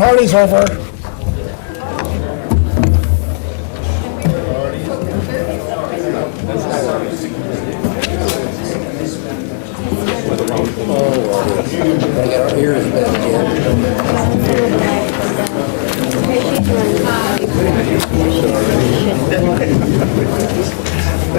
party's over.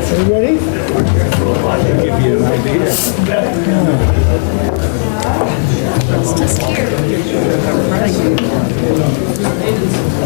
Are you ready? Give you an idea.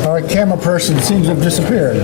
Our camera person seems to have disappeared.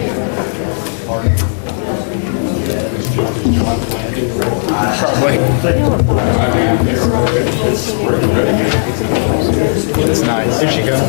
It's nice. Here she goes.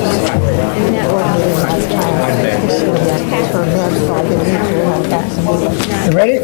You ready?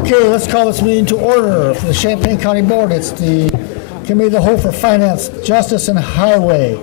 Okay, let's call this meeting to order for the Champaign County Board. It's the Committee of the Whole for Finance, Justice, and Highway.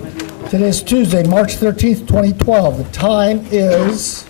Today is Tuesday, March 13th, 2012. The time is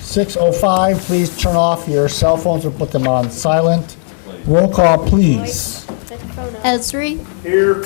6:05. Please turn off your cell phones or put them on silent. Roll call, please. Esri. Here.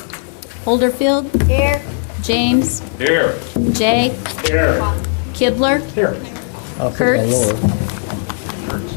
Holderfield. Here. James. Here. Jay. Here. Kibler. Here. I'll put my Kurtz.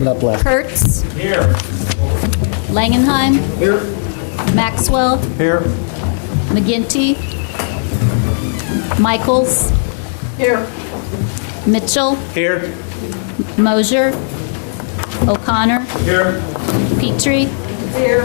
lower. Up left. Kurtz. Here. Langenheim. Here. Maxwell. Here. McGinty. Michaels. Here. Mitchell. Here. Mosier. O'Connor. Here. Petrie. Here.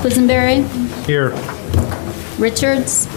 Quisenberry. Here. Richards.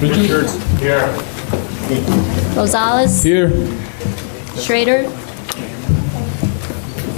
Richards. Here. Rosales. Here. Schrader.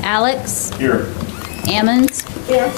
Alex. Here. Ammons. Here.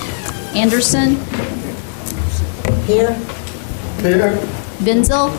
Anderson. Here. Here. Vinzel.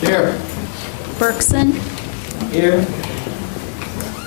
Here. Berkson. Here.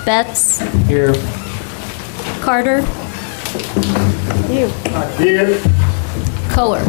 Betts. Here. Carter. You. Here. Coer.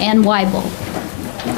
And Weibel.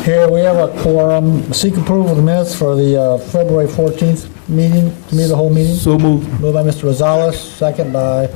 Here, we have a quorum. Seek approval of the minutes for the February 14th meeting, Committee of the Whole meeting. So moved. Moved by Mr. Rosales, second by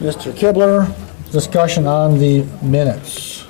Mr. Kibler. Discussion on the minutes.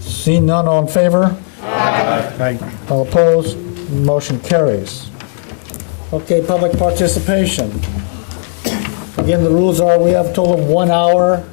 Seeing none, all in favor? Aye. All opposed? Motion carries. Okay, public participation. Again, the rules are we have a total of 1 hour.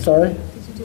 Sorry?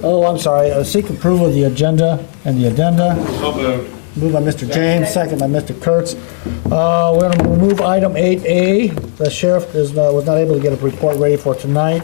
Oh, I'm sorry. Seek approval of the agenda and the addenda. So moved. Moved by Mr. James, second by Mr. Kurtz. We're going to remove item 8A. The sheriff was not able to get a report ready for tonight.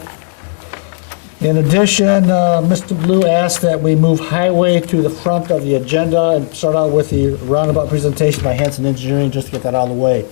In addition, Mr. Blue asked that we move highway to the front of the agenda and start out with the roundabout presentation by Hanson Engineering, just to get that out of the way.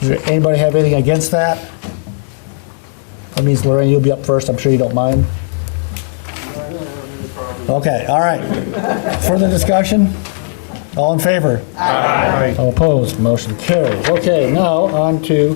Does anybody have anything against that? That means, Lorraine, you'll be up first. I'm sure you don't mind. Okay, all right. Further discussion? All in favor? Aye. All opposed? Motion carries. Okay, now on to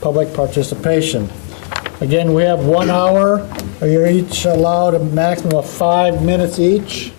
public participation. Again, we have 1 hour. You're each allowed a maximum of 5 minutes each.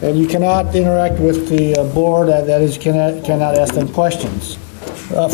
And you cannot interact with the board, that is, you cannot ask them questions.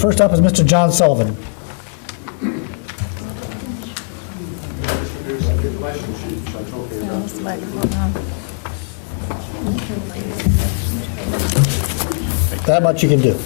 First up is Mr. John Sullivan. That much you can do.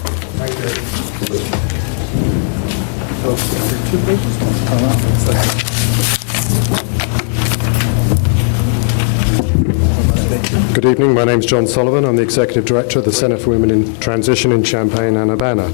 Good evening. My name is John Sullivan. I'm the Executive Director of the Centre for Women in Transition in Champaign and Urbana.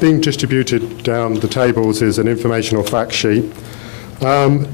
Being distributed down the tables is an informational fact sheet. From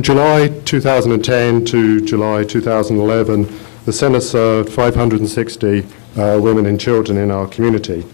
July 2010 to July 2011, the Centre served 560 women and children in our community.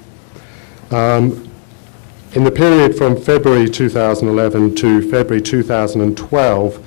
In the period from February 2011 to February 2012,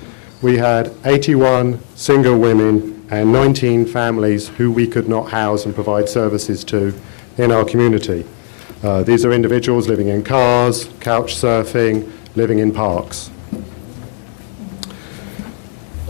we had 81 single women and 19 families who we could not house and provide services to in our community. These are individuals living in cars, couch surfing, living in parks.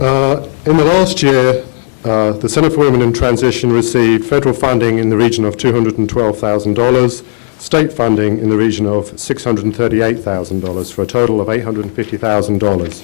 In the last year, the Centre for Women in Transition received federal funding in the region of $212,000 state funding in the region of $638,000 for a total of $850,000.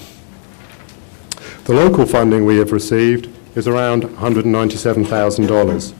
The local funding we have received is around $197,000.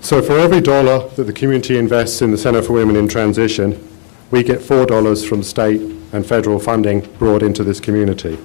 So for every dollar that the community invests in the Center for Women in Transition, we get $4 from state and federal funding brought into this community.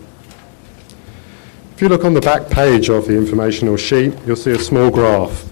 If you look on the back page of the informational sheet, you'll see a small graph.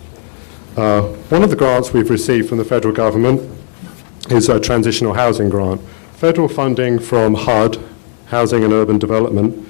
One of the grants we've received from the federal government is a transitional housing grant. Federal funding from HUD, Housing and Urban Development,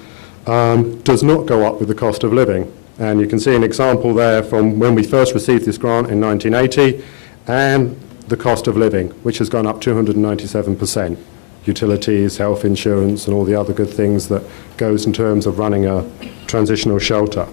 does not go up with the cost of living. And you can see an example there from when we first received this grant in 1980 and the cost of living, which has gone up 297%. Utilities, health insurance, and all the other good things that goes in terms of running a transitional shelter.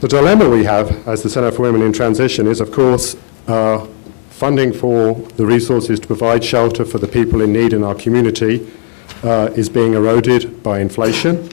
The dilemma we have as the Centre for Women in Transition is, of course, funding for the resources to provide shelter for the people in need in our community is being eroded by inflation.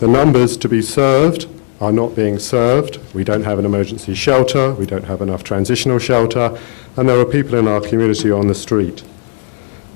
The numbers to be served are not being served. We don't have an emergency shelter, we don't have enough transitional shelter, and there are people in our community on the street.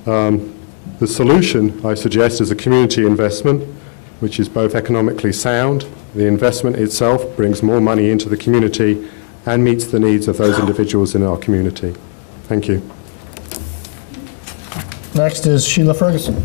The solution, I suggest, is a community investment, which is both economically sound. The investment itself brings more money into the community and meets the needs of those individuals in our community. Thank you. Next is Sheila Ferguson.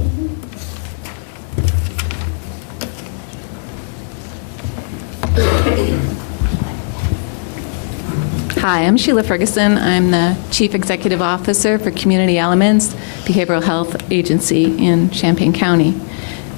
Hi, I'm Sheila Ferguson. I'm the Chief Executive Officer for Community Elements Behavioral Health Agency in Champaign County.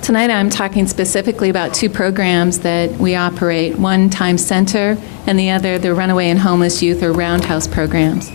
Tonight I'm talking specifically about two programs that we operate, one Time Center and the other the Runaway and Homeless Youth or Roundhouse programs.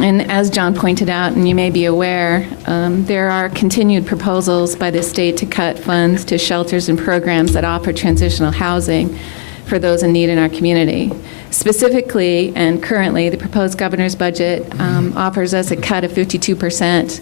And as John pointed out, and you may be aware, there are continued proposals by the state to cut funds to shelters and programs that offer transitional housing for those in need in our community. Specifically, and currently, the proposed governor's budget offers us a cut of 52%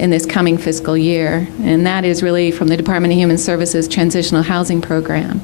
in this coming fiscal year, and that is really from the Department of Human Services Transitional Housing Program.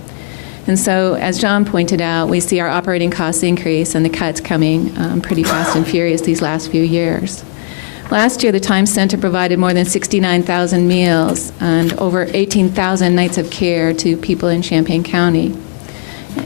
And so, as John pointed out, we see our operating costs increase and the cuts coming pretty fast and furious these last few years. Last year, the Time Center provided more than 69,000 meals and over 18,000 nights of care to people in Champaign County.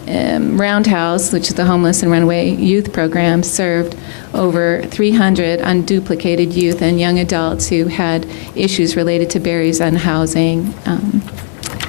Roundhouse, which is the homeless and runaway youth program, served over 300 unduplicated youth and young adults who had issues related to barriers on housing,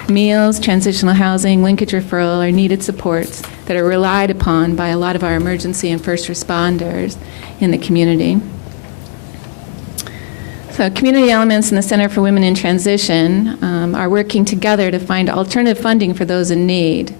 meals, transitional housing, linkage referral, or needed supports that are relied upon by a lot of our emergency and first responders in the community. So Community Elements and the Center for Women in Transition are working together to find alternative funding for those in need.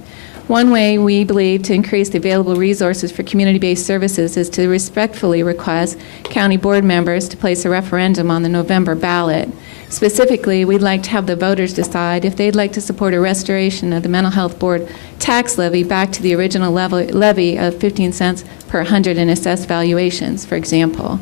One way we believe to increase the available resources for community-based services is to respectfully request county board members to place a referendum on the November ballot. Specifically, we'd like to have the voters decide if they'd like to support a restoration of the mental health board tax levy back to the original levy of 15 cents per 100 in assessed valuations, for example.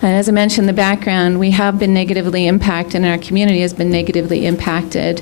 And as I mentioned in the background, we have been negatively impacted, and our community has been negatively impacted,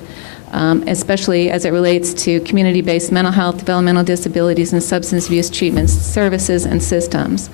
especially as it relates to community-based mental health, developmental disabilities, and substance abuse treatment services and systems.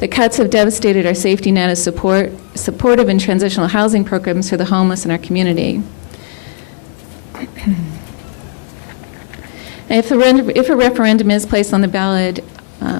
The cuts have devastated our safety net of supportive and transitional housing programs for the homeless in our community. If a referendum is placed on the ballot,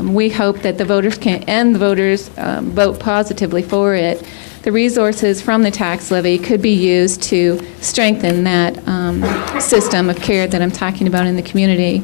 we hope that the voters vote positively for it. The resources from the tax levy could be used to strengthen that system of care that I'm talking about in the community.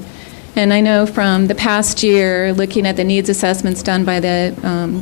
And I know from the past year, looking at the needs assessments done by the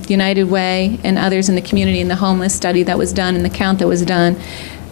United Way and others in the community, and the homeless study that was done and the count that was done,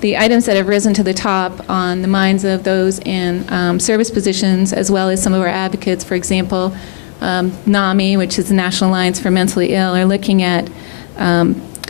the items that have risen to the top on the minds of those in service positions, as well as some of our advocates, for example, NAMI, which is the National Alliance for Mentally Ill, are looking at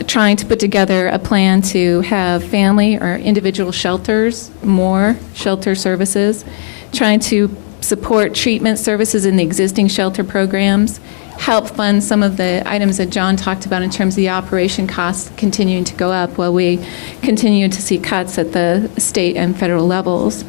trying to put together a plan to have family or individual shelters, more shelter services, trying to support treatment services in the existing shelter programs, help fund some of the items that John talked about in terms of the operation costs continuing to go up while we continue to see cuts at the state and federal levels.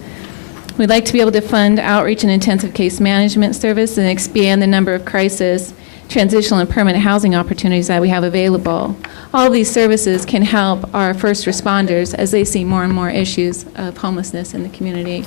We'd like to be able to fund outreach and intensive case management service and expand the number of crisis transitional and permanent housing opportunities that we have available. All of these services can help our first responders as they see more and more issues of homelessness in the community.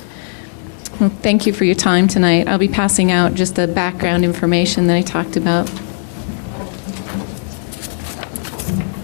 Well, thank you for your time tonight. I'll be passing out just the background information that I talked about.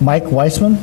Mike Weissman?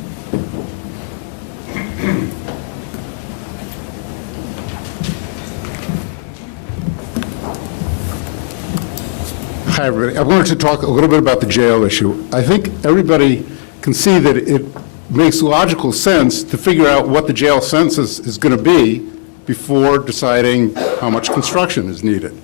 Hi, everybody. I wanted to talk a little bit about the jail issue. I think everybody can see that it makes logical sense to figure out what the jail census is going to be before deciding how much construction is needed.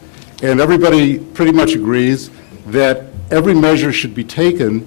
And everybody pretty much agrees that every measure should be taken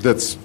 that's,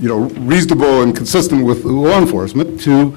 reasonable and consistent with law enforcement to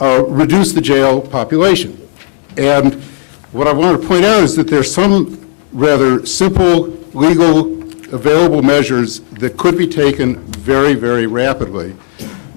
reduce the jail population. And what I want to point out is that there's some rather simple, legal, available measures that could be taken very, very rapidly.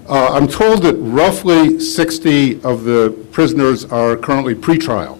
I'm told that roughly 60 of the prisoners are currently pretrial,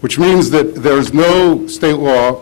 which means that there's no state law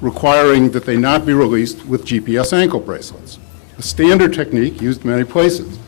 requiring that they not be released with GPS ankle bracelets, a standard technique used in many places.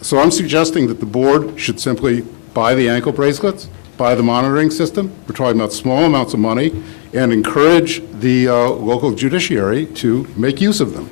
So I'm suggesting that the board should simply buy the ankle bracelets, buy the monitoring system. We're talking about small amounts of money, and encourage the local judiciary to make use of them.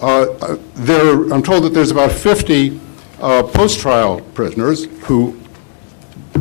I'm told that there's about 50 post-trial prisoners who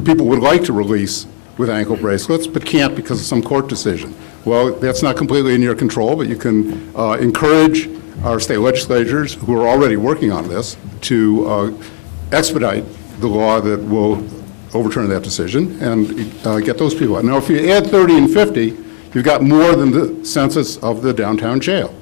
people would like to release with ankle bracelets, but can't because of some court decision. Well, that's not completely in your control, but you can encourage our state legislators who are already working on this to expedite the law that will overturn that decision and get those people out. Now, if you add 30 and 50, you've got more than the census of the downtown jail.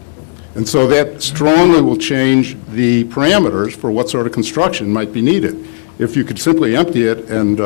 And so that strongly will change the parameters for what sort of construction might be needed. If you could simply empty it and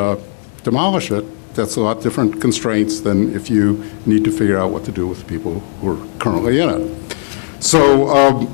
demolish it, that's a lot different constraints than if you need to figure out what to do with the people who are currently in it. So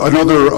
another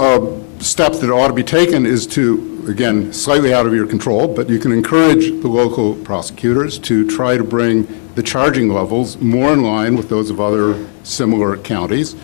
step that ought to be taken is to, again, slightly out of your control, but you can encourage the local prosecutors to try to bring the charging levels more in line with those of other similar counties,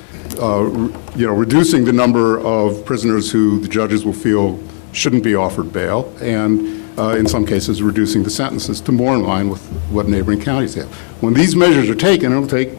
reducing the number of prisoners who the judges will feel shouldn't be offered bail, and in some cases reducing the sentences to more in line with what neighboring counties have. When these measures are taken, it'll take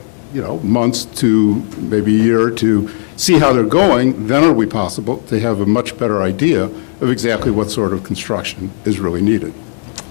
months to maybe a year to see how they're going. Then it'll be possible to have a much better idea of exactly what sort of construction is really needed.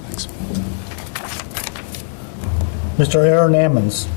Thanks. Mr. Aaron Ammons.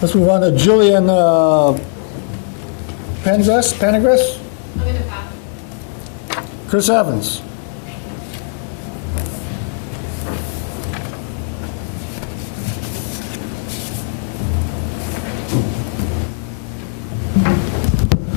Let's move on to Julian Penegras? Chris Evans.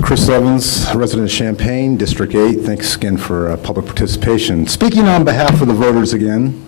Chris Evans, resident of Champaign, District 8. Thanks again for public participation. Speaking on behalf of the voters again,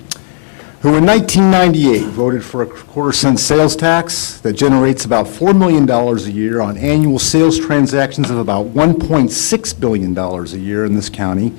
who in 1998 voted for a quarter-cent sales tax that generates about $4 million a year on annual sales transactions of about $1.6 billion a year in this county.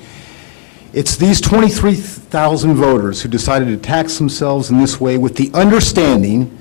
It's these 23,000 voters who decided to tax themselves in this way with the understanding,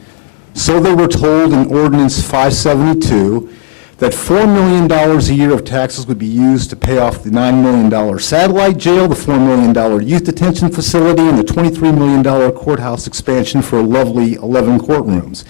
so they were told in Ordinance 572, that $4 million a year of taxes would be used to pay off the $9 million satellite jail, the $4 million youth detention facility, and the $23 million courthouse expansion for a lovely 11 courtrooms.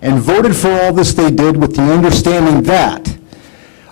And voted for all this they did with the understanding that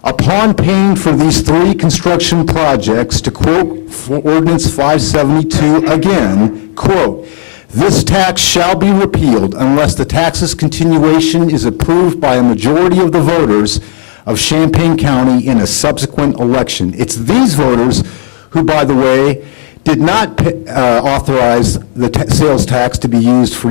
upon paying for these 3 construction projects, to quote Ordinance 572 again, quote, "This tax shall be repealed unless the tax's continuation is approved by a majority of the voters of Champaign County in a subsequent election." It's these voters who, by the way, did not authorize the sales tax to be used for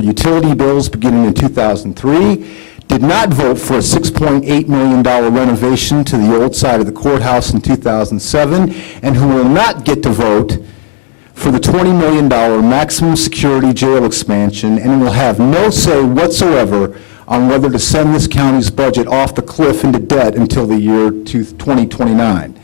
utility bills beginning in 2003, did not vote for a $6.8 million renovation to the old side of the courthouse in 2007, and who will not get to vote for the $20 million maximum security jail expansion, and will have no say whatsoever on whether to send this county's budget off the cliff into debt until the year 2029.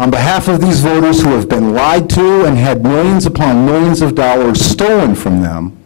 On behalf of these voters who have been lied to and had millions upon millions of dollars stolen from them,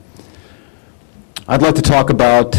I'd like to talk about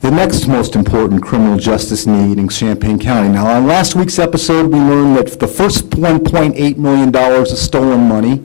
the next most important criminal justice need in Champaign County. Now, on last week's episode, we learned that the first $1.8 million of stolen money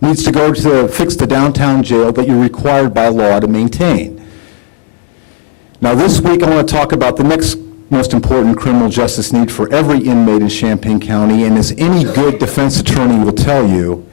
needs to go to fix the downtown jail that you're required by law to maintain. Now, this week, I want to talk about the next most important criminal justice need for every inmate in Champaign County, and as any good defense attorney will tell you,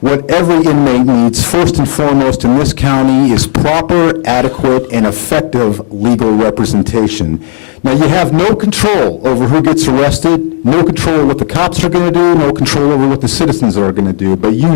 what every inmate needs first and foremost in this county is proper, adequate, and effective legal representation. Now, you have no control over who gets arrested, no control over what the cops are going to do, no control over what the citizens are going to do, but you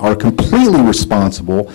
are completely responsible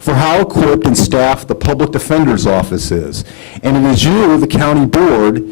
for how equipped and staffed the public defender's office is. And it is you, the county board,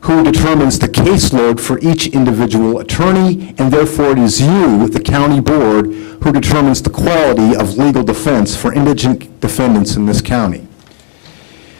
who determines the caseload for each individual attorney, and therefore it is you, the county board, who determines the quality of legal defense for indigent defendants in this county.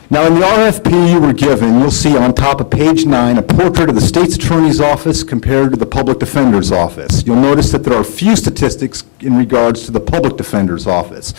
Now, in the RFP you were given, you'll see on top of page 9 a portrait of the state's attorney's office compared to the public defender's office. You'll notice that there are few statistics in regards to the public defender's office.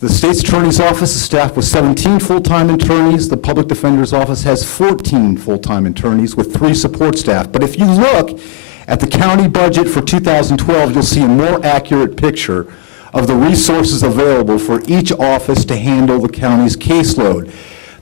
The state's attorney's office is staffed with 17 full-time attorneys. The public defender's office has 14 full-time attorneys with 3 support staff. But if you look at the county budget for 2012, you'll see a more accurate picture of the resources available for each office to handle the county's caseload.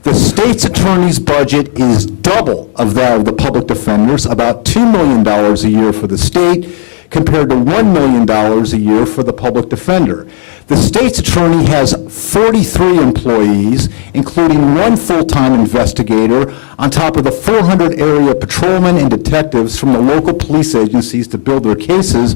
The state's attorney's budget is double of that of the public defender's, about $2 million a year for the state, compared to $1 million a year for the public defender. The state's attorney has 43 employees, including 1 full-time investigator, on top of the 400 area patrolmen and detectives from the local police agencies to build their cases,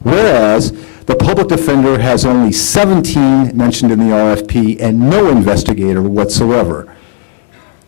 whereas the public defender has only 17 mentioned in the RFP and no investigator whatsoever.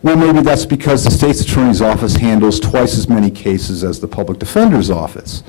Well, maybe that's because the state's attorney's office handles twice as many cases as the public defender's office.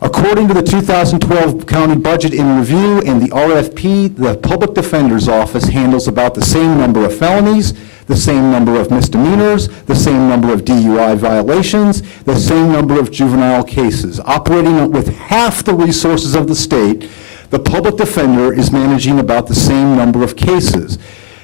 According to the 2012 county budget in review and the RFP, the public defender's office handles about the same number of felonies, the same number of misdemeanors, the same number of DUI violations, the same number of juvenile cases. Operating with half the resources of the state, the public defender is managing about the same number of cases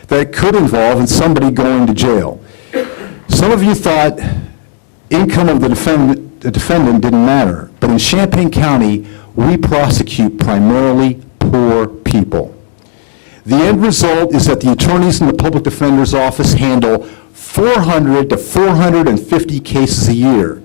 that could involve in somebody going to jail. Some of you thought income of the defendant didn't matter, but in Champaign County, we prosecute primarily poor people. The end result is that the attorneys in the public defender's office handle 400 to 450 cases a year.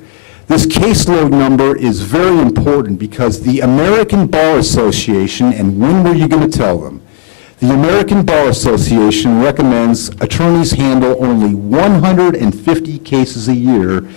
This caseload number is very important because the American Bar Association, and when were you going to tell them? The American Bar Association recommends attorneys handle only 150 cases a year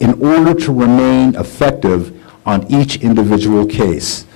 in order to remain effective on each individual case.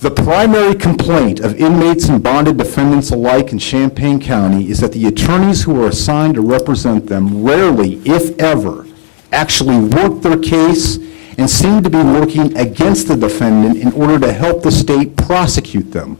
The primary complaint of inmates and bonded defendants alike in Champaign County is that the attorneys who are assigned to represent them rarely, if ever, actually work their case and seem to be working against the defendant in order to help the state prosecute them.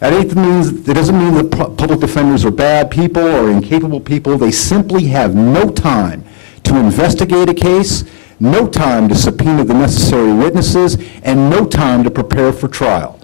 That doesn't mean that public defenders are bad people or incapable people. They simply have no time to investigate a case, no time to subpoena the necessary witnesses, and no time to prepare for trial.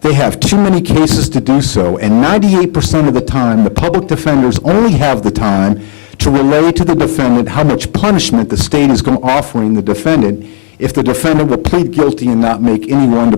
They have too many cases to do so, and 98% of the time, the public defenders only have the time to relay to the defendant how much punishment the state is offering the defendant if the defendant will plead guilty and not make anyone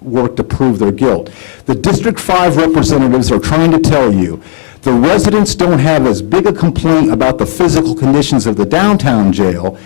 work to prove their guilt. The District 5 representatives are trying to tell you the residents don't have as big a complaint about the physical conditions of the downtown jail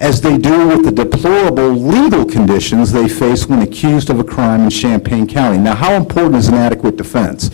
as they do with the deplorable legal conditions they face when accused of a crime in Champaign County. Now, how important is an adequate defense?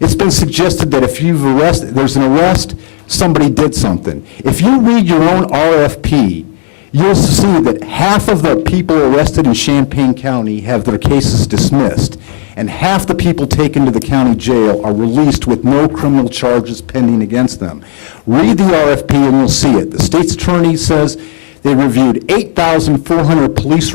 It's been suggested that if there's an arrest, somebody did something. If you read your own RFP, you'll see that half of the people arrested in Champaign County have their cases dismissed, and half the people taken to the county jail are released with no criminal charges pending against them. Read the RFP and you'll see it. The state's attorney says They reviewed 8,400 police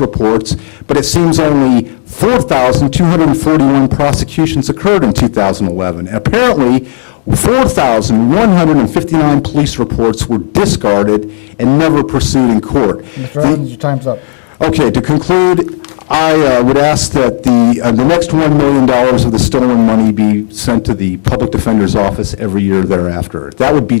reports, but it seems only 4,241 prosecutions occurred in 2011. Apparently, 4,159 police reports were discarded and never pursued in court. Mr. Evans, your time's up. Okay, to conclude, I would ask that the next $1 million of the stolen money be sent to the Public Defender's Office every year thereafter. That would be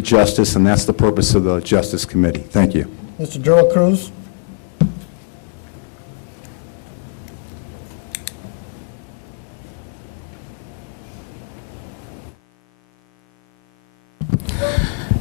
justice, and that's the purpose of the Justice Committee. Thank you. Mr. Gerald Cruz?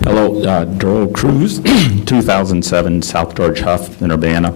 Hello, Darrell Cruz, 2007 South George Huff in Urbana.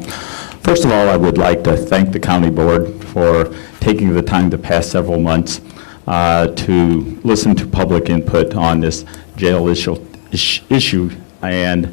First of all, I would like to thank the county board for taking the time the past several months to listen to public input on this jail issue, and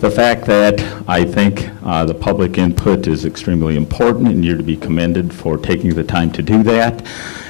the fact that I think the public input is extremely important, and you're to be commended for taking the time to do that.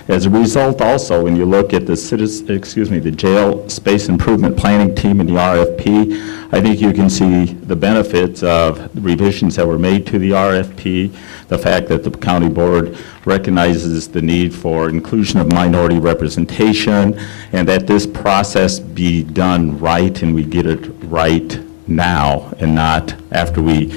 As a result, also, when you look at the jail space improvement planning team in the RFP, I think you can see the benefits of the revisions that were made to the RFP, the fact that the county board recognizes the need for inclusion of minority representation, and that this process be done right and we get it right now and not after we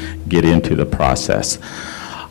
get into the process.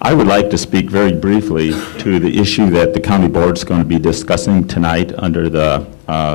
I would like to speak very briefly to the issue that the county board is going to be discussing tonight under the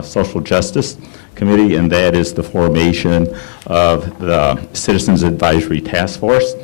Social Justice Committee, and that is the formation of the Citizens Advisory Task Force.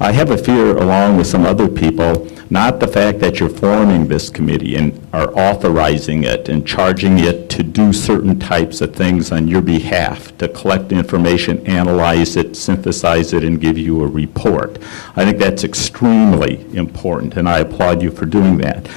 I have a fear, along with some other people, not the fact that you're forming this committee and are authorizing it and charging it to do certain types of things on your behalf, to collect information, analyze it, synthesize it, and give you a report. I think that's extremely important, and I applaud you for doing that.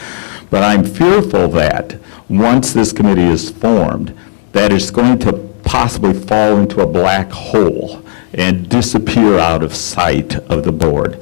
But I'm fearful that once this committee is formed, that it's going to possibly fall into a black hole and disappear out of sight of the board.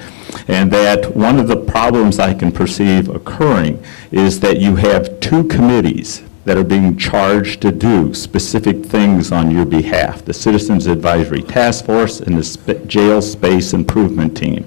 And that one of the problems I can perceive occurring is that you have two committees that are being charged to do specific things on your behalf, the Citizens Advisory Task Force and the Jail Space Improvement Team.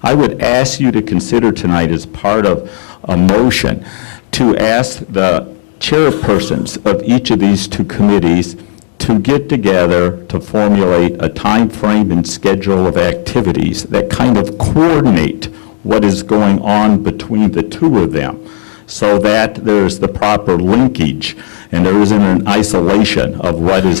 I would ask you to consider tonight, as part of a motion, to ask the chairpersons of each of these two committees to get together to formulate a time frame and schedule of activities that kind of coordinate what is going on between the two of them, so that there's the proper linkage and there isn't an isolation of what is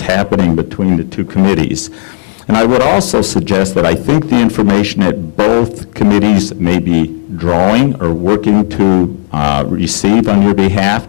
happening between the two committees. And I would also suggest that I think the information that both committees may be drawing or working to receive on your behalf,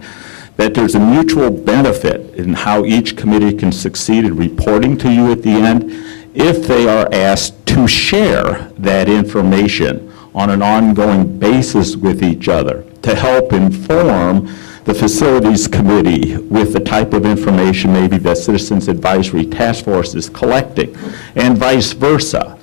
that there's a mutual benefit in how each committee can succeed in reporting to you at the end if they are asked to share that information on an ongoing basis with each other to help inform the Facilities Committee with the type of information maybe that Citizens Advisory Task Force is collecting, and vice versa.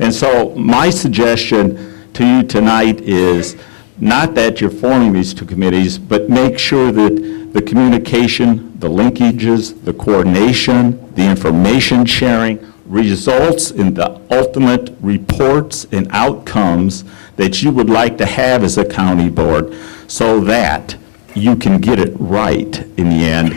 And so my suggestion to you tonight is not that you're forming these two committees, but make sure that the communication, the linkages, the coordination, the information sharing results in the ultimate reports and outcomes that you would like to have as a county board, so that you can get it right in the end,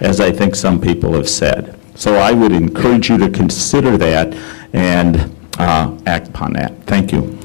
as I think some people have said. So I would encourage you to consider that and act upon that. Thank you.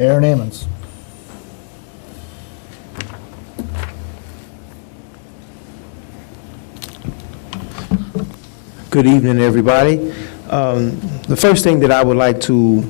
Aaron Amons. Good evening, everybody. The first thing that I would like to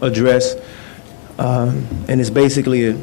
address, and it's basically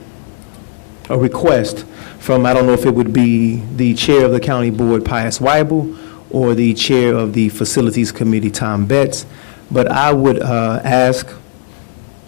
a request from, I don't know if it would be the chair of the county board, Pius Weibel, or the chair of the facilities committee, Tom Betts, but I would ask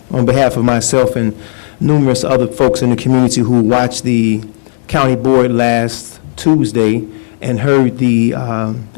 on behalf of myself and numerous other folks in the community who watched the county board last Tuesday and heard the,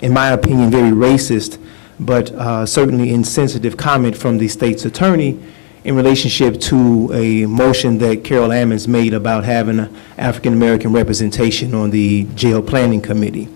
in my opinion, very racist, but certainly insensitive comment from the state's attorney in relationship to a motion that Carol Ammons made about having African-American representation on the jail planning committee.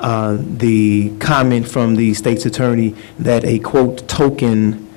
the comment from the state's attorney that a, quote, token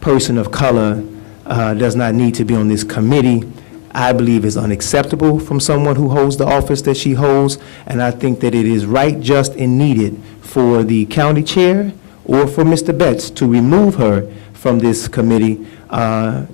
person of color does not need to be on this committee, I believe is unacceptable from someone who holds the office that she holds, and I think that it is right, just, and needed for the county chair or for Mr. Betts to remove her from this committee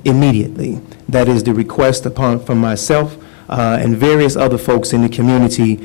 immediately. That is the request from myself and various other folks in the community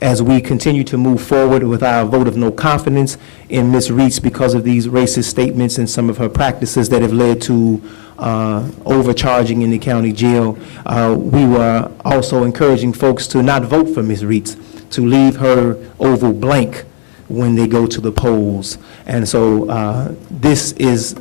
as we continue to move forward with our vote of no confidence in Ms. Reitz because of these racist statements and some of her practices that have led to overcharging in the county jail. We were also encouraging folks to not vote for Ms. Reitz, to leave her oval blank when they go to the polls. And so this is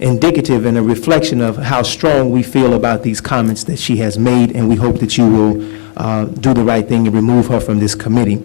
indicative and a reflection of how strong we feel about these comments that she has made, and we hope that you will do the right thing and remove her from this committee.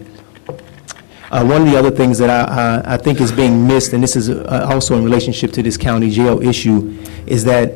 One of the other things that I think is being missed, and this is also in relationship to this county jail issue, is that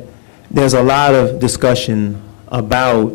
there's a lot of discussion about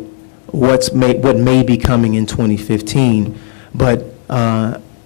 what may be coming in 2015, but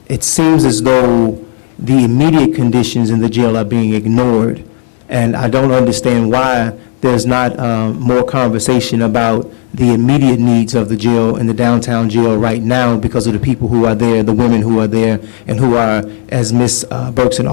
it seems as though the immediate conditions in the jail are being ignored. And I don't understand why there's not more conversation about the immediate needs of the jail and the downtown jail right now because of the people who are there, the women who are there, and who are, as Ms. Berkson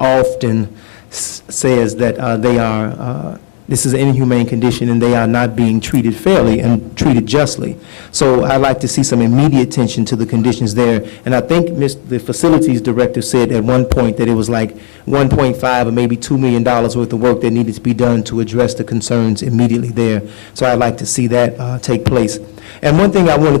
often says, that they are, this is an inhumane condition and they are not being treated fairly and treated justly. So I'd like to see some immediate attention to the conditions there. And I think the facilities director said at one point that it was like $1.5 or maybe $2 million worth of work that needed to be done to address the concerns immediately there. So I'd like to see that take place. And one thing I wanted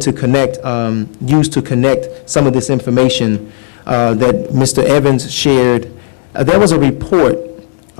to use to connect some of this information that Mr. Evans shared, there was a report.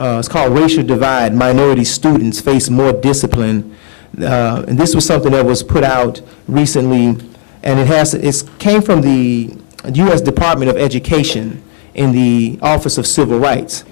It's called Racial Divide, Minority Students Face More Discipline. And this was something that was put out recently, and it came from the U.S. Department of Education in the Office of Civil Rights.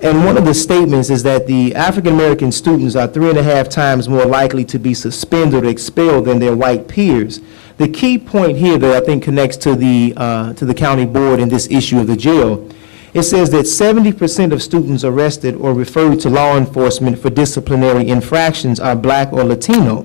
And one of the statements is that the African-American students are 3.5 times more likely to be suspended or expelled than their white peers. The key point here that I think connects to the county board in this issue of the jail, it says that 70% of students arrested or referred to law enforcement for disciplinary infractions are Black or Latino.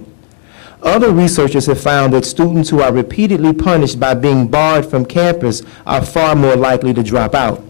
Other researchers have found that students who are repeatedly punished by being barred from campus are far more likely to drop out.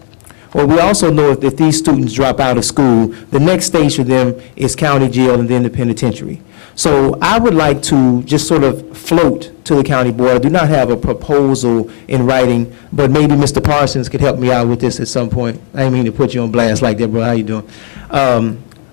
Well, we also know if these students drop out of school, the next stage for them is county jail and then the penitentiary. So I would like to just sort of float to the county board. I do not have a proposal in writing, but maybe Mr. Parsons could help me out with this at some point. I didn't mean to put you on blast like that, bro. How you doing?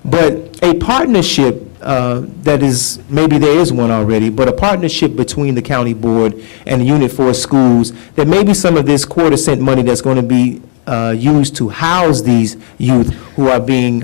But a partnership that is, maybe there is one already, but a partnership between the county board and the Unit 4 schools, that maybe some of this quarter-cent money that's going to be used to house these youth who are being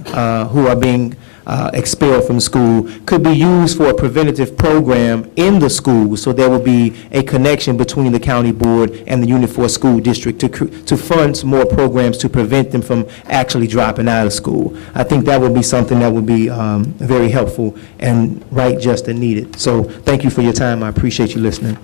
expelled from school could be used for a preventative program in the school, so there will be a connection between the county board and the Unit 4 school district to fund some more programs to prevent them from actually dropping out of school. I think that would be something that would be very helpful and right, just, and needed. So thank you for your time. I appreciate you listening.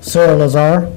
Sarah Lazar.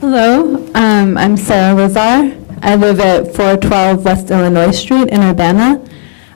Hello, I'm Sarah Lazar. I live at 412 West Illinois Street in Urbana.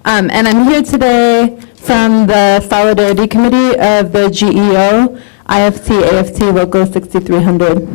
And I'm here today from the Solidarity Committee of the GEO, IFT-AFT Local 6300.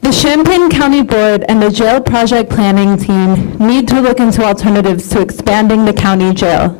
The Champaign County Board and the Jail Project Planning Team need to look into alternatives to expanding the county jail.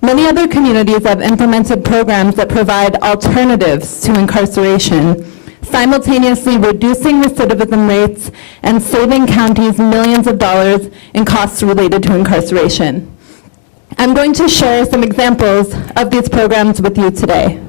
Many other communities have implemented programs that provide alternatives to incarceration, simultaneously reducing recidivism rates and saving counties millions of dollars in costs related to incarceration. I'm going to share some examples of these programs with you today.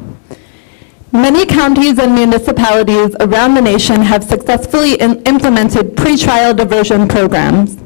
Many counties and municipalities around the nation have successfully implemented pretrial diversion programs.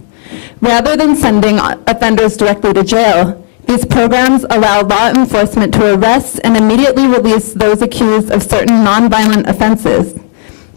Rather than sending offenders directly to jail, these programs allow law enforcement to arrest and immediately release those accused of certain nonviolent offenses.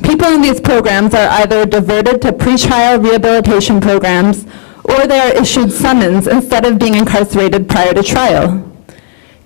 People in these programs are either diverted to pretrial rehabilitation programs or they are issued summons instead of being incarcerated prior to trial.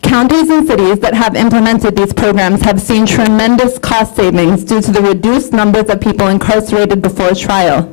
Counties and cities that have implemented these programs have seen tremendous cost savings due to the reduced numbers of people incarcerated before trial.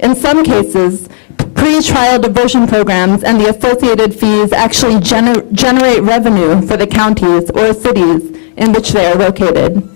In some cases, pre-trial diversion programs and the associated fees actually generate revenue for the counties or cities in which they are located.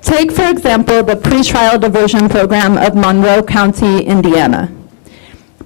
Take, for example, the pre-trial diversion program of Monroe County, Indiana.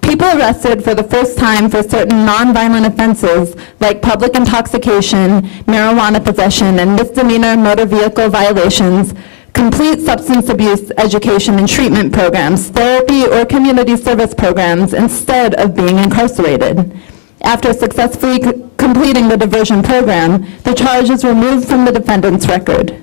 People arrested for the first time for certain nonviolent offenses like public intoxication, marijuana possession, and misdemeanor motor vehicle violations complete substance abuse education and treatment programs, therapy, or community service programs instead of being incarcerated. After successfully completing the diversion program, the charge is removed from the defendant's record.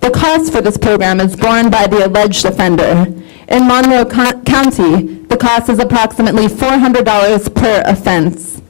The cost for this program is borne by the alleged offender. In Monroe County, the cost is approximately $400 per offense.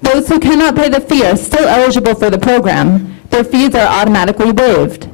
Those who cannot pay the fee are still eligible for the program. Their fees are automatically waived.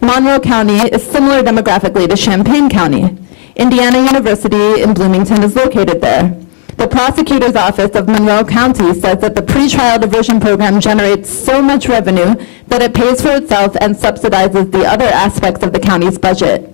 Monroe County is similar demographically to Champaign County. Indiana University in Bloomington is located there. The prosecutor's office of Monroe County says that the pretrial diversion program generates so much revenue that it pays for itself and subsidizes the other aspects of the county's budget.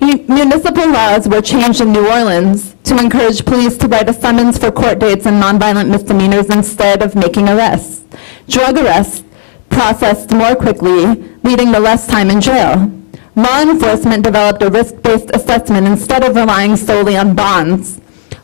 Municipal laws were changed in New Orleans to encourage police to write a summons for court dates and nonviolent misdemeanors instead of making arrests. Drug arrests processed more quickly, leading to less time in jail. Law enforcement developed a risk-based assessment instead of relying solely on bonds.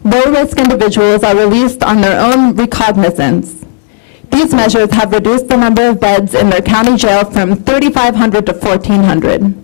Low-risk individuals are released on their own recognizance. These measures have reduced the number of beds in their county jail from 3,500 to 1,400.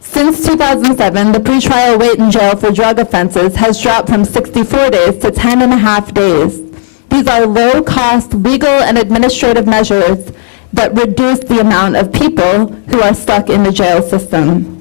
Since 2007, the pretrial wait in jail for drug offenses has dropped from 64 days to 10.5 days. These are low-cost legal and administrative measures that reduce the amount of people who are stuck in the jail system.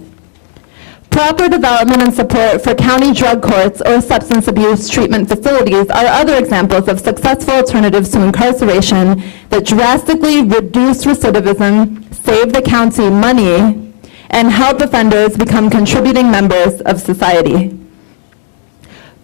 Proper development and support for county drug courts or substance abuse treatment facilities are other examples of successful alternatives to incarceration that drastically reduce recidivism, save the county money, and help offenders become contributing members of society.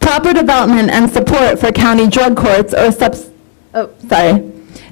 Proper development and support for county drug courts or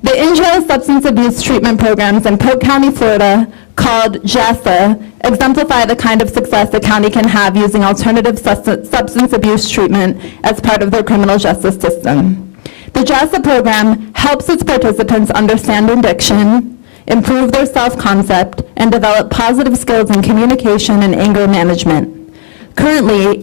the in-jail substance abuse treatment programs in Polk County, Florida, called JASA, exemplify the kind of success the county can have using alternative substance abuse treatment as part of their criminal justice system. The JASA program helps its participants understand addiction, improve their self-concept, and develop positive skills in communication and anger management. Currently,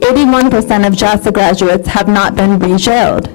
81% of JASA graduates have not been re-jailed.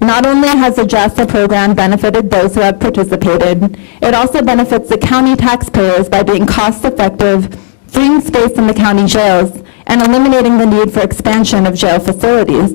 Not only has the JASA program benefited those who have participated, it also benefits the county taxpayers by being cost-effective, freeing space in the county jails, and eliminating the need for expansion of jail facilities.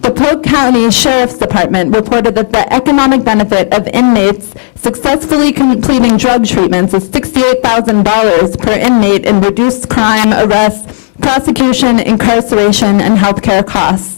The Polk County Sheriff's Department reported that the economic benefit of inmates successfully completing drug treatments is $68,000 per inmate in reduced crime, arrests, prosecution, incarceration, and healthcare costs.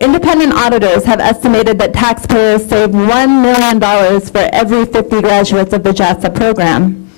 Independent auditors have estimated that taxpayers save $1 million for every 50 graduates of the JASA program.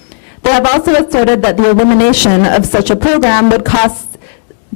They have also asserted that the elimination of such a program would cost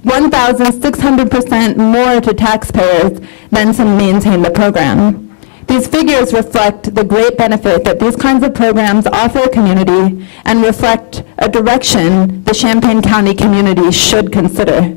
1,600% more to taxpayers than to maintain the program. These figures reflect the great benefit that these kinds of programs offer a community and reflect a direction the Champaign County community should consider.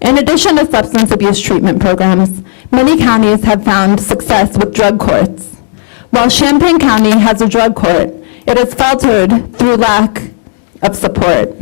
In addition to substance abuse treatment programs, many counties have found success with drug courts. While Champaign County has a drug court, it has faltered through lack of support.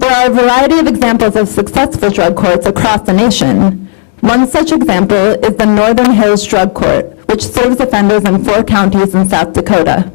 There are a variety of examples of successful drug courts across the nation. One such example is the Northern Hills Drug Court, which serves offenders in 4 counties in South Dakota.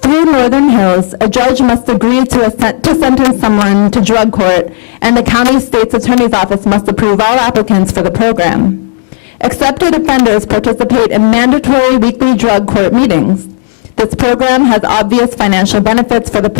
Through Northern Hills, a judge must agree to sentence someone to drug court, and the county state's attorney's office must approve all applicants for the program. Accepted offenders participate in mandatory weekly drug court meetings. This program has obvious financial benefits for the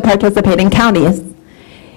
participating counties.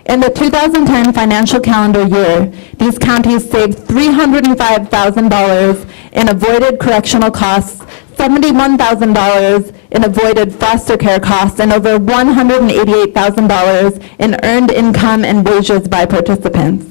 In the 2010 financial calendar year, these counties saved $305,000 in avoided correctional costs, $71,000 in avoided foster care costs, and over $188,000 in earned income and wages by participants.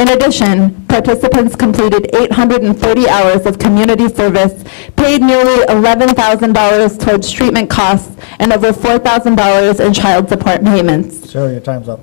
In addition, participants completed 840 hours of community service, paid nearly $11,000 towards treatment costs, and over $4,000 in child support payments. Sarah, your time's up.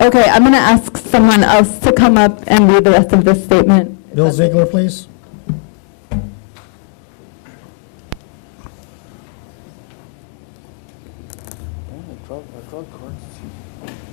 Okay, I'm going to ask someone else to come up and read the rest of this statement. Bill Ziegler, please.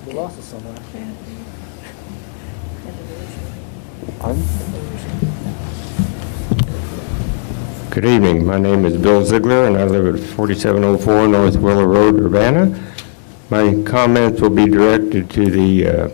We lost it somewhere. Good evening. My name is Bill Ziegler, and I live at 4704 North Willow Road, Urbana. My comments will be directed to the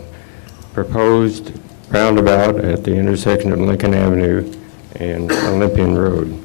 proposed roundabout at the intersection of Lincoln Avenue and Olympian Road.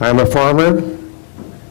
I'm a farmer,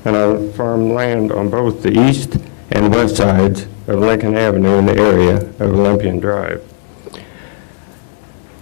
and I farm land on both the east and west sides of Lincoln Avenue in the area of Olympian Drive.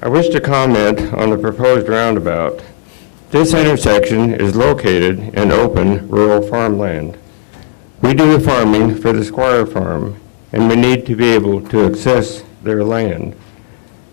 I wish to comment on the proposed roundabout. This intersection is located in open rural farmland. We do the farming for the Squire Farm, and we need to be able to access their land.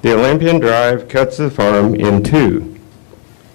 The Olympian Drive cuts the farm in two.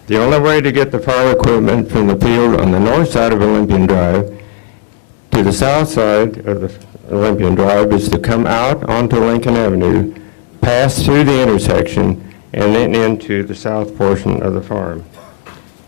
The only way to get the farm equipment from the field on the north side of Olympian Drive to the south side of the Olympian Drive is to come out onto Lincoln Avenue, pass through the intersection, and then into the south portion of the farm.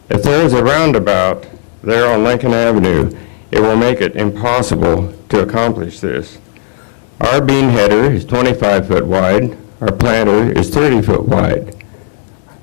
If there is a roundabout there on Lincoln Avenue, it will make it impossible to accomplish this. Our bean header is 25 foot wide, our planter is 30 foot wide.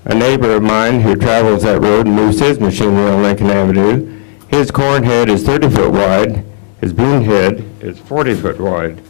A neighbor of mine who travels that road and moves his machinery on Lincoln Avenue, his corn head is 30 foot wide, his bean head is 40 foot wide.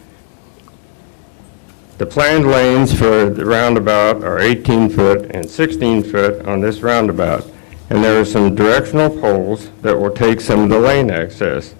The planned lanes for the roundabout are 18 foot and 16 foot on this roundabout, and there are some directional poles that will take some of the lane access.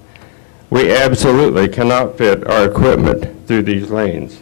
We absolutely cannot fit our equipment through these lanes.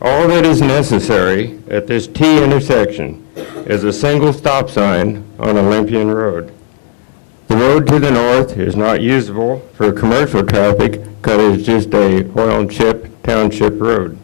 All that is necessary at this T intersection is a single stop sign on Olympian Road. The road to the north is not usable for commercial traffic because it's just a oil and chip township road.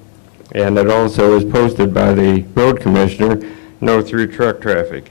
And it also is posted by the road commissioner, no through truck traffic.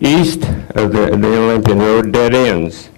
East of the Olympian Road dead ends.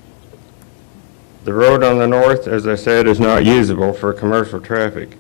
The road on the north, as I said, is not usable for commercial traffic.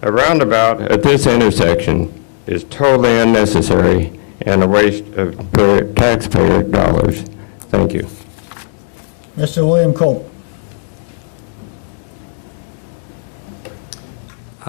A roundabout at this intersection is totally unnecessary and a waste of taxpayer dollars. Thank you. Mr. William Cope.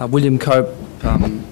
William Cope,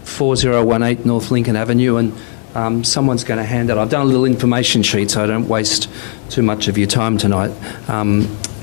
4018 North Lincoln Avenue, and someone's going to hand out. I've done a little information sheet so I don't waste too much of your time tonight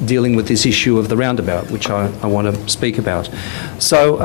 dealing with this issue of the roundabout, which I want to speak about. So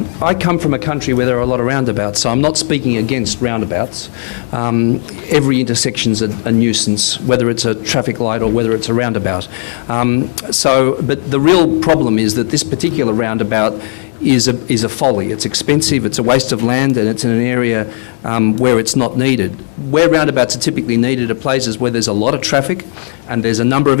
I come from a country where there are a lot of roundabouts, so I'm not speaking against roundabouts. Every intersection's a nuisance, whether it's a traffic light or whether it's a roundabout. But the real problem is that this particular roundabout is a folly. It's expensive, it's a waste of land, and it's in an area where it's not needed. Where roundabouts are typically needed are places where there's a lot of traffic and there's a number of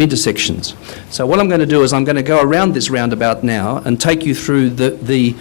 intersections. So what I'm going to do is I'm going to go around this roundabout now and take you through the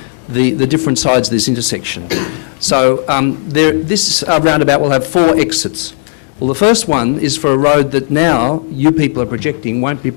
different sides of this intersection. So this roundabout will have 4 exits. Well, the first one is for a road that now you people are projecting won't be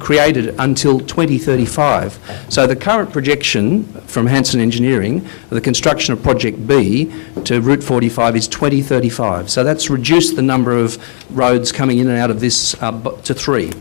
created until 2035. So the current projection from Hanson Engineering, the construction of Project B to Route 45 is 2035. So that's reduced the number of roads coming in and out of this to 3.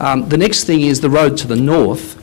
The next thing is the road to the north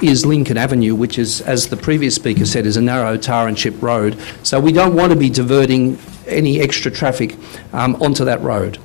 is Lincoln Avenue, which is, as the previous speaker said, is a narrow tar and chip road. So we don't want to be diverting any extra traffic onto that road.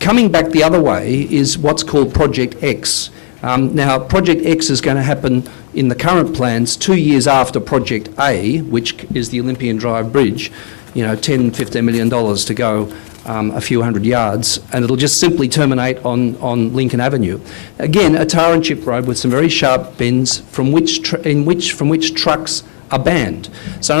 Coming back the other way is what's called Project X. Now, Project X is going to happen in the current plans 2 years after Project A, which is the Olympian Drive Bridge, $10, $15 million to go a few hundred yards, and it'll just simply terminate on Lincoln Avenue. Again, a tar and chip road with some very sharp bends from which trucks are banned. So in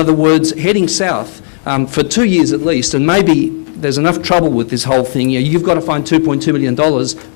other words, heading south for 2 years at least, and maybe there's enough trouble with this whole thing. You've got to find $2.2 million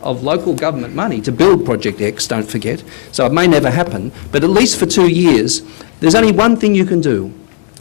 of local government money to build Project X, don't forget. So it may never happen, but at least for 2 years, there's only one thing you can do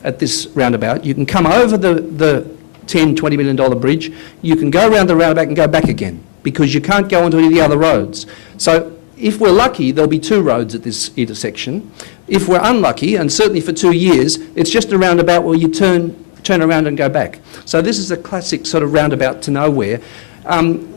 at this roundabout. You can come over the $10, $20 million bridge, you can go around the roundabout and go back again, because you can't go onto any of the other roads. So if we're lucky, there'll be 2 roads at this intersection. If we're unlucky, and certainly for 2 years, it's just a roundabout where you turn around and go back. So this is a classic sort of roundabout to nowhere.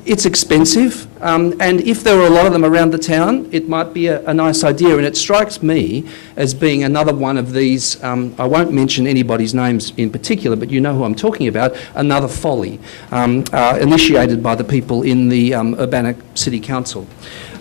It's expensive, and if there were a lot of them around the town, it might be a nice idea. And it strikes me as being another one of these, I won't mention anybody's names in particular, but you know who I'm talking about, another folly initiated by the people in the Urbana City Council.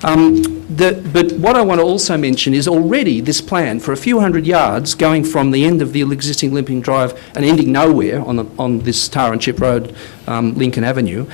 But what I want to also mention is already this plan for a few hundred yards going from the end of the existing Olympian Drive and ending nowhere on this Tar and Chip Road, Lincoln Avenue,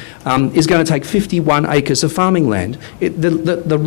is going to take 51 acres of farming land. The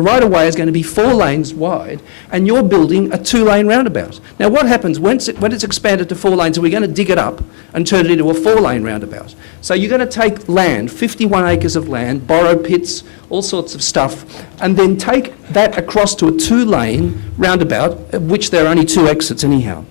right-of-way is going to be 4 lanes wide, and you're building a 2-lane roundabout. Now what happens when it's expanded to 4 lanes? Are we going to dig it up and turn it into a 4-lane roundabout? So you're going to take land, 51 acres of land, borrow pits, all sorts of stuff, and then take that across to a 2-lane roundabout, of which there are only 2 exits anyhow.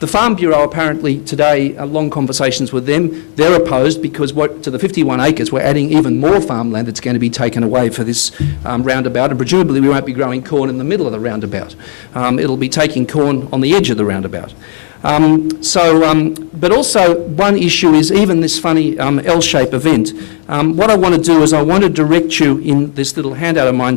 The Farm Bureau apparently today, long conversations with them, they're opposed because to the 51 acres we're adding even more farmland that's going to be taken away for this roundabout, and presumably we won't be growing corn in the middle of the roundabout. It'll be taking corn on the edge of the roundabout. But also one issue is even this funny L-shape event. What I want to do is I want to direct you in this little handout of mine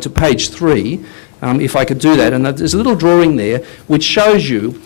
to page 3, if I could do that. And there's a little drawing there which shows you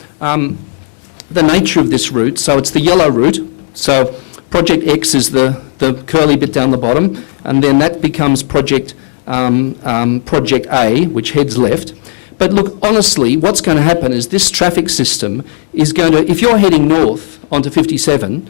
the nature of this route. So it's the yellow route. So Project X is the curly bit down the bottom, and then that becomes Project A, which heads left. But look, honestly, what's going to happen is this traffic system is going to, if you're heading north onto 57,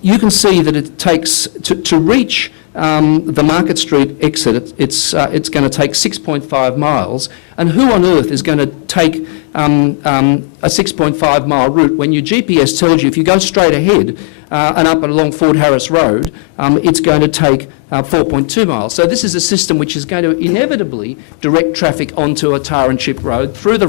you can see that it takes, to reach the Market Street exit, it's going to take 6.5 miles. And who on earth is going to take a 6.5 mile route when your GPS tells you if you go straight ahead and up and along Fort Harris Road, it's going to take 4.2 miles. So this is a system which is going to inevitably direct traffic onto a Tar and Chip Road through the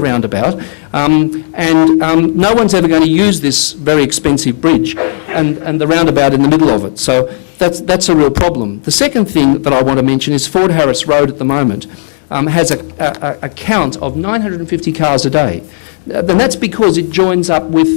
roundabout, and no one's ever going to use this very expensive bridge and the roundabout in the middle of it. So that's a real problem. The second thing that I want to mention is Fort Harris Road at the moment has a count of 950 cars a day. And that's because it joins up with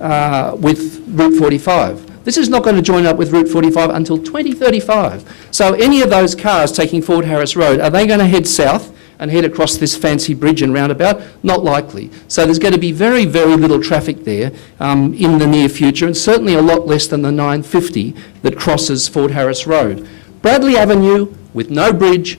Route 45. This is not going to join up with Route 45 until 2035. So any of those cars taking Fort Harris Road, are they going to head south and head across this fancy bridge and roundabout? Not likely. So there's going to be very, very little traffic there in the near future, and certainly a lot less than the 950 that crosses Fort Harris Road. Bradley Avenue, with no bridge,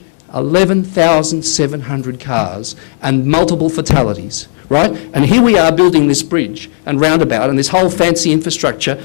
11,700 cars and multiple fatalities, right? And here we are building this bridge and roundabout and this whole fancy infrastructure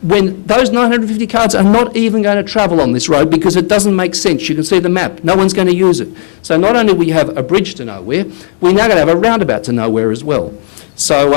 when those 950 cars are not even going to travel on this road because it doesn't make sense. You can see the map. No one's going to use it. So not only we have a bridge to nowhere, we're now going to have a roundabout to nowhere as well. So,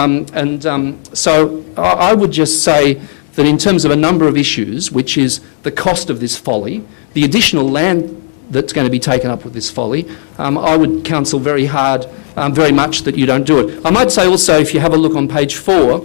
so I would just say that in terms of a number of issues, which is the cost of this folly, the additional land that's going to be taken up with this folly, I would counsel very hard, very much that you don't do it. I might say also, if you have a look on page 4,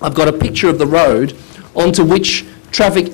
I've got a picture of the road onto which traffic,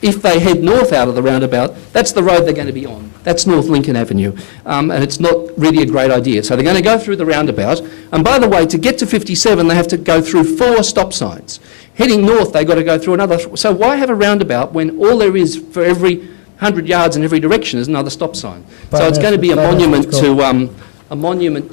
if they head north out of the roundabout, that's the road they're going to be on. That's North Lincoln Avenue, and it's not really a great idea. So they're going to go through the roundabout, and by the way, to get to 57, they have to go through 4 stop signs. Heading north, they've got to go through another. So why have a roundabout when all there is for every 100 yards in every direction is another stop sign? So it's going to be a monument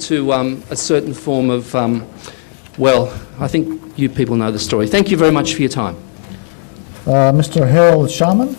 to a certain form of, well, I think you people know the story. Thank you very much for your time. Mr. Harold Shaman?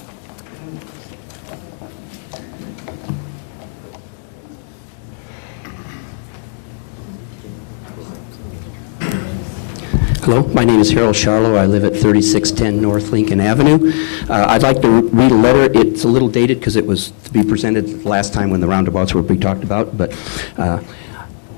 Hello, my name is Harold Charlo. I live at 3610 North Lincoln Avenue. I'd like to read a letter. It's a little dated because it was to be presented last time when the roundabouts were being talked about, but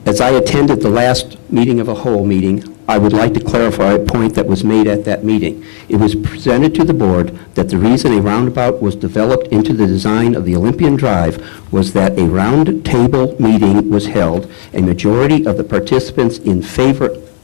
As I attended the last meeting of a whole meeting, I would like to clarify a point that was made at that meeting. It was presented to the board that the reason a roundabout was developed into the design of the Olympian Drive was that a round table meeting was held. A majority of the participants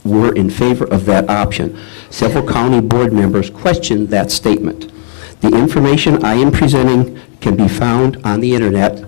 were in favor of that option. Several county board members questioned that statement. The information I am presenting can be found on the internet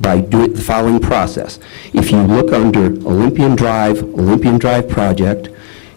by doing the following process. If you look under Olympian Drive project,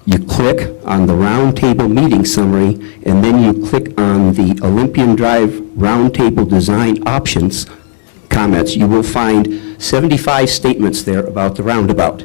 you click on the roundtable meeting summary, and then you click on the Olympian Drive roundtable design options comments. You will find 75 statements there about the roundabout.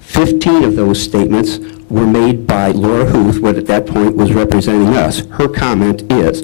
15 of those statements were made by Laura Huth, what at that point was representing us. Her comment is,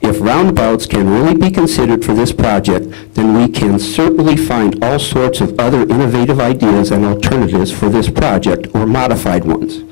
if roundabouts can really be considered for this project, then we can certainly find all sorts of other innovative ideas and alternatives for this project, or modified ones.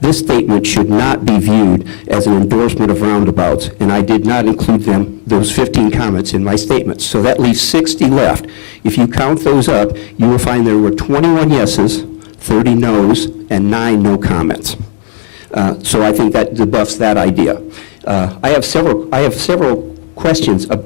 This statement should not be viewed as an endorsement of roundabouts, and I did not include those 15 comments in my statement. So that leaves 60 left. If you count those up, you will find there were 21 yeses, 30 noes, and 9 no comments. So I think that debuffs that idea. I have several questions of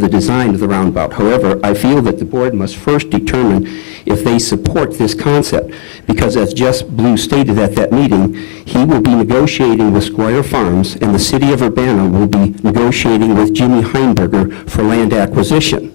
the design of the roundabout. However, I feel that the board must first determine if they support this concept, because as Jess Blue stated at that meeting, he will be negotiating with Squire Farms, and the city of Urbana will be negotiating with Jimmy Heinberger for land acquisition.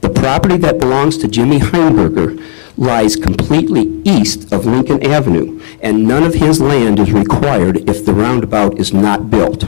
The property that belongs to Jimmy Heinberger lies completely east of Lincoln Avenue, and none of his land is required if the roundabout is not built.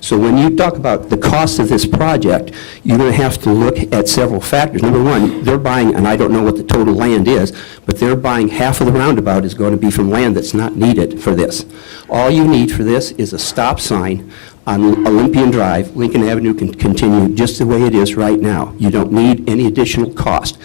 So when you talk about the cost of this project, you're going to have to look at several factors. Number one, they're buying, and I don't know what the total land is, but they're buying half of the roundabout is going to be from land that's not needed for this. All you need for this is a stop sign on Olympian Drive. Lincoln Avenue can continue just the way it is right now. You don't need any additional cost.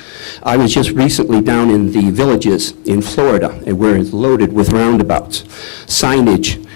I was just recently down in the Villages in Florida, where it's loaded with roundabouts. Signage,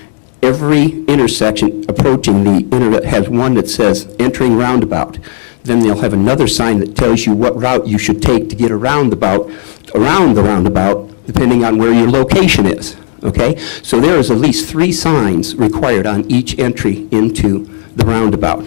every intersection approaching the internet has one that says entering roundabout. Then they'll have another sign that tells you what route you should take to get around the roundabout, depending on where your location is. Okay? So there is at least 3 signs required on each entry into the roundabout.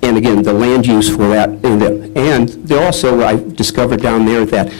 And again, the land use for that. And they also, I discovered down there that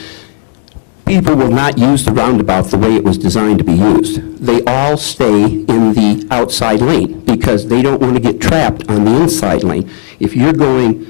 people will not use the roundabout the way it was designed to be used. They all stay in the outside lane because they don't want to get trapped on the inside lane. If you're going,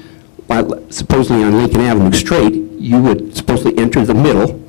supposedly on Lincoln Avenue straight, you would supposedly enter the middle,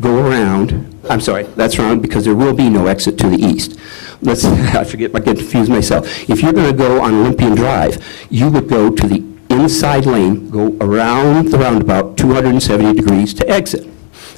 go around. I'm sorry, that's wrong, because there will be no exit to the east. I get confused myself. If you're going to go on Olympian Drive, you would go to the inside lane, go around the roundabout 270 degrees to exit.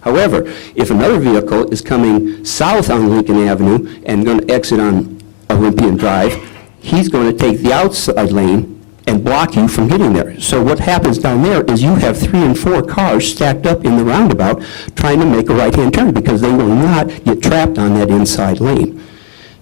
However, if another vehicle is coming south on Lincoln Avenue and going to exit on Olympian Drive, he's going to take the outside lane and block you from getting there. So what happens down there is you have 3 and 4 cars stacked up in the roundabout trying to make a right-hand turn because they will not get trapped on that inside lane.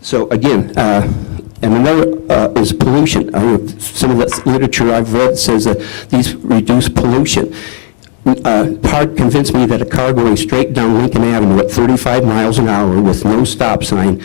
So again, and another is pollution. Some of the literature I've read says that these reduce pollution. Hard convinced me that a car going straight down Lincoln Avenue at 35 miles an hour with no stop sign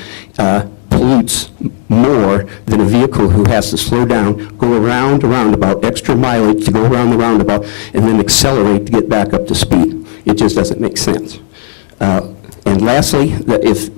pollutes more than a vehicle who has to slow down, go around a roundabout, extra mileage to go around the roundabout, and then accelerate to get back up to speed. It just doesn't make sense. And lastly, that if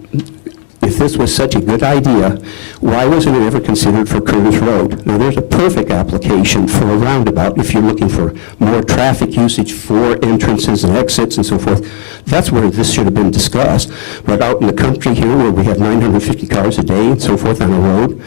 this was such a good idea, why wasn't it ever considered for Curtis Road? Now, there's a perfect application for a roundabout if you're looking for more traffic usage for entrances and exits and so forth. That's where this should have been discussed. But out in the country here where we have 950 cars a day and so forth on a road,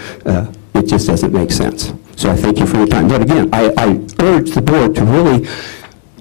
it just doesn't make sense. So I thank you for your time. But again, I urge the board to really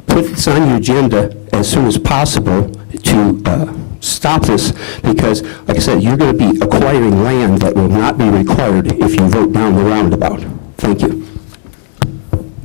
put this on your agenda as soon as possible to stop this, because, like I said, you're going to be acquiring land that will not be required if you vote down the roundabout. Thank you.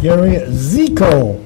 Gary Zico.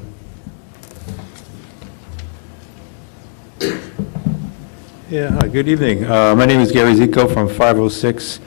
Yeah, hi, good evening. My name is Gary Zico from 506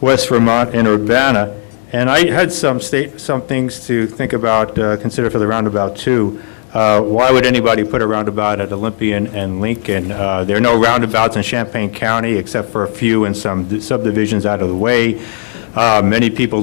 West Vermont in Urbana, and I had some things to think about, consider for the roundabout too. Why would anybody put a roundabout at Olympian and Lincoln? There are no roundabouts in Champaign County except for a few in some subdivisions out of the way. Many people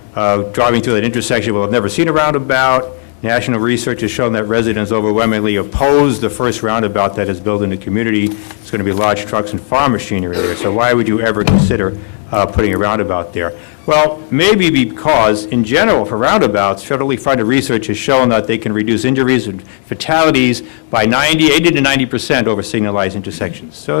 driving through that intersection will have never seen a roundabout. National research has shown that residents overwhelmingly oppose the first roundabout that is built in the community. It's going to be large trucks and farm machinery there. So why would you ever consider putting a roundabout there? Well, maybe because, in general, for roundabouts, federally funded research has shown that they can reduce injuries and fatalities by 80 to 90% over signalized intersections. So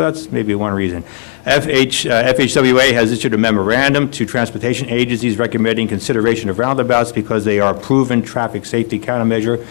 that's maybe one reason. FHWA has issued a memorandum to transportation agencies recommending consideration of roundabouts because they are a proven traffic safety countermeasure.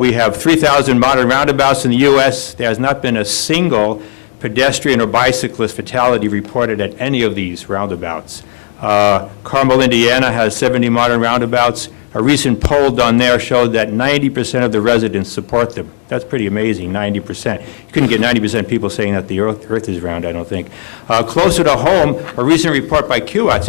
We have 3,000 modern roundabouts in the U.S. There has not been a single pedestrian or bicyclist fatality reported at any of these roundabouts. Carmel, Indiana has 70 modern roundabouts. A recent poll done there showed that 90% of the residents support them. That's pretty amazing, 90%. You couldn't get 90% people saying that the earth is round, I don't think. Closer to home, a recent report by QATS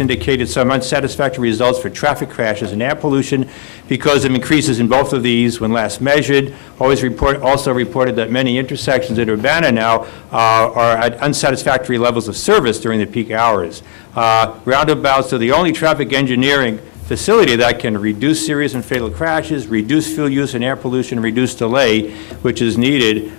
indicated some unsatisfactory results for traffic crashes and air pollution because of increases in both of these when last measured. Also reported that many intersections in Urbana now are at unsatisfactory levels of service during the peak hours. Roundabouts are the only traffic engineering facility that can reduce serious and fatal crashes, reduce fuel use and air pollution, reduce delay, which is needed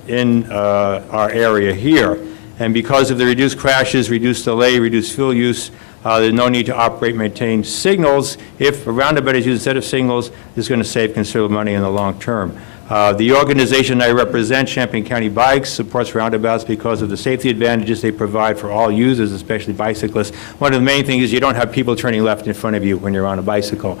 in our area here. And because of the reduced crashes, reduced delay, reduced fuel use, there's no need to operate and maintain signals. If a roundabout is used instead of signals, it's going to save considerable money in the long term. The organization I represent, Champaign County Bikes, supports roundabouts because of the safety advantages they provide for all users, especially bicyclists. One of the main things is you don't have people turning left in front of you when you're on a bicycle.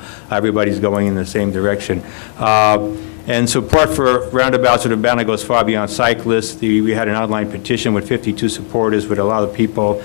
Everybody's going in the same direction. And support for roundabouts in Urbana goes far beyond cyclists. We had an online petition with 52 supporters with a lot of people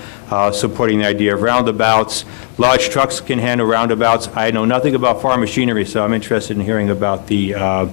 supporting the idea of roundabouts. Large trucks can handle roundabouts. I know nothing about farm machinery, so I'm interested in hearing about the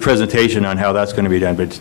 presentation on how that's going to be done, but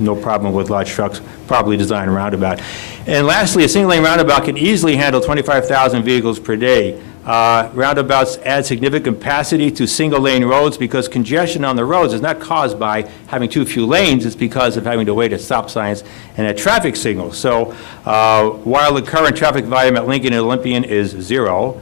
no problem with large trucks, properly designed roundabout. And lastly, a single-lane roundabout can easily handle 25,000 vehicles per day. Roundabouts add significant capacity to single-lane roads because congestion on the roads is not caused by having too few lanes, it's because of having to wait at stop signs and at traffic signals. So while the current traffic volume at Lincoln and Olympian is 0,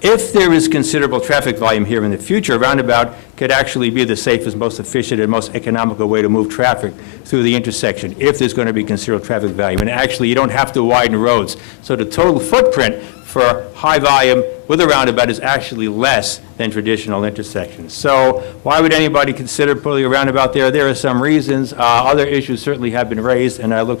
if there is considerable traffic volume here in the future, a roundabout could actually be the safest, most efficient, and most economical way to move traffic through the intersection if there's going to be considerable traffic volume. And actually, you don't have to widen roads. So the total footprint for high volume with a roundabout is actually less than traditional intersections. So why would anybody consider putting a roundabout there? There are some reasons. Other issues certainly have been raised, and I look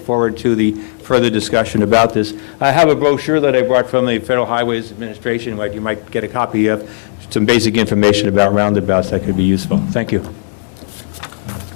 forward to the further discussion about this. I have a brochure that I brought from the Federal Highways Administration, where you might get a copy of some basic information about roundabouts that could be useful. Thank you.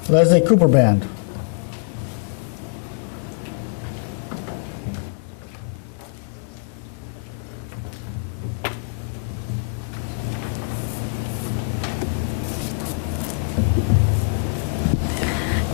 Leslie Cooper Band.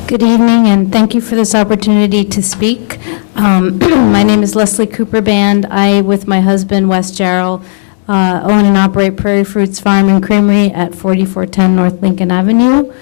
Good evening, and thank you for this opportunity to speak. My name is Leslie Cooper Band. I, with my husband, Wes Jarrell, own and operate Prairie Fruits Farm and Creamery at 4410 North Lincoln Avenue.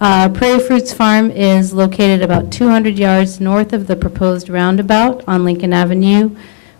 Prairie Fruits Farm is located about 200 yards north of the proposed roundabout on Lincoln Avenue.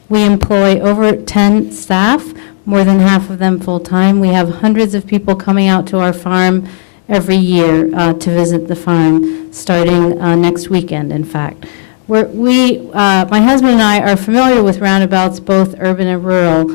We employ over 10 staff, more than half of them full-time. We have hundreds of people coming out to our farm every year to visit the farm, starting next weekend, in fact. My husband and I are familiar with roundabouts, both urban and rural.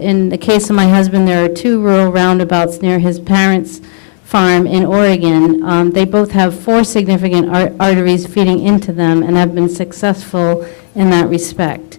In the case of my husband, there are 2 rural roundabouts near his parents' farm in Oregon. They both have 4 significant arteries feeding into them and have been successful in that respect.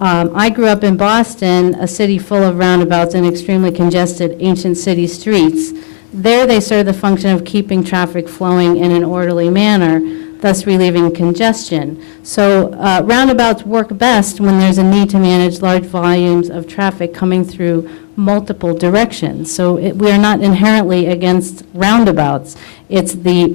I grew up in Boston, a city full of roundabouts and extremely congested ancient city streets. There they serve the function of keeping traffic flowing in an orderly manner, thus relieving congestion. So roundabouts work best when there's a need to manage large volumes of traffic coming through multiple directions. So we are not inherently against roundabouts. It's the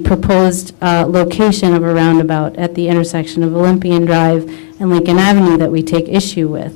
proposed location of a roundabout at the intersection of Olympian Drive and Lincoln Avenue that we take issue with.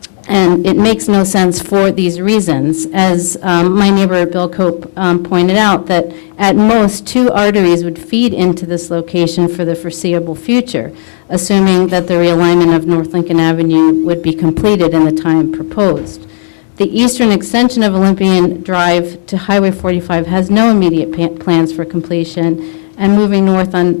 And it makes no sense for these reasons. As my neighbor Bill Cope pointed out, that at most 2 arteries would feed into this location for the foreseeable future, assuming that the realignment of North Lincoln Avenue would be completed in the time proposed. The eastern extension of Olympian Drive to Highway 45 has no immediate plans for completion, and moving north on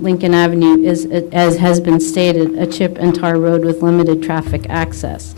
Lincoln Avenue is, as has been stated, a chip and tar road with limited traffic access.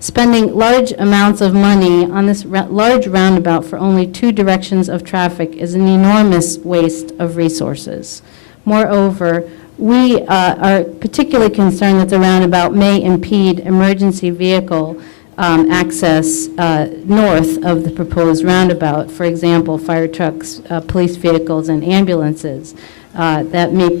Spending large amounts of money on this large roundabout for only 2 directions of traffic is an enormous waste of resources. Moreover, we are particularly concerned that the roundabout may impede emergency vehicle access north of the proposed roundabout. For example, fire trucks, police vehicles, and ambulances that may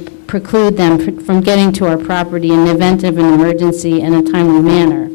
preclude them from getting to our property in the event of an emergency in a timely manner.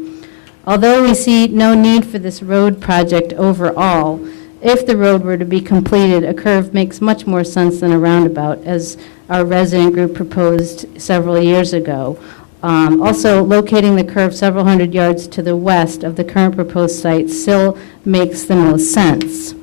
Although we see no need for this road project overall, if the road were to be completed, a curve makes much more sense than a roundabout, as our resident group proposed several years ago. Also, locating the curve several hundred yards to the west of the current proposed site still makes the most sense.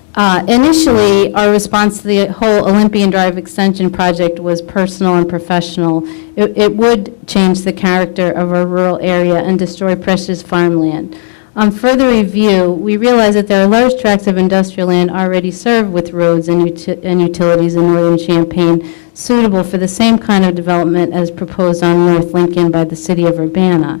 Initially, our response to the whole Olympian Drive extension project was personal and professional. It would change the character of our rural area and destroy precious farmland. On further review, we realize that there are large tracts of industrial land already served with roads and utilities in northern Champaign, suitable for the same kind of development as proposed on North Lincoln by the city of Urbana.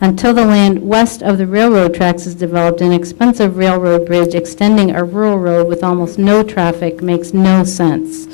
Until the land west of the railroad tracks is developed, an expensive railroad bridge extending a rural road with almost no traffic makes no sense.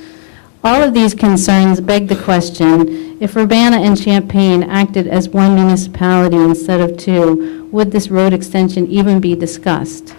All of these concerns beg the question, if Urbana and Champaign acted as one municipality instead of 2, would this road extension even be discussed?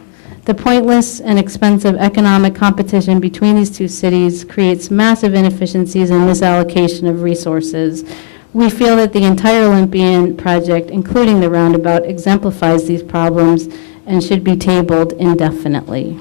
The pointless and expensive economic competition between these 2 cities creates massive inefficiencies and misallocation of resources. We feel that the entire Olympian project, including the roundabout, exemplifies these problems and should be tabled indefinitely.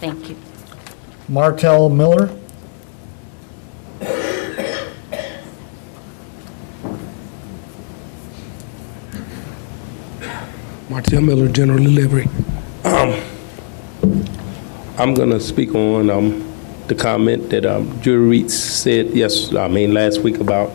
Thank you. Martell Miller. Martell Miller, General Delivery. I'm going to speak on the comment that Jury Reitz said last week about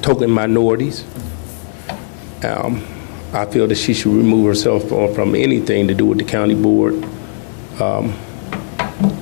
token minorities. I feel that she should remove herself from anything to do with the county board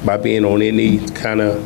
by being on any kind of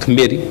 committee,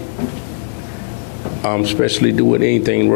especially doing anything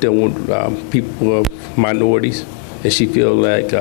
dealing with people of minorities. And she feel like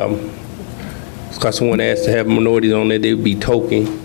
because someone asked to have minorities on there, they would be token.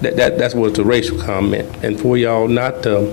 That was a racial comment. And for y'all not to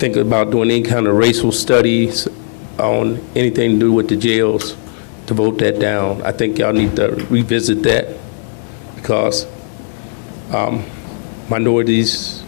think about doing any kind of racial studies on anything to do with the jails, to vote that down. I think y'all need to revisit that, because minorities,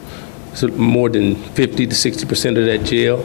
more than 50 to 60% of that jail,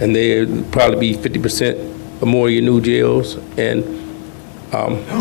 and they'll probably be 50% or more of your new jails, and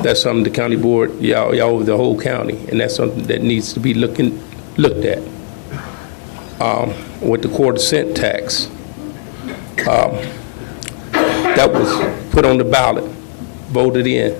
that's something the county board, y'all over the whole county, and that's something that needs to be looked at. With the quarter-cent tax, that was put on the ballot, voted in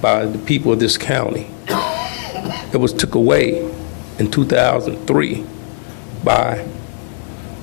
by the people of this county. It was took away in 2003 by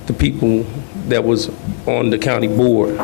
the people that was on the county board.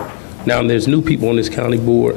Now there's new people on this county board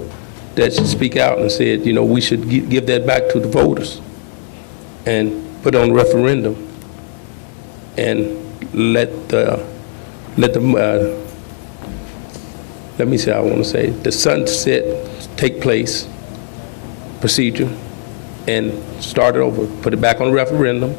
that should speak out and said, you know, we should give that back to the voters and put on a referendum and let the sunset take place procedure and start it over, put it back on a referendum,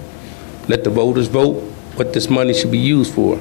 let the voters vote what this money should be used for.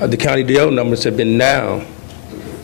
The county jail numbers have been down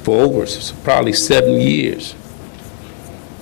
for over probably 7 years.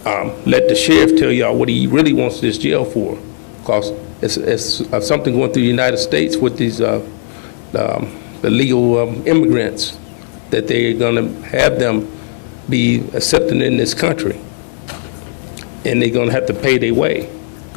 Let the sheriff tell y'all what he really wants this jail for, because it's something going through the United States with these illegal immigrants, that they're going to have them be accepted in this country, and they're going to have to pay their way,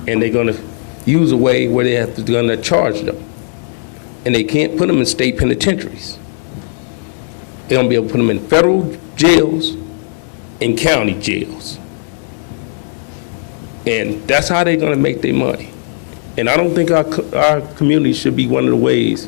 and they're going to use a way where they're going to charge them. and they can't put them in state penitentiaries. They're gonna be able to put them in federal jails and county jails. And that's how they're gonna make their money. And I don't think our community should be one of the ways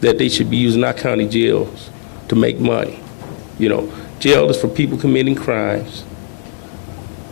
that they should be using our county jails to make money. You know, jail is for people committing crimes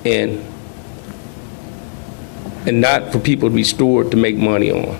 and not for people to be stored to make money on.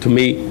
To me,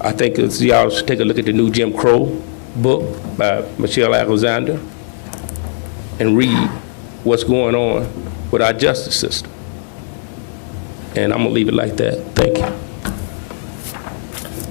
I think y'all should take a look at the new Jim Crow book by Michelle Alexander and read what's going on with our justice system. And I'm gonna leave it like that. Thank you.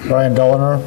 Brian Dulliner.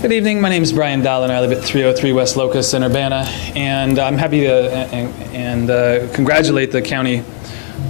Good evening. My name is Brian Dolan. I live at 303 West Locust in Urbana, and I'm happy to congratulate the county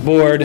board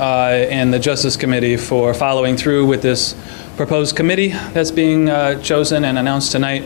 and the Justice Committee for following through with this proposed committee that's being chosen and announced tonight.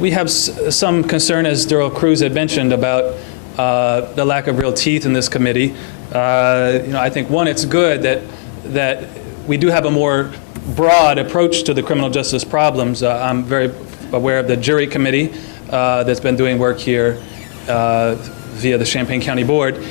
We have some concern, as Darrell Cruz had mentioned, about the lack of real teeth in this committee. I think, one, it's good that we do have a more broad approach to the criminal justice problems. I'm very aware of the jury committee that's been doing work here via the Champaign County Board.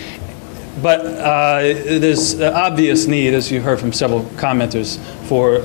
But there's an obvious need, as you heard from several commenters, for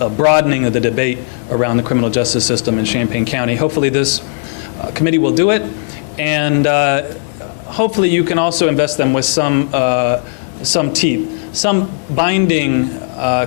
a broadening of the debate around the criminal justice system in Champaign County. Hopefully this committee will do it, and hopefully you can also invest them with some teeth, some binding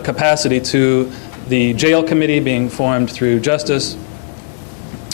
capacity to the jail committee being formed through justice,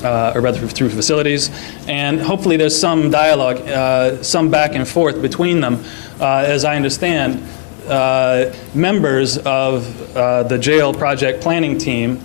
or rather through facilities, and hopefully there's some dialogue, some back and forth between them. As I understand, members of the jail project planning team,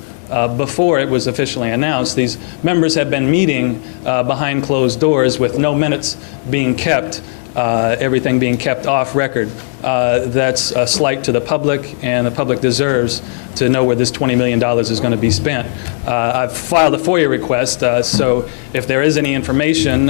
before it was officially announced, these members have been meeting behind closed doors with no minutes being kept, everything being kept off record. That's a slight to the public, and the public deserves to know where this $20 million is going to be spent. I've filed a FOIA request, so if there is any information,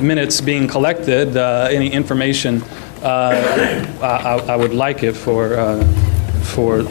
minutes being collected, any information, I would like it for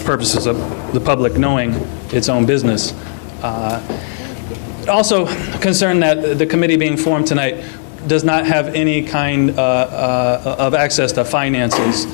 purposes of the public knowing its own business. Also concerned that the committee being formed tonight does not have any kind of access to finances.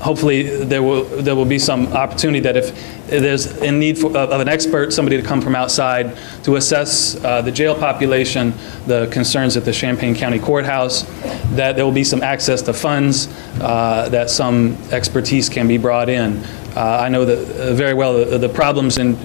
Hopefully there will be some opportunity that if there's a need of an expert, somebody to come from outside to assess the jail population, the concerns at the Champaign County Courthouse, that there will be some access to funds, that some expertise can be brought in. I know that very well the problems in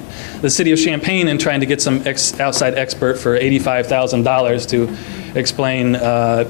the city of Champaign in trying to get some outside expert for $85,000 to explain a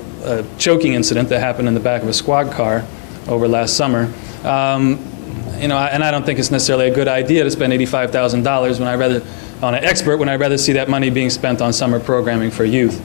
choking incident that happened in the back of a squad car over last summer. And I don't think it's necessarily a good idea to spend $85,000 on an expert when I'd rather see that money being spent on summer programming for youth.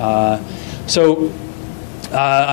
I'm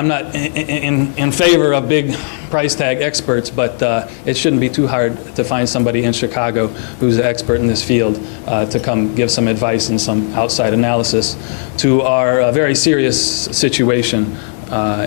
not in favor of big price tag experts, but it shouldn't be too hard to find somebody in Chicago who's an expert in this field to come give some advice and some outside analysis to our very serious situation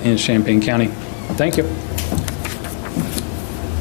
in Champaign County. Thank you.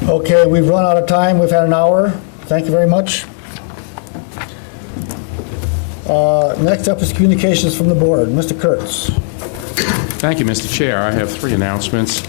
Okay, we've run out of time. We've had an hour. Thank you very much. Next up is communications from the board. Mr. Kurtz. Thank you, Mr. Chair. I have three announcements.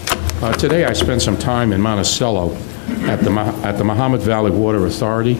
Today I spent some time in Monticello at the Mahomet Valley Water Authority.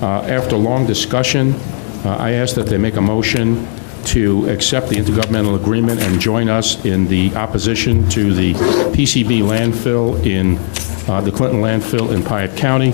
After long discussion, I asked that they make a motion to accept the intergovernmental agreement and join us in the opposition to the PCB landfill in the Clinton landfill in Piatt County.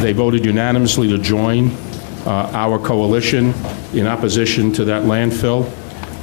They voted unanimously to join our coalition in opposition to that landfill.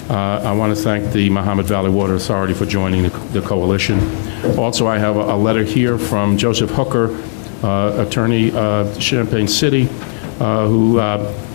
I want to thank the Mahomet Valley Water Authority for joining the coalition. Also, I have a letter here from Joseph Hooker, attorney Champaign City, who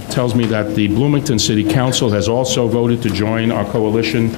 tells me that the Bloomington City Council has also voted to join our coalition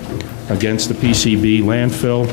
against the PCB landfill.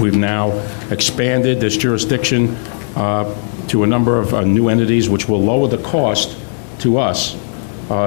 We've now expanded this jurisdiction to a number of new entities, which will lower the cost to us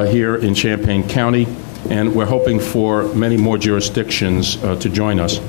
here in Champaign County. and we're hoping for many more jurisdictions to join us.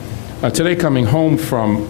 Today, coming home from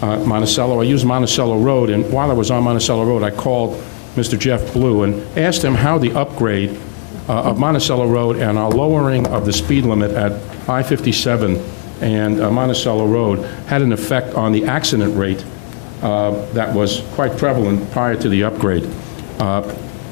Monticello, I used Monticello Road, and while I was on Monticello Road, I called Mr. Jeff Blue and asked him how the upgrade of Monticello Road and our lowering of the speed limit at I-57 and Monticello Road had an effect on the accident rate that was quite prevalent prior to the upgrade.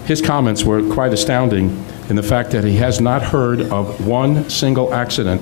His comments were quite astounding in the fact that he has not heard of one single accident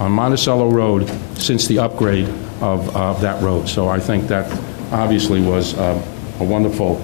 on Monticello Road since the upgrade of that road. So I think that obviously was a wonderful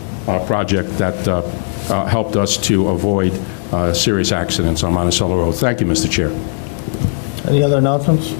project that helped us to avoid serious accidents on Monticello Road. Thank you, Mr. Chair. Any other announcements?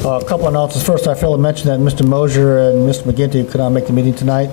A couple announcements. First, I failed to mention that Mr. Mosier and Mr. McGinty could not make the meeting tonight.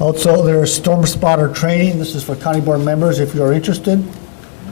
Also, there's storm spotter training. This is for county board members if you are interested.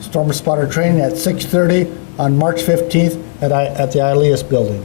Storm spotter training at 6:30 on March 15th at the ILEAS building.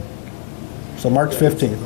So March 15th.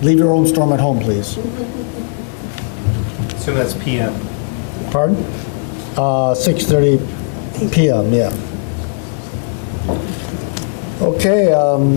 Leave your own storm at home, please. So that's PM. Pardon? 6:30 p.m., yeah. Okay,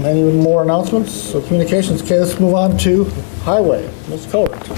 any more announcements or communications? Okay, let's move on to highway. Ms. Coates.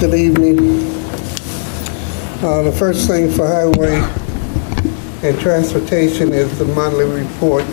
Good evening. The first thing for Highway and Transportation is the monthly report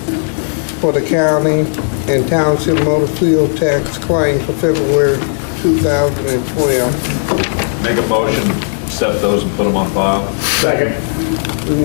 for the county and township motor fuel tax claim for February 2012. Make a motion, accept those and put them on file. Second.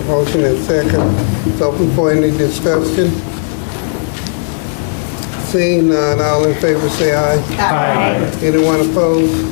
Motion and second. It's open for any discussion. Seeing none, all in favor say aye. Aye. Anyone opposed?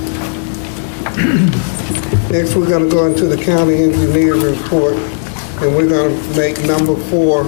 Next, we're going to go into the county engineer report, and we're going to make number 4,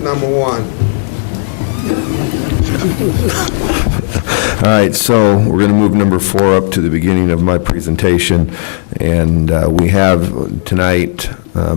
number 1. All right, so we're going to move number 4 up to the beginning of my presentation, and we have tonight,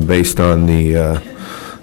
based on the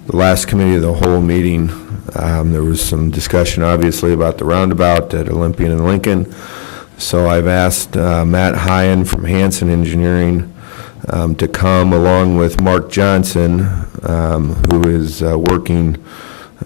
last committee of the whole meeting, there was some discussion, obviously, about the roundabout at Olympian and Lincoln. So I've asked Matt Hyen from Hanson Engineering to come along with Mark Johnson, who is working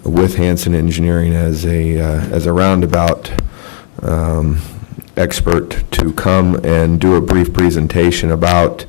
with Hanson Engineering as a roundabout expert, to come and do a brief presentation about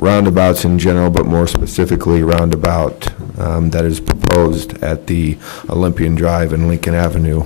roundabouts in general, but more specifically roundabout that is proposed at the Olympian Drive and Lincoln Avenue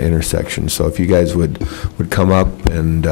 intersection. So if you guys would come up and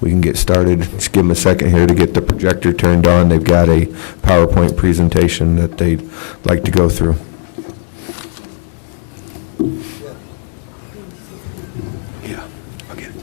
we can get started. Just give them a second here to get the projector turned on. They've got a PowerPoint presentation that they'd like to go through. Yeah, I'll get it.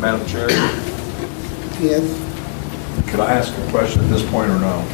Madam Chair, Yes? could I ask a question at this point or no?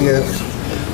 Yes.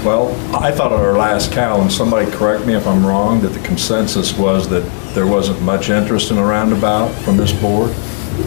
Well, I thought at our last count, and somebody correct me if I'm wrong, that the consensus was that there wasn't much interest in a roundabout from this board.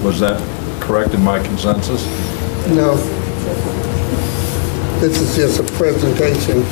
Was that correct in my consensus? No. This is just a presentation.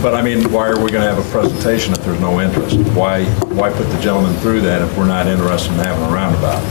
But I mean, why are we going to have a presentation if there's no interest? Why put the gentleman through that if we're not interested in having a roundabout?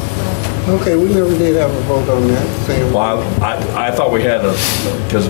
Okay, we never did have a vote on that. Same. Well, I thought we had because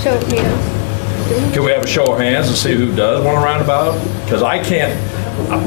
Show of hands. can we have a show of hands and see who does want a roundabout? Because I can't,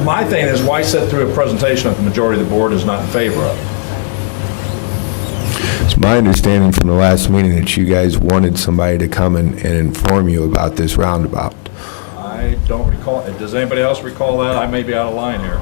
my thing is, why sit through a presentation if the majority of the board is not in favor of it? It's my understanding from the last meeting that you guys wanted somebody to come and inform you about this roundabout. I don't recall. Does anybody else recall that? I may be out of line here.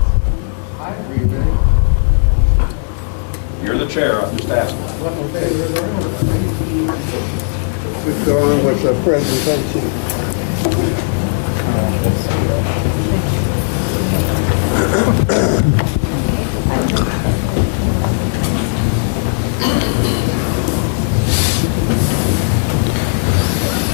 I agree with it. You're the chair. I'm just asking. We're going with the presentation.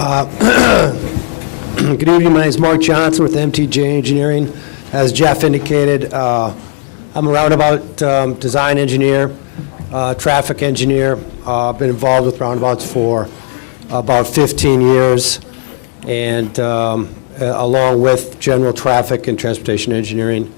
Good evening, my name is Mark Johnson with MTJ Engineering. As Jeff indicated, I'm a roundabout design engineer, traffic engineer. I've been involved with roundabouts for about 15 years, and along with general traffic and transportation engineering.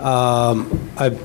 I've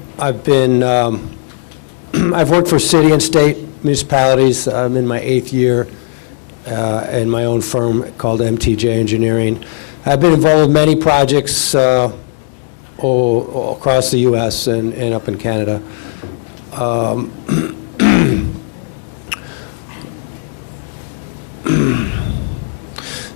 worked for city and state municipalities. I'm in my 8th year in my own firm called MTJ Engineering. I've been involved with many projects all across the U.S. and up in Canada.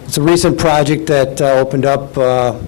It's a recent project that opened up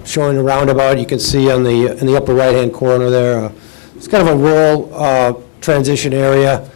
showing a roundabout. You can see in the upper right-hand corner there. It's kind of a rural transition area,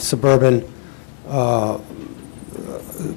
suburban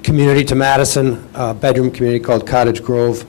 community to Madison, bedroom community called Cottage Grove.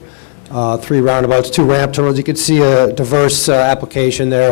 3 roundabouts, 2 ramp terminals. You can see a diverse application there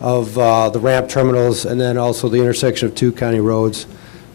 of the ramp terminals, and then also the intersection of 2 county roads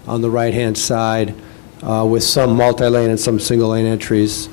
on the right-hand side with some multi-lane and some single-lane entries.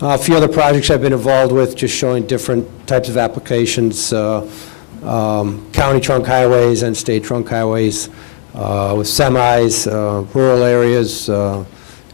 A few other projects I've been involved with, just showing different types of applications, county trunk highways and state trunk highways with semis, rural areas,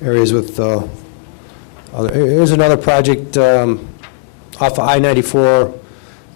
areas with here's another project off of I-94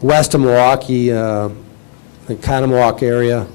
west of Milwaukee, the Conomowoc area.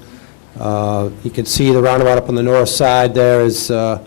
You can see the roundabout up on the north side there is part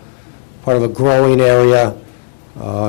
of a growing area,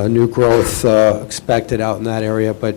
new growth expected out in that area. But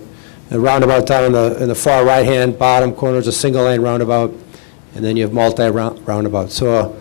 the roundabout down in the far right-hand bottom corner is a single-lane roundabout, and then you have multi-roundabouts. So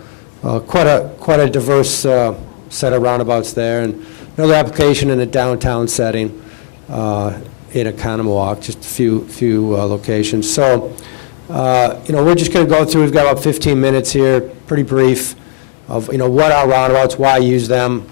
quite a diverse set of roundabouts there. And another application in a downtown setting in a Conomowoc, just a few locations. So, we're just going to go through, we've got about 15 minutes here, pretty brief, of, what are roundabouts, why use them.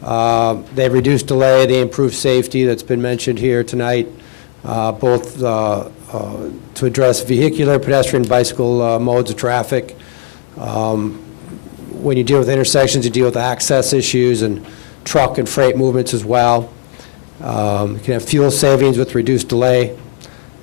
They reduce delay, they improve safety, that's been mentioned here tonight, both to address vehicular, pedestrian, bicycle modes of traffic. When you deal with intersections, you deal with access issues and truck and freight movements as well. You can have fuel savings with reduced delay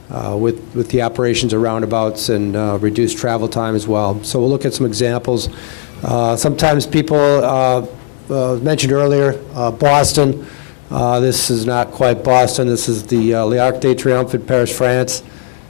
with the operations of roundabouts and reduced travel time as well. So we'll look at some examples. Sometimes people mentioned earlier, Boston. This is not quite Boston. This is the l'Arc de Triomphe in Paris, France.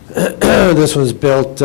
This was built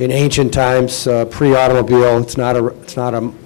in ancient times, pre-automobile. It's not a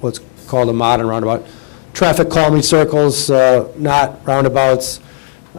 what's called a modern roundabout. Traffic calming circles, not roundabouts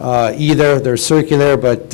either. They're circular, but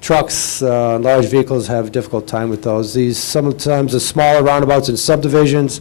trucks, large vehicles have a difficult time with those. These sometimes the smaller roundabouts in subdivisions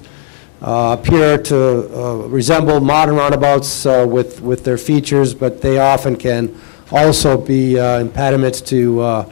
appear to resemble modern roundabouts with their features, but they often can also be impediments to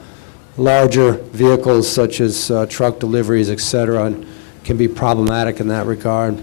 larger vehicles such as truck deliveries, et cetera, and can be problematic in that regard.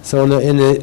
So in the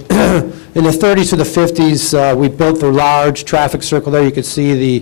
30s to the 50s, we built the large traffic circle there. You can see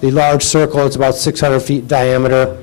the large circle. It's about 600 feet diameter,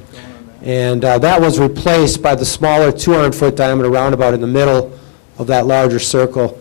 and that was replaced by the smaller 200-foot diameter roundabout in the middle of that larger circle.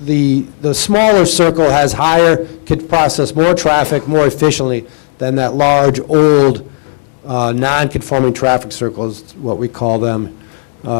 The smaller circle has can process more traffic more efficiently than that large, old, non-conforming traffic circle is what we call them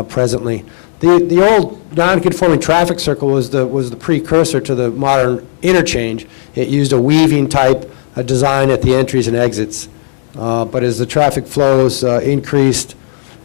presently. The old non-conforming traffic circle was the precursor to the modern interchange. It used a weaving type design at the entries and exits. But as the traffic flows increased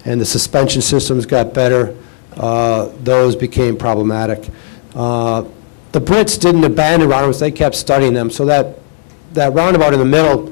and the suspension systems got better, those became problematic. The Brits didn't abandon roundabouts, they kept studying them. So that roundabout in the middle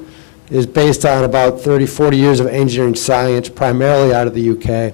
is based on about 30, 40 years of engineering science, primarily out of the UK.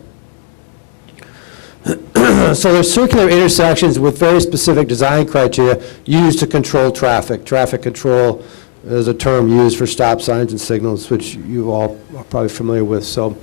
So there's circular intersections with very specific design criteria used to control traffic. Traffic control is a term used for stop signs and signals, which you all are probably familiar with. So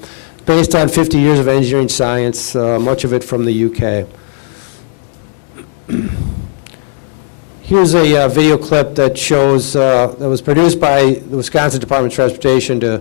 based on 50 years of engineering science, much of it from the UK. Here's a video clip that shows, that was produced by the Wisconsin Department of Transportation to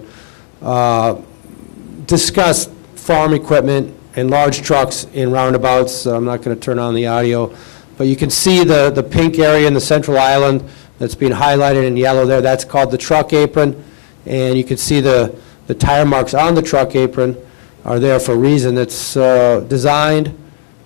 discuss farm equipment and large trucks in roundabouts. I'm not going to turn on the audio, but you can see the pink area in the central island that's being highlighted in yellow there. That's called the truck apron, and you can see the tire marks on the truck apron are there for a reason. It's designed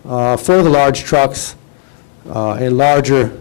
for the large trucks and larger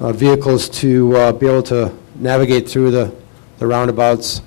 vehicles to be able to navigate through the roundabouts.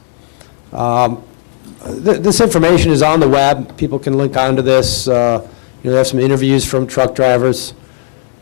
This information is on the web. People can link onto this. They have some interviews from truck drivers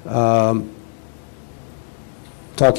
talking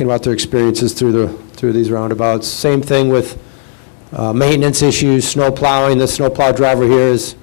about their experiences through these roundabouts. Same thing with maintenance issues, snow plowing. The snowplow driver here is,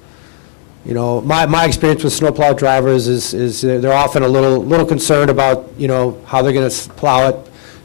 my experience with snowplow drivers is they're often a little concerned about, how they're going to plow it.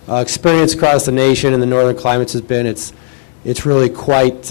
Experience across the nation in the northern climates has been it's really quite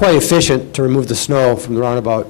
efficient to remove the snow from the roundabout.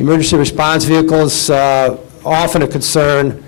Emergency response vehicles, often a concern,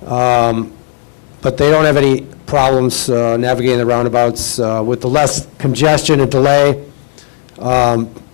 but they don't have any problems navigating the roundabouts. With the less congestion and delay,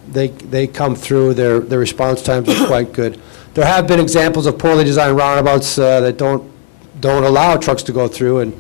they come through. Their response times are quite good. There have been examples of poorly designed roundabouts that don't allow trucks to go through, and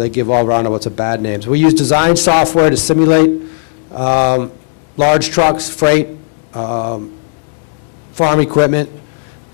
they give all roundabouts a bad name. So we use design software to simulate large trucks, freight, farm equipment,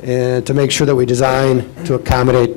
and to make sure that we design to accommodate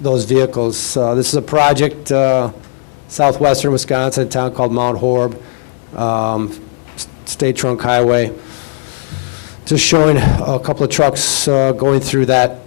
those vehicles. This is a project southwestern Wisconsin, a town called Mount Horeb, State Trunk Highway. Just showing a couple of trucks going through that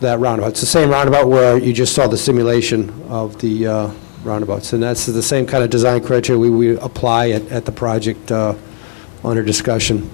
roundabout. It's the same roundabout where you just saw the simulation of the roundabouts, and that's the same kind of design criteria we apply at the project under discussion.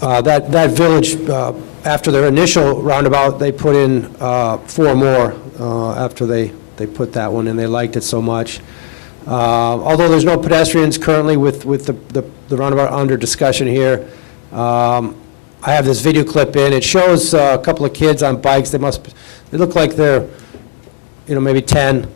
That village, after their initial roundabout, they put in 4 more after they put that one in. They liked it so much. Although there's no pedestrians currently with the roundabout under discussion here, I have this video clip in. It shows a couple of kids on bikes. They look like they're, maybe 10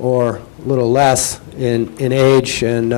or a little less in age, and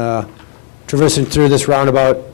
traversing through this roundabout.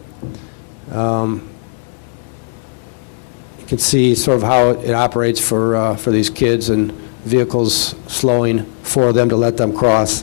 You can see sort of how it operates for these kids, and vehicles slowing for them to let them cross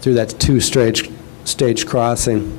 through that 2-stage crossing.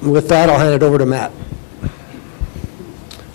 With that, I'll hand it over to Matt.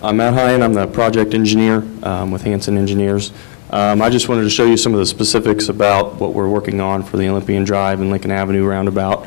I'm Matt Hine. I'm the project engineer with Hanson Engineers. I just wanted to show you some of the specifics about what we're working on for the Olympian Drive and Lincoln Avenue roundabout.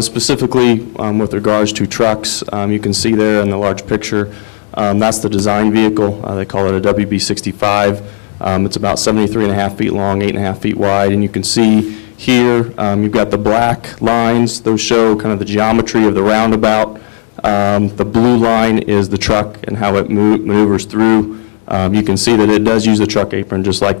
Specifically with regards to trucks, you can see there in the large picture, that's the design vehicle. They call it a WB65. It's about 73.5 feet long, 8.5 feet wide, and you can see here you've got the black lines. Those show kind of the geometry of the roundabout. The blue line is the truck and how it maneuvers through. You can see that it does use the truck apron just like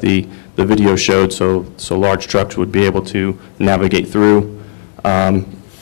the video showed, so large trucks would be able to navigate through.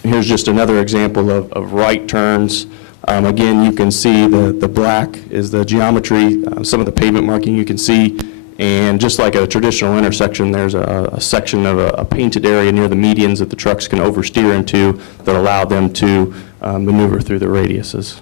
Here's just another example of right turns. Again, you can see the black is the geometry, some of the pavement marking you can see, and just like a traditional intersection, there's a section of a painted area near the medians that the trucks can oversteer into that allow them to maneuver through the radiuses.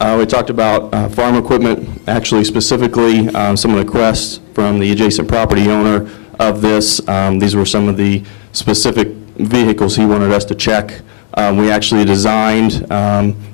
We talked about farm equipment, actually specifically some of the requests from the adjacent property owner of this. These were some of the specific vehicles he wanted us to check. We actually designed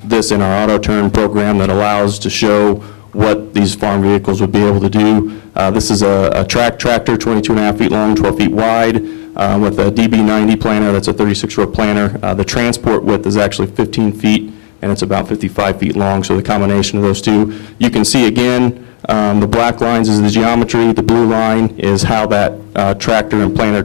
this in our auto turn program that allows to show what these farm vehicles would be able to do. This is a tractor, 22.5 feet long, 12 feet wide, with a DB90 planter. That's a 36-row planter. The transport width is actually 15 feet, and it's about 55 feet long, so the combination of those two. You can see again, the black lines is the geometry, the blue line is how that tractor and planter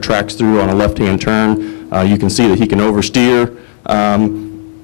tracks through on a left-hand turn. You can see that he can oversteer.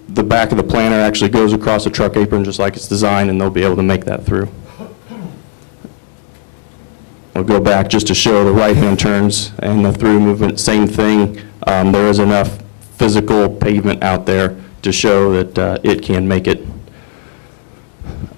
The back of the planter actually goes across the truck apron just like it's designed, and they'll be able to make that through. We'll go back just to show the right-hand turns and the through movement, same thing. There is enough physical pavement out there to show that it can make it.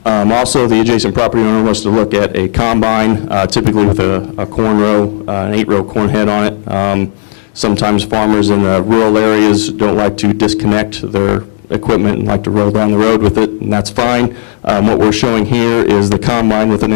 Also, the adjacent property owner wants to look at a combine, typically with a corn row, an 8-row corn head on it. Sometimes farmers in rural areas don't like to disconnect their equipment and like to roll down the road with it, and that's fine. What we're showing here is the combine with an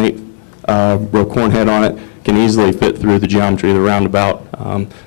8-row corn head on it can easily fit through the geometry of the roundabout.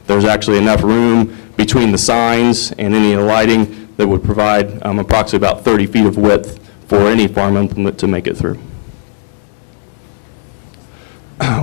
There's actually enough room between the signs and any of the lighting that would provide approximately about 30 feet of width for any farm implement to make it through.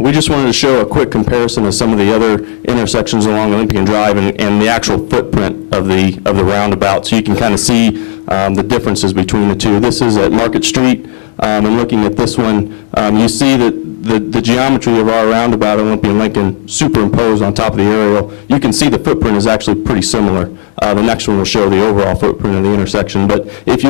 We just wanted to show a quick comparison of some of the other intersections along Olympian Drive and the actual footprint of the roundabout, so you can kind of see the differences between the two. This is at Market Street, and looking at this one, you see that the geometry of our roundabout at Olympian Lincoln superimposed on top of the aerial. You can see the footprint is actually pretty similar. The next one will show the overall footprint of the intersection, but if you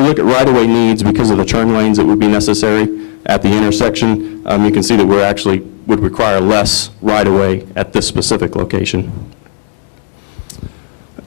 look at right-of-way needs because of the turn lanes that would be necessary at the intersection, you can see that we're actually would require less right-of-way at this specific location.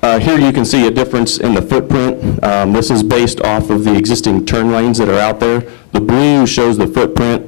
Here you can see a difference in the footprint. This is based off of the existing turn lanes that are out there. The blue shows the footprint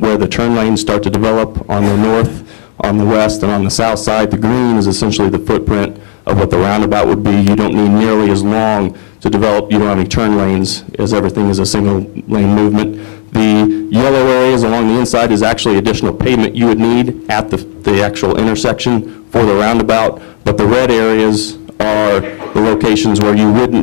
where the turn lanes start to develop on the north, on the west, and on the south side. The green is essentially the footprint of what the roundabout would be. You don't need nearly as long to develop. You don't have any turn lanes as everything is a single lane movement. The yellow areas along the inside is actually additional pavement you would need at the actual intersection for the roundabout, but the red areas are the locations where you wouldn't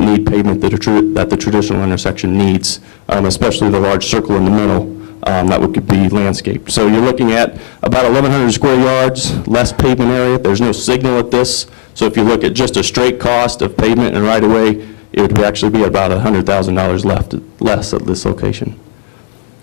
need pavement that the traditional intersection needs, especially the large circle in the middle that could be landscaped. So you're looking at about 1,100 square yards, less pavement area. There's no signal at this, so if you look at just a straight cost of pavement and right-of-way, it would actually be about $100,000 less at this location.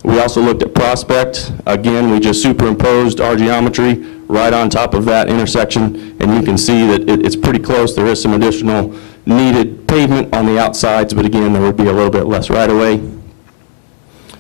We also looked at Prospect. Again, we just superimposed our geometry right on top of that intersection, and you can see that it's pretty close. There is some additional needed pavement on the outsides, but again, there would be a little bit less right-of-way.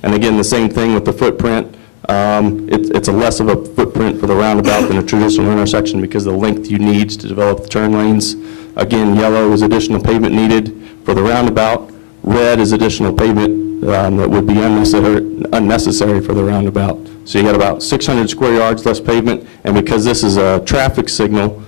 And again, the same thing with the footprint. It's a less of a footprint for the roundabout than a traditional intersection because of the length you need to develop the turn lanes. Again, yellow is additional pavement needed for the roundabout. Red is additional pavement that would be unnecessary for the roundabout. So you got about 600 square yards less pavement, and because this is a traffic signal,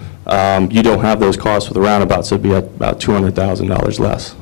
you don't have those costs for the roundabout, so it'd be about $200,000 less.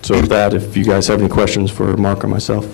So with that, if you guys have any questions for Mark or myself.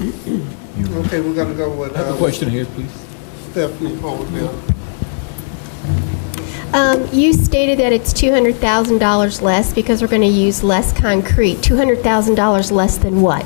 Okay, we're gonna go with. I have a question here, please. Stephanie Holdfield. You stated that it's $200,000 less because we're going to use less concrete. $200,000 less than what?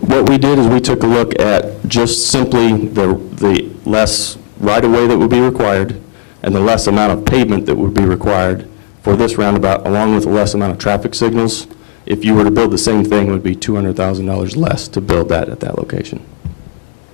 What we did is we took a look at just simply the less right-of-way that would be required and the less amount of pavement that would be required for this roundabout, along with the less amount of traffic signals. If you were to build the same thing, it would be $200,000 less to build that at that location.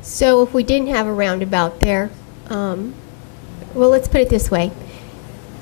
So if we didn't have a roundabout there, well, let's put it this way.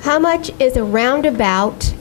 How much is a roundabout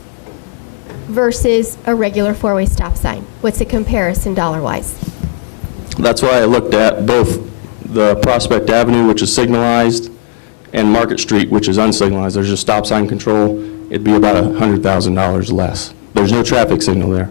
versus a regular four-way stop sign? What's the comparison dollar-wise? That's why I looked at both the Prospect Avenue, which is signalized, and Market Street, which is unsignalized. There's just stop sign control. It'd be about $100,000 less. There's no traffic signal there.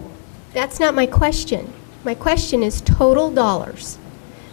That's not my question. My question is total dollars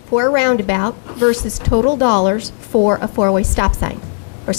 for a roundabout versus total dollars for a four-way stop sign or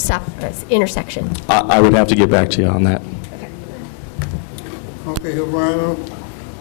intersection. I would have to get back to you on that. Okay, Ryan.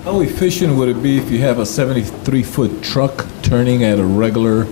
How efficient would it be if you have a 73-foot truck turning at a regular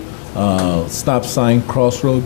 stop sign crossroad?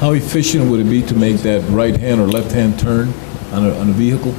How efficient would it be to make that right-hand or left-hand turn on a vehicle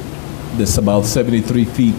that's about 73 feet,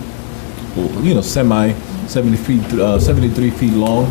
you know, 73 feet long?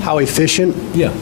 How efficient? Yeah.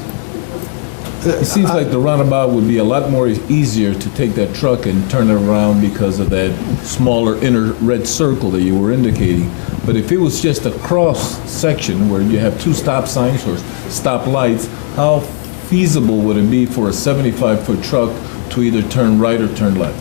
It seems like the roundabout would be a lot more easier to take that truck and turn it around because of that smaller inner red circle that you were indicating. But if it was just a cross section where you have two stop signs or stop lights, how feasible would it be for a 75-foot truck to either turn right or turn left?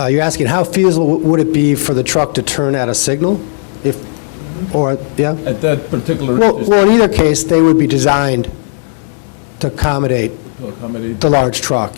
You're asking how feasible would it be for the truck to turn at a signal? Or, yeah? At that particular... Well, in either case, they would be designed to accommodate the large truck.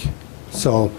So,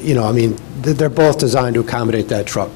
you know, I mean, they're both designed to accommodate that truck.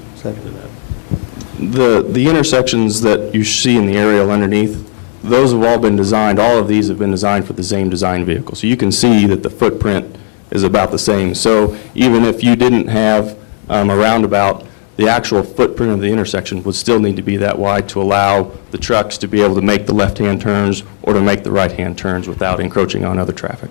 The intersections that you see in the aerial underneath, those have all been designed, all of these have been designed for the same design vehicle. So you can see that the footprint is about the same. So even if you didn't have a roundabout, the actual footprint of the intersection would still need to be that wide to allow the trucks to be able to make the left-hand turns or to make the right-hand turns without encroaching on other traffic.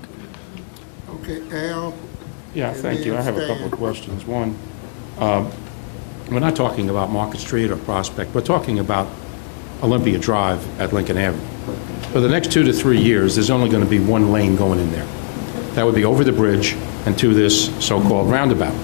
Okay, Al? Yeah, thank you. I have a couple of questions. One, we're not talking about Market Street or Prospect. We're talking about Olympia Drive at Lincoln Avenue. For the next 2 to 3 years, there's only going to be one lane going in there. That would be over the bridge and to this so-called roundabout.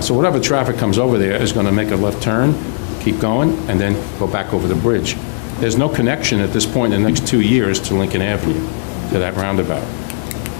So whatever traffic comes over there is going to make a left turn, keep going, and then go back over the bridge. There's no connection at this point in the next 2 years to Lincoln Avenue, to that roundabout.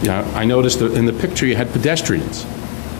Yeah, I noticed that in the picture you had pedestrians.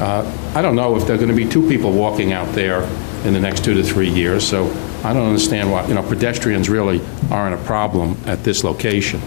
I don't know if there are going to be 2 people walking out there in the next 2 to 3 years, so I don't understand why, you know, pedestrians really aren't a problem at this location.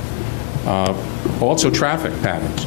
Also, traffic patterns.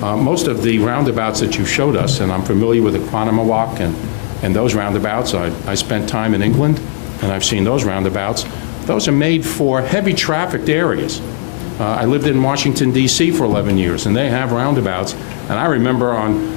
Most of the roundabouts that you showed us, and I'm familiar with the Quanamawalk and those roundabouts, I spent time in England, and I've seen those roundabouts. Those are made for heavy trafficked areas. I lived in Washington, D.C. for 11 years, and they have roundabouts. And I remember on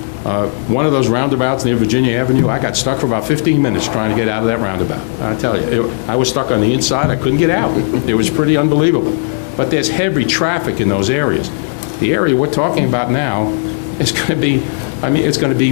one of those roundabouts near Virginia Avenue, I got stuck for about 15 minutes trying to get out of that roundabout. I tell you, I was stuck on the inside. I couldn't get out. It was pretty unbelievable. But there's heavy traffic in those areas. The area we're talking about now is going to be, I mean, it's going to be,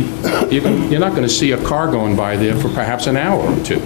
you're not going to see a car going by there for perhaps an hour or 2.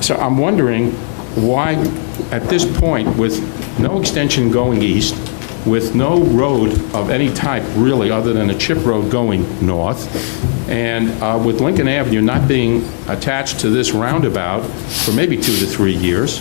So I'm wondering why, at this point, with no extension going east, with no road of any type really other than a chip road going north, and with Lincoln Avenue not being attached to this roundabout for maybe 2 to 3 years,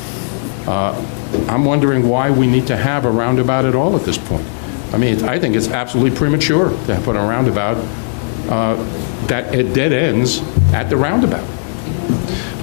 I'm wondering why we need to have a roundabout at all at this point. I mean, I think it's absolutely premature to put a roundabout that it dead ends at the roundabout.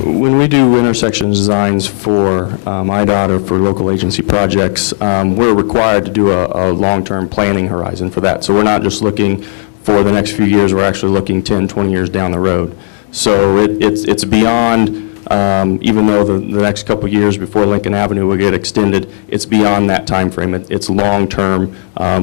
When we do intersection designs for IDOT or for local agency projects, we're required to do a long-term planning horizon for that. So we're not just looking for the next few years, we're actually looking 10, 20 years down the road. So it's beyond, even though the next couple of years before Lincoln Avenue will get extended, it's beyond that time frame. It's long-term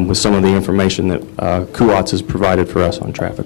with some of the information that CUOTS has provided for us on traffic.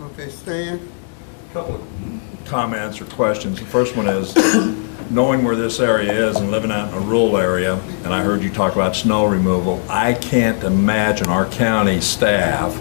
Okay, Stan? Couple of comments or questions. The first one is, knowing where this area is and living out in a rural area, and I heard you talk about snow removal, I can't imagine our county staff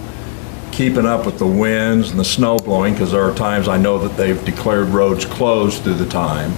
keeping up with the winds and the snow blowing, because there are times I know that they've declared roads closed through the time.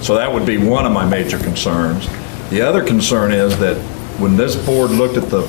So that would be one of my major concerns. The other concern is that when this board looked at the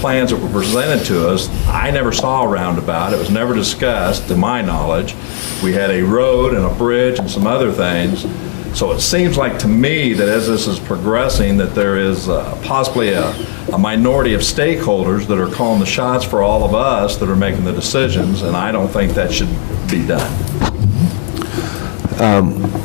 plans that were presented to us, I never saw a roundabout. It was never discussed, to my knowledge. We had a road and a bridge and some other things. So it seems like to me that as this is progressing, that there is possibly a minority of stakeholders that are calling the shots for all of us that are making the decisions, and I don't think that should be done.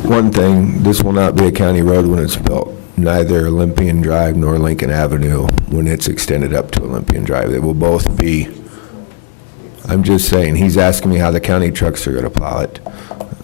One thing, this will not be a county road when it's built. Neither Olympian Drive nor Lincoln Avenue when it's extended up to Olympian Drive. They will both be, I'm just saying, he's asking me how the county trucks are going to plow it.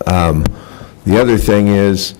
The other thing is,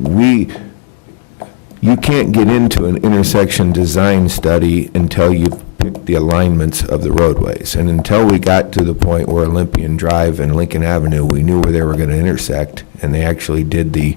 you can't get into an intersection design study until you've picked the alignments of the roadways. And until we got to the point where Olympian Drive and Lincoln Avenue, we knew where they were going to intersect, and they actually did the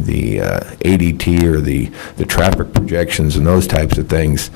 ADT or the traffic projections and those types of things,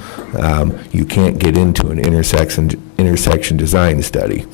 you can't get into an intersection design study.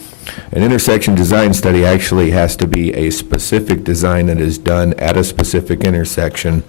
An intersection design study actually has to be a specific design that is done at a specific intersection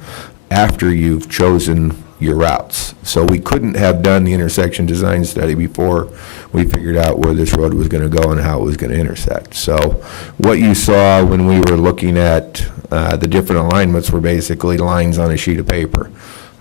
after you've chosen your routes. So we couldn't have done the intersection design study before we figured out where this road was going to go and how it was going to intersect. So what you saw when we were looking at the different alignments were basically lines on a sheet of paper.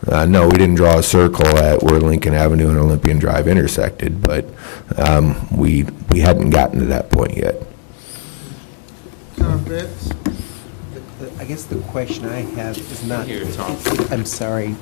No, we didn't draw a circle at where Lincoln Avenue and Olympian Drive intersected, but we hadn't gotten to that point yet. I guess the question I have is not, I'm sorry,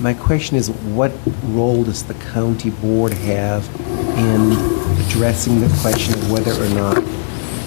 My question is, what role does the county board have in addressing the question of whether or not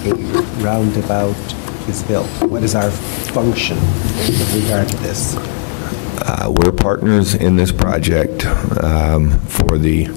a roundabout is built? What is our function with regard to this? We're partners in this project for the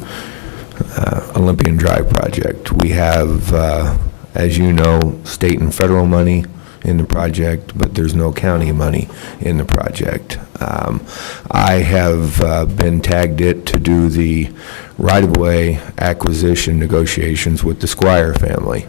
Olympian Drive project. We have, as you know, state and federal money in the project, but there's no county money in the project. I have been tagged it to do the right-of-way acquisition negotiations with the Squire family.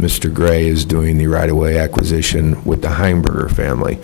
Mr. Gray is doing the right-of-way acquisition with the Heimberger family.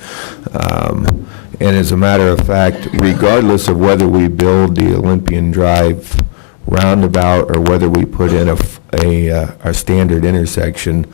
And as a matter of fact, regardless of whether we build the Olympian Drive roundabout or whether we put in a standard intersection,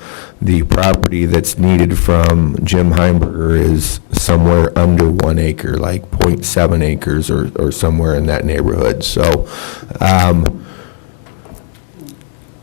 the property that's needed from Jim Heimberger is somewhere under 1 acre, like 0.7 acres or somewhere in that neighborhood. So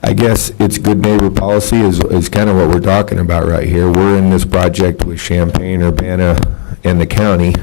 I guess it's good neighbor policy is kind of what we're talking about right here. We're in this project with Champaign, Urbana, and the county.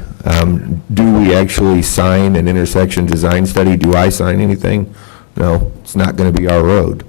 Do we actually sign an intersection design study? Do I sign anything? No, it's not going to be our road.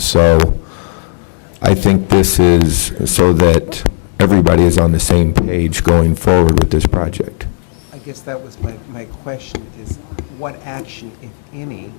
So I think this is so that everybody is on the same page going forward with this project. I guess that was my question is, what action, if any,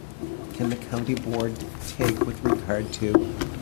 can the county board take with regard to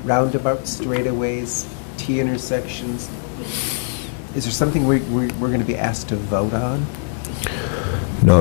roundabouts, straightaways, T intersections? Is there something we're going to be asked to vote on? No,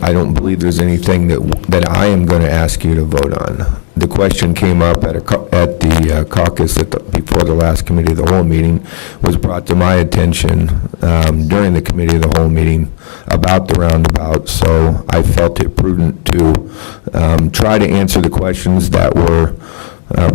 I don't believe there's anything that I am going to ask you to vote on. The question came up at the caucus before the last committee of the whole meeting, was brought to my attention during the committee of the whole meeting about the roundabout. So I felt it prudent to try to answer the questions that were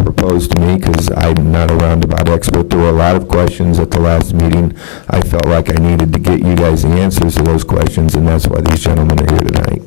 proposed to me, because I'm not a roundabout expert. There were a lot of questions at the last meeting. I felt like I needed to get you guys the answers to those questions, and that's why these gentlemen are here tonight.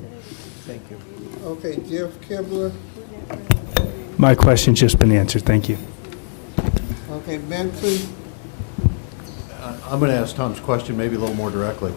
Thank you. Okay, Jeff Kibler. My question's just been answered. Thank you. Okay, Benson. I'm going to ask Tom's question maybe a little more directly.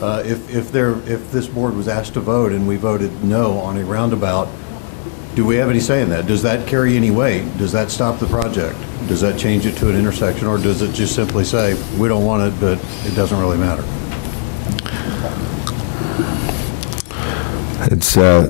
If this board was asked to vote and we voted no on a roundabout, do we have any say in that? Does that carry any weight? Does that stop the project? Does that change it to an intersection, or does it just simply say, we don't want it, but it doesn't really matter? It's a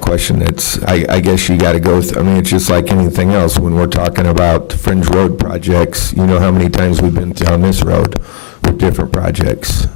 question that's, I guess you got to go through. I mean, it's just like anything else. When we're talking about fringe road projects, you know how many times we've been down this road with different projects.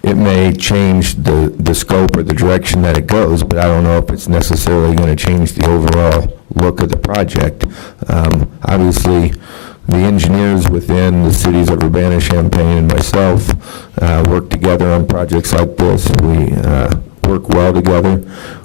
It may change the scope or the direction that it goes, but I don't know if it's necessarily going to change the overall look of the project. Obviously, the engineers within the cities of Urbana, Champaign, and myself work together on projects like this. We work well together.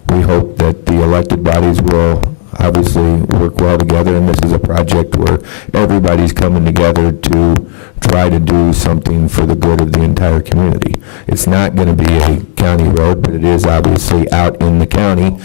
We hope that the elected bodies will obviously work well together, and this is a project where everybody's coming together to try to do something for the good of the entire community. It's not going to be a county road, but it is obviously out in the county.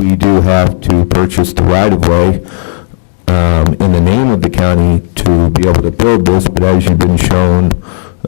We do have to purchase the right-of-way in the name of the county to be able to build this, but as you've been shown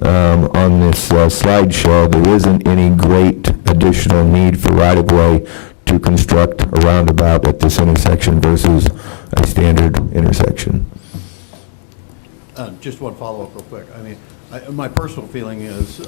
on this slideshow, there isn't any great additional need for right-of-way to construct a roundabout at this intersection versus a standard intersection. Just one follow-up real quick. I mean, my personal feeling is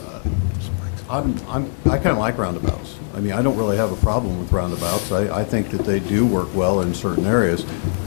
I kind of like roundabouts. I mean, I don't really have a problem with roundabouts. I think that they do work well in certain areas.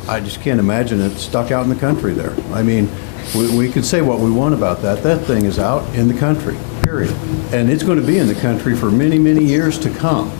I just can't imagine it stuck out in the country there. I mean, we could say what we want about that. That thing is out in the country, period. And it's going to be in the country for many, many years to come.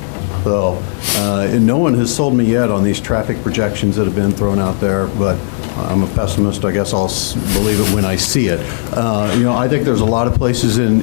So, and no one has sold me yet on these traffic projections that have been thrown out there, but I'm a pessimist. I guess I'll believe it when I see it. You know, I think there's a lot of places in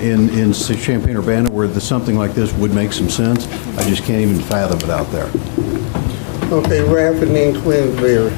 Champaign, Urbana where something like this would make some sense. I just can't even fathom it out there. Okay, Rafferty, Queensbury.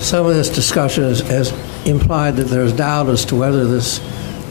Some of this discussion has implied that there's doubt as to whether this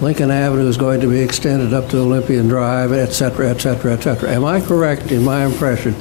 Lincoln Avenue is going to be extended up to Olympian Drive, et cetera, et cetera, et cetera. Am I correct in my impression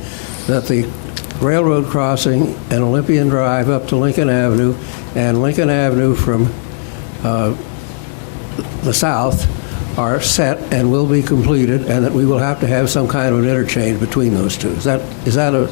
that the railroad crossing and Olympian Drive up to Lincoln Avenue and Lincoln Avenue from the south are set and will be completed, and that we will have to have some kind of an interchange between those two. Is that a...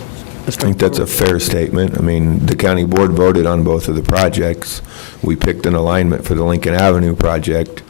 I think that's a fair statement. I mean, the county board voted on both of the projects. We picked an alignment for the Lincoln Avenue project.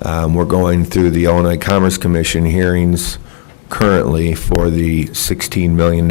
We're going through the Illinois Commerce Commission hearings currently for the $16 million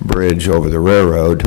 bridge over the railroad.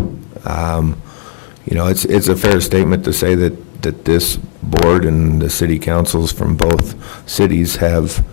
You know, it's a fair statement to say that this board and the city councils from both cities have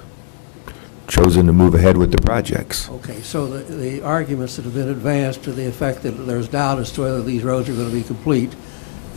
chosen to move ahead with the projects. Okay, so the arguments that have been advanced to the effect that there's doubt as to whether these roads are going to be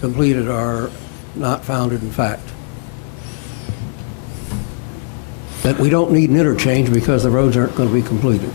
completed are not founded in fact. That we don't need an interchange because the roads aren't going to be completed.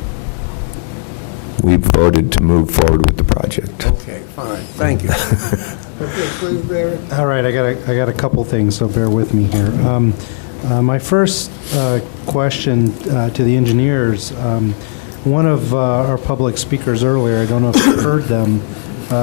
We voted to move forward with the project. Okay, fine, thank you. Okay, please, Barry. All right, I got a couple things, so bear with me here. My first question to the engineers, one of our public speakers earlier, I don't know if you heard them,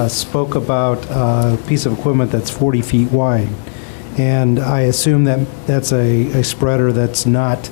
spoke about a piece of equipment that's 40 feet wide. And I assume that that's a spreader that's not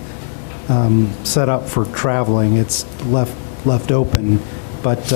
set up for traveling. It's left open. But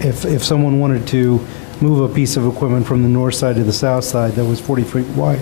if someone wanted to move a piece of equipment from the north side to the south side that was 40 feet wide,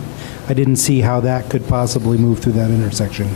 I didn't see how that could possibly move through that intersection.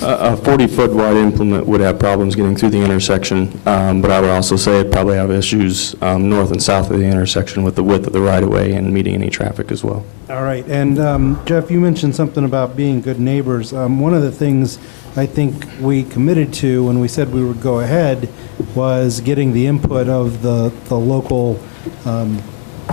A 40-foot wide implement would have problems getting through the intersection, but I would also say it probably have issues north and south of the intersection with the width of the right-of-way and meeting any traffic as well. All right, and Jeff, you mentioned something about being good neighbors. One of the things I think we committed to when we said we would go ahead was getting the input of the local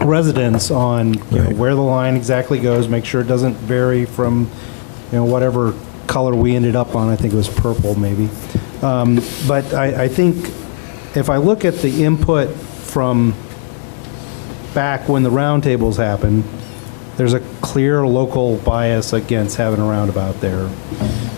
residents on where the line exactly goes, make sure it doesn't vary from whatever color we ended up on. I think it was purple maybe. But I think if I look at the input from back when the roundtables happened, there's a clear local bias against having a roundabout there.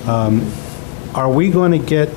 Are we going to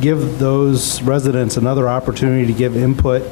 give those residents another opportunity to give input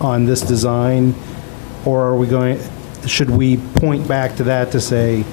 on this design, or should we point back to that to say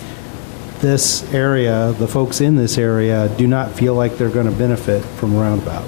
this area, the folks in this area, do not feel like they're going to benefit from a roundabout?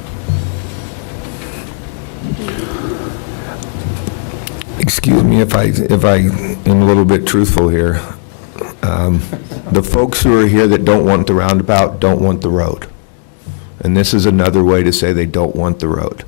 Excuse me if I am a little bit truthful here. The folks who are here that don't want the roundabout don't want the road. And this is another way to say they don't want the road.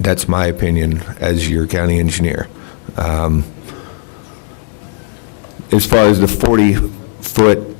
That's my opinion as your county engineer. As far as the 40-foot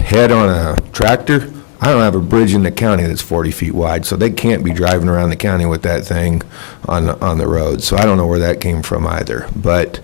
head on a tractor, I don't have a bridge in the county that's 40 feet wide, so they can't be driving around the county with that thing on the road. So I don't know where that came from either. But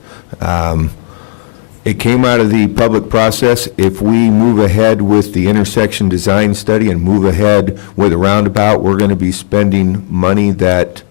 it came out of the public process. If we move ahead with the intersection design study and move ahead with a roundabout, we're going to be spending money that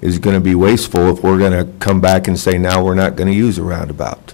is going to be wasteful if we're going to come back and say, now we're not going to use a roundabout.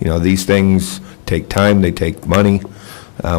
These things take time, they take money.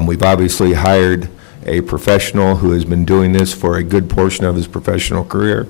We've obviously hired a professional who has been doing this for a good portion of his professional career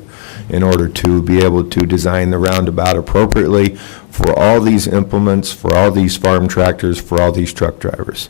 in order to be able to design the roundabout appropriately for all these implements, for all these farm tractors, for all these truck drivers.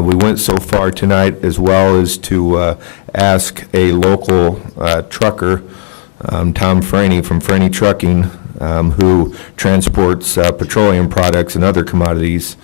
We went so far tonight as well as to ask a local trucker, Tom Franey from Franey Trucking, who transports petroleum products and other commodities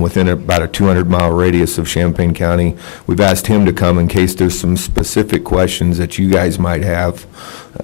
within about a 200-mile radius of Champaign County. We've asked him to come in case there's some specific questions that you guys might have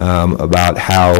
about how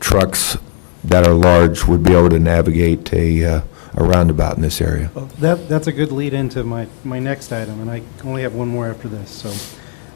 trucks that are large would be able to navigate a roundabout in this area. Well, that's a good lead into my next item, and I only have one more after this. So,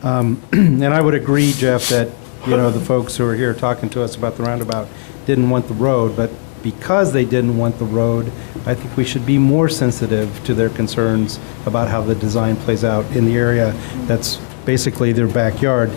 and I would agree, Jeff, that the folks who are here talking to us about the roundabout didn't want the road, but because they didn't want the road, I think we should be more sensitive to their concerns about how the design plays out in the area that's basically their backyard.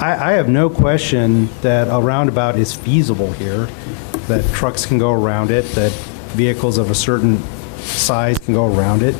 I have no question that a roundabout is feasible here, that trucks can go around it, that vehicles of a certain size can go around it.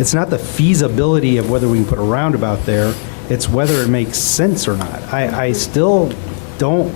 It's not the feasibility of whether we can put a roundabout there, it's whether it makes sense or not. I still don't,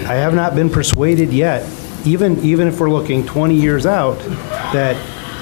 I have not been persuaded yet, even if we're looking 20 years out, that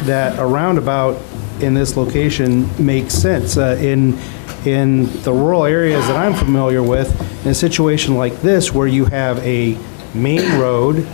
that a roundabout in this location makes sense. In the rural areas that I'm familiar with, in a situation like this where you have a main road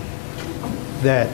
that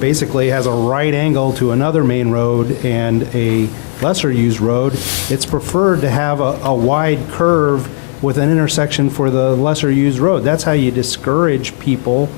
basically has a right angle to another main road and a lesser used road, it's preferred to have a wide curve with an intersection for the lesser used road. That's how you discourage people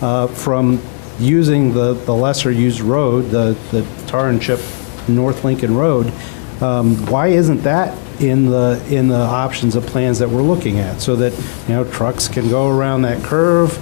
from using the lesser used road, the Tar and Chip North Lincoln Road. Why isn't that in the options of plans that we're looking at, so that, you know, trucks can go around that curve,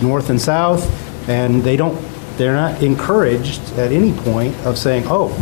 north and south, and they're not encouraged at any point of saying, oh,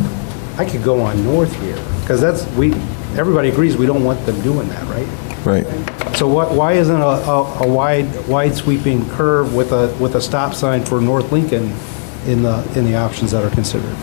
I could go on north here, because everybody agrees we don't want them doing that, right? Right. So why isn't a wide sweeping curve with a stop sign for North Lincoln in the options that are considered?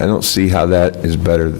I don't see how that is better.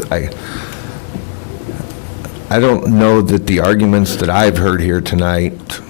I don't know that the arguments that I've heard here tonight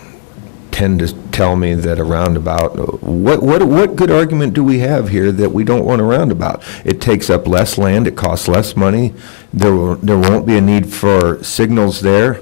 tend to tell me that a roundabout, what good argument do we have here that we don't want a roundabout? It takes up less land, it costs less money, there won't be a need for signals there,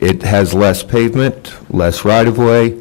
it has less pavement, less right-of-way,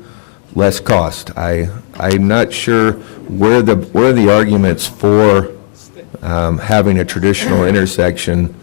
less cost. I'm not sure where the arguments for having a traditional intersection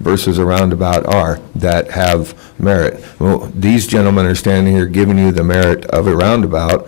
versus a roundabout are that have merit. Well, these gentlemen are standing here giving you the merit of a roundabout,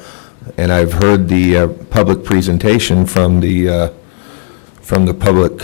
and I've heard the public presentation from the public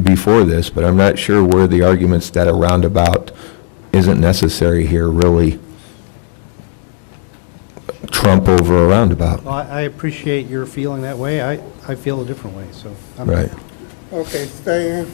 before this, but I'm not sure where the arguments that a roundabout isn't necessary here really trump over a roundabout. Well, I appreciate your feeling that way. I feel a different way, so. Right. Okay, Stan?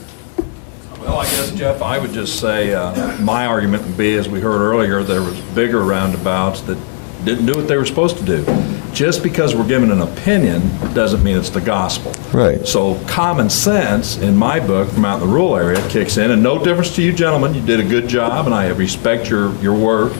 Well, I guess, Jeff, I would just say my argument would be, as we heard earlier, there was bigger roundabouts that didn't do what they were supposed to do. Just because we're given an opinion doesn't mean it's the gospel. Right. So common sense, in my book, from out in the rural area, kicks in, and no difference to you gentlemen. You did a good job, and I respect your work.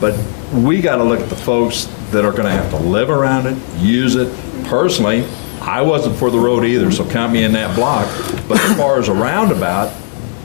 But we got to look at the folks that are going to have to live around it, use it. Personally, I wasn't for the road either, so count me in that block. But as far as a roundabout,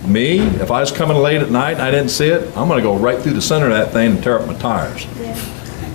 me, if I was coming late at night and I didn't see it, I'm going to go right through the center of that thing and tear up my tires. Yeah.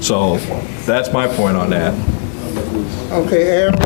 So that's my point on that. Okay, Aaron?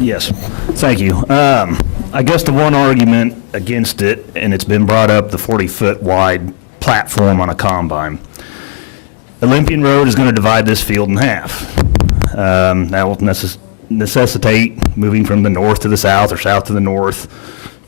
Yes, thank you. I guess the one argument against it, and it's been brought up, the 40-foot wide platform on a combine. Olympian Road is going to divide this field in half. That will necessitate moving from the north to the south or south to the north,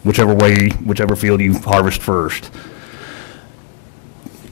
whichever field you harvest first.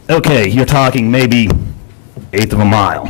Okay, you're talking maybe 1/8 of a mile.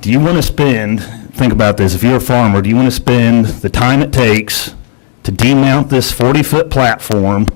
Do you want to think about this, if you're a farmer, do you want to spend the time it takes to demount this 40-foot platform,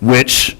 which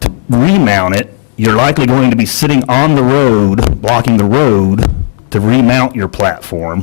to remount it, you're likely going to be sitting on the road, blocking the road to remount your platform?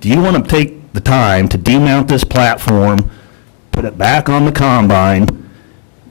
Do you want to take the time to demount this platform, put it back on the combine,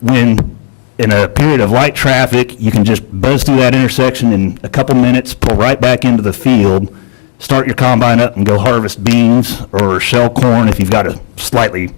when in a period of light traffic, you can just buzz through that intersection in a couple minutes, pull right back into the field, start your combine up and go harvest beans or shell corn if you've got a slightly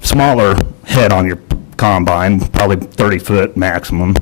smaller head on your combine, probably 30-foot maximum,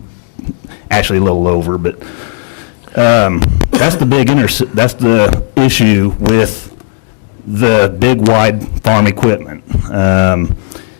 actually a little over, but that's the issue with the big wide farm equipment.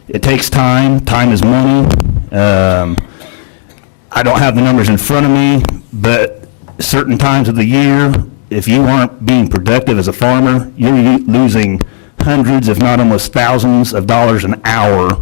It takes time. Time is money. I don't have the numbers in front of me, but certain times of the year, if you aren't being productive as a farmer, you're losing hundreds, if not almost thousands of dollars an hour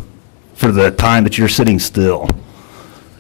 for the time that you're sitting still.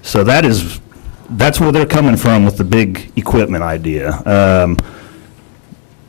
So that's where they're coming from with the big equipment idea.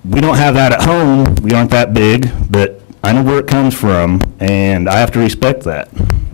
We don't have that at home. We aren't that big, but I know where it comes from, and I have to respect that.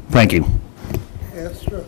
Thank you. Yes, sir.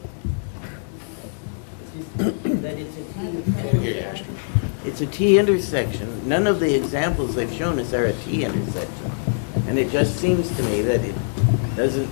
It's a T intersection. None of the examples they've shown us are a T intersection. And it just seems to me that it doesn't,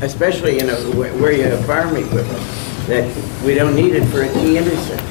especially where you have farm equipment, that we don't need it for a T intersection.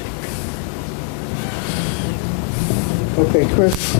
Okay, Chris?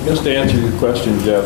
I guess to answer your question, Jeff,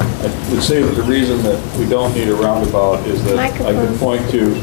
I would say that the reason that we don't need a roundabout is that I could point to,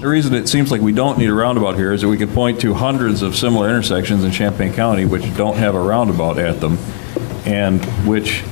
the reason it seems like we don't need a roundabout here is that we could point to hundreds of similar intersections in Champaign County which don't have a roundabout at them and which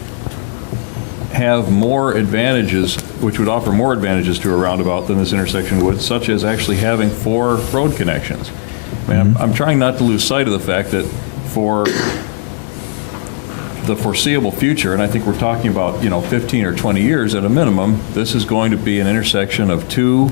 have more advantages, which would offer more advantages to a roundabout than this intersection would, such as actually having 4 road connections. I mean, I'm trying not to lose sight of the fact that for the foreseeable future, and I think we're talking about, 15 or 20 years at a minimum, this is going to be an intersection of 2,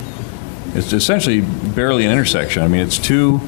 it's essentially barely an intersection. I mean, it's 2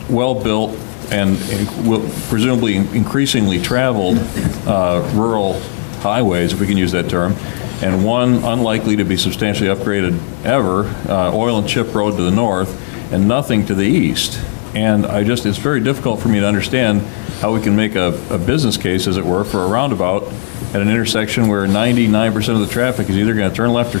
well-built and will presumably increasingly traveled rural highways, if we can use that term, and 1 unlikely to be substantially upgraded ever, oil and chip road to the north, and nothing to the east. And it's very difficult for me to understand how we can make a business case, as it were, for a roundabout at an intersection where 99% of the traffic is either going to turn left or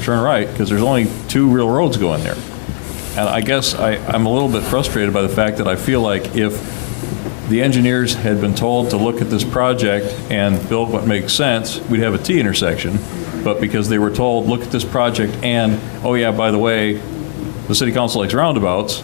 turn right, because there's only 2 real roads going there. And I guess I'm a little bit frustrated by the fact that I feel like if the engineers had been told to look at this project and build what makes sense, we'd have a T intersection. But because they were told, look at this project and, oh yeah, by the way, the city council likes roundabouts,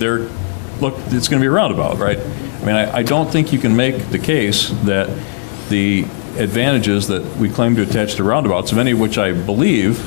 look, it's going to be a roundabout, right? I mean, I don't think you can make the case that the advantages that we claim to attach to roundabouts, many of which I believe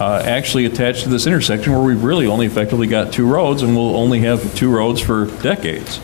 actually attach to this intersection where we've really only effectively got 2 roads and we'll only have 2 roads for decades.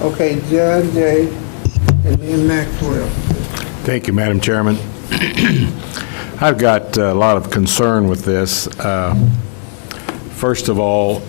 Okay, John Jay, and then Maxwell. Thank you, Madam Chairman. I've got a lot of concern with this. First of all,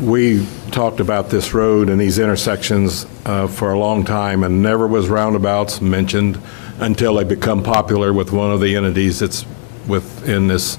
we talked about this road and these intersections for a long time, and never was roundabouts mentioned until they become popular with one of the entities that's within this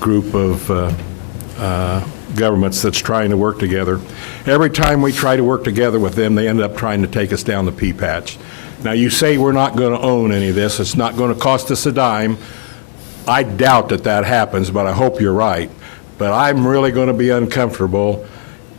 group of governments that's trying to work together. Every time we try to work together with them, they end up trying to take us down the pea patch. Now, you say we're not going to own any of this. It's not going to cost us a dime. I doubt that that happens, but I hope you're right. But I'm really going to be uncomfortable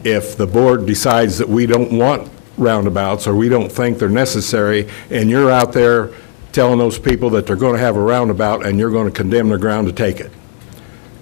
if the board decides that we don't want roundabouts or we don't think they're necessary, and you're out there telling those people that they're going to have a roundabout and you're going to condemn their ground to take it.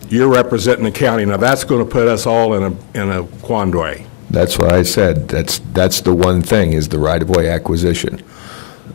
You're representing the county. Now, that's going to put us all in a quandary. That's what I said. That's the one thing, is the right-of-way acquisition.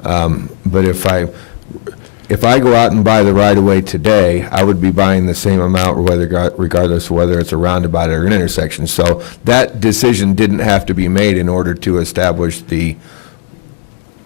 But if I go out and buy the right-of-way today, I would be buying the same amount regardless of whether it's a roundabout or an intersection. So that decision didn't have to be made in order to establish the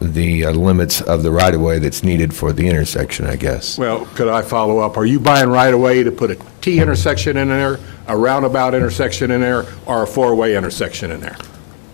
limits of the right-of-way that's needed for the intersection, I guess. Well, could I follow up? Are you buying right-of-way to put a T intersection in there, a roundabout intersection in there, or a 4-way intersection in there?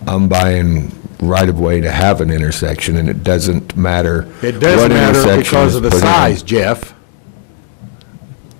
I'm buying right-of-way to have an intersection, and it doesn't matter. It does matter because of the size, Jeff.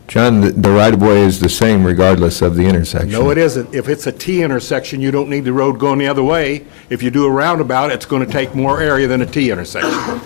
John, the right-of-way is the same regardless of the intersection. No, it isn't. If it's a T intersection, you don't need the road going the other way. If you do a roundabout, it's going to take more area than a T intersection.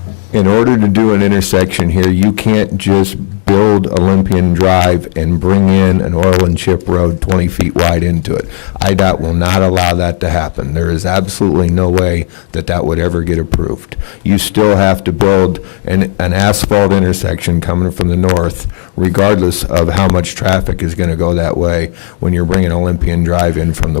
In order to do an intersection here, you can't just build Olympian Drive and bring in an oil and chip road 20 feet wide into it. IDOT will not allow that to happen. There is absolutely no way that that would ever get approved. You still have to build an asphalt intersection coming from the north, regardless of how much traffic is going to go that way when you're bringing Olympian Drive in from the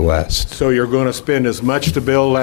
west. So you're going to spend as much to build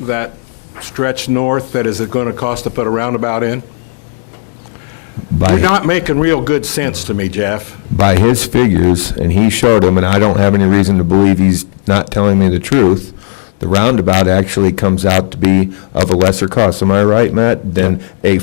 that stretch north that is it going to cost to put a roundabout in? You're not making real good sense to me, Jeff. By his figures, and he showed them, and I don't have any reason to believe he's not telling me the truth, the roundabout actually comes out to be of a lesser cost. Am I right, Matt? Than a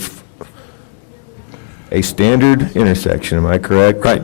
standard intersection, am I correct? Right.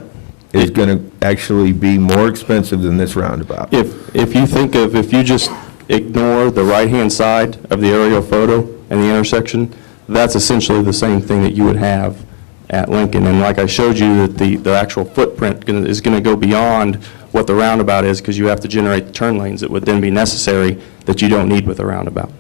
Is going to actually be more expensive than this roundabout. If you just ignore the right-hand side of the aerial photo and the intersection, that's essentially the same thing that you would have at Lincoln. And like I showed you, that the actual footprint is going to go beyond what the roundabout is, because you have to generate the turn lanes that would then be necessary that you don't need with a roundabout.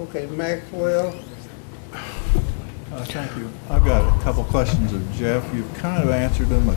Okay, Maxwell. Thank you. I've got a couple questions of Jeff. You've kind of answered them,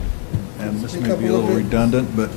and this may be a little redundant, but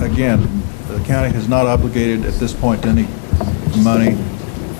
again, the county has not obligated at this point to any money,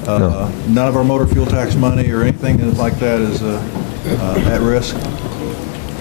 No. none of our motor fuel tax money or anything like that is at risk?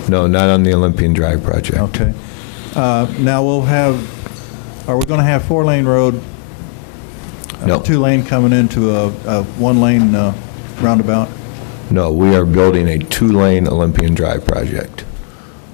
No, not on the Olympian Drive project. Okay. Now are we going to have 4-lane road, No. 2-lane coming into a 1-lane roundabout? No, we are building a 2-lane Olympian Drive project.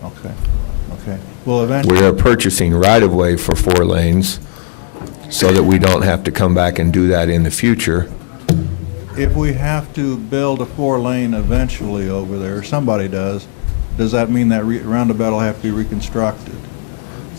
Okay. Okay. Well, eventually. We are purchasing right-of-way for 4 lanes so that we don't have to come back and do that in the future. If we have to build a 4-lane eventually over there, somebody does that mean that roundabout will have to be reconstructed?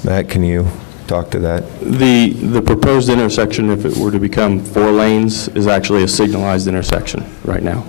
Matt, can you talk to that? The proposed intersection, if it were to become 4 lanes, is actually a signalized intersection right now.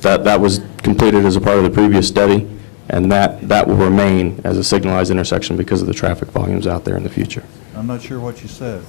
That was completed as a part of the previous study, and that will remain as a signalized intersection because of the traffic volumes out there in the future. I'm not sure what you said.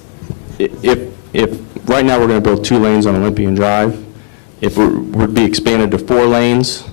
If right now we're going to build 2 lanes on Olympian Drive, if it would be expanded to 4 lanes,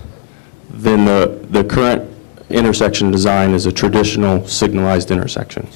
then the current intersection design is a traditional signalized intersection.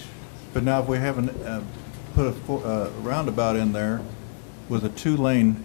But now if we haven't put a roundabout in there with a 2-lane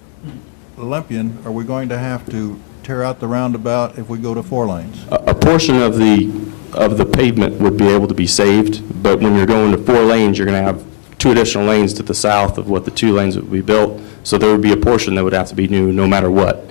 Olympian, are we going to have to tear out the roundabout if we go to 4 lanes? A portion of the pavement would be able to be saved, but when you're going to 4 lanes, you're going to have 2 additional lanes to the south of what the 2 lanes would be built. So there would be a portion that would have to be new no matter what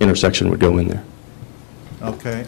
intersection would go in there. Okay.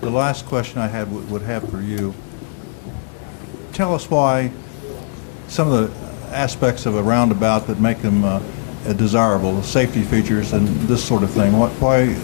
The last question I had would have for you. Tell us why some of the aspects of a roundabout that make them desirable, the safety features and this sort of thing. Why?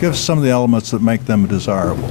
Give us some of the elements that make them desirable.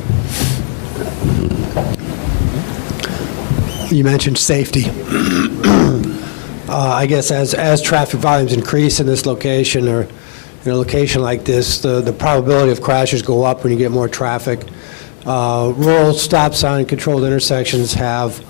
You mentioned safety. I guess as traffic volumes increase in this location or in a location like this, the probability of crashes go up when you get more traffic. Rural stop sign controlled intersections have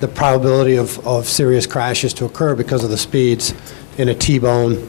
the probability of serious crashes to occur because of the speeds in a T-bone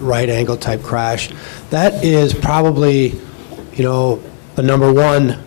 right angle type crash. That is probably, the number one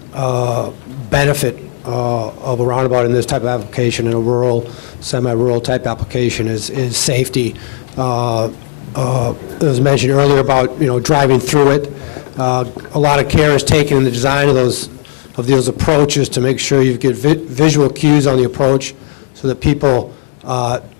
benefit of a roundabout in this type of application, in a rural, semi-rural type application, is safety. It was mentioned earlier about driving through it. A lot of care is taken in the design of those approaches to make sure you get visual cues on the approach so that people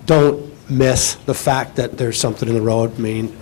don't miss the fact that there's something in the road,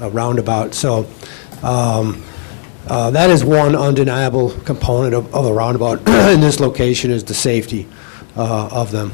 a roundabout. So that is one undeniable component of a roundabout in this location, is the safety of them.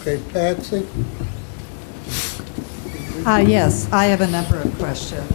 Okay, Patsy? Yes, I have a number of questions.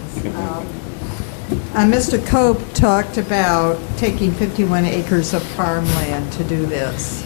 Mr. Cope talked about taking 51 acres of farmland to do this.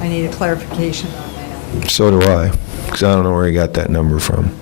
I need a clarification on that. So do I, because I don't know where he got that number from.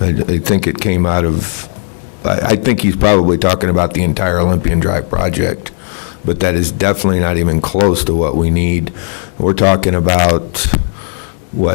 I think it came out of, I think he's probably talking about the entire Olympian Drive project, but that is definitely not even close to what we need. We're talking about,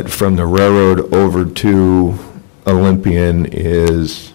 from the railroad over to Olympian is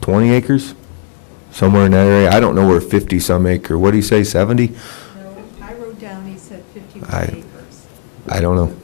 20 acres? Somewhere in that area. I don't know where 50-some acre, what did he say, 70? No, I wrote down, he said 51 acres. I don't know.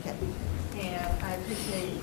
Okay. And I appreciate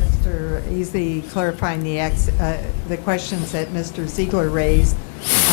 Mr. Easley clarifying the questions that Mr. Ziegler raised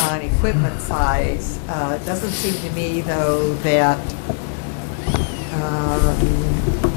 on equipment size. It doesn't seem to me, though, that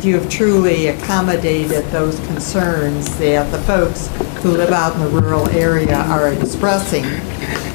you have truly accommodated those concerns that the folks who live out in the rural area are expressing.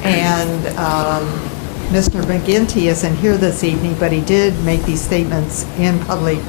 And Mr. McGinty isn't here this evening, but he did make these statements in public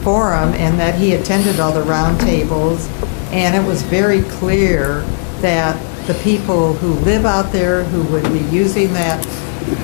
forum, and that he attended all the roundtables, and it was very clear that the people who live out there, who would be using that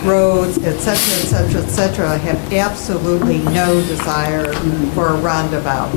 roads, et cetera, have absolutely no desire for a roundabout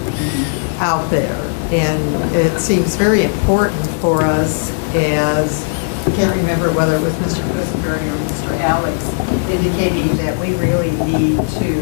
out there. And it seems very important for us, as I can't remember whether it was Mr. Quisenberry or Mr. Alex indicating that we really need to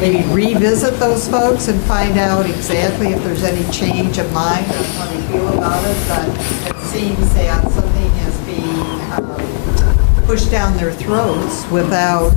maybe revisit those folks and find out exactly if there's any change of mind on how they feel about it. But it seems that something is being pushed down their throats without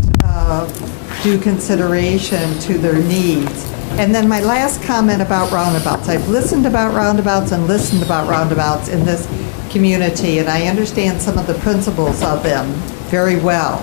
due consideration to their needs. And then my last comment about roundabouts. I've listened about roundabouts and listened about roundabouts in this community, and I understand some of the principles of them very well.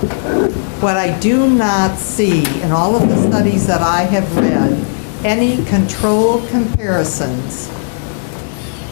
What I do not see in all of the studies that I have read, any controlled comparisons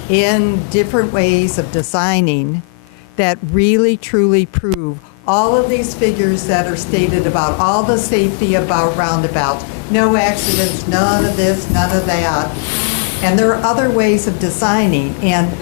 in different ways of designing that really truly prove all of these figures that are stated about all the safety about roundabouts, no accidents, none of this, none of that. And there are other ways of designing, and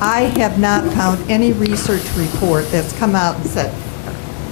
I have not found any research report that's come out and said,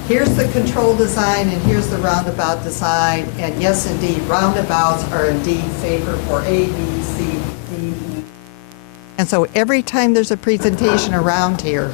here's the control design and here's the roundabout design, and yes, indeed, roundabouts are indeed safer for A, B, C, D, E. And so every time there's a presentation around here,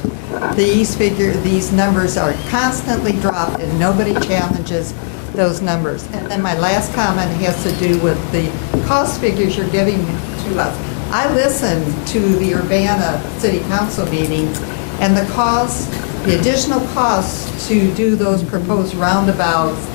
these numbers are constantly dropped and nobody challenges those numbers. And then my last comment has to do with the cost figures you're giving to us. I listened to the Urbana City Council meetings, and the cost, the additional costs to do those proposed roundabouts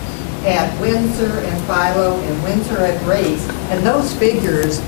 at Windsor and Philo and Windsor at Grace, and those figures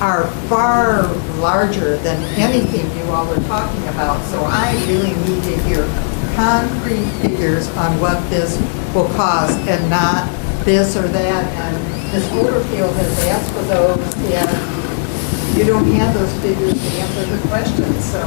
are far larger than anything you all are talking about. So I really need to hear concrete figures on what this will cost and not this or that. And Ms. Holderfield has asked for those, and you don't have those figures to answer the questions. So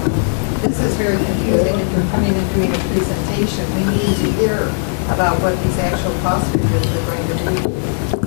this is very confusing. If you're coming and doing a presentation, we need to hear about what these actual cost figures are going to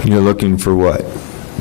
be. You're looking for what?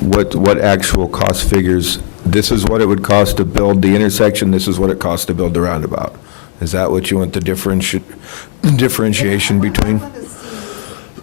What actual cost figures? This is what it would cost to build the intersection, this is what it costs to build the roundabout. Is that what you want the differentiation between? I want to see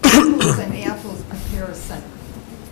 apples and apples comparison.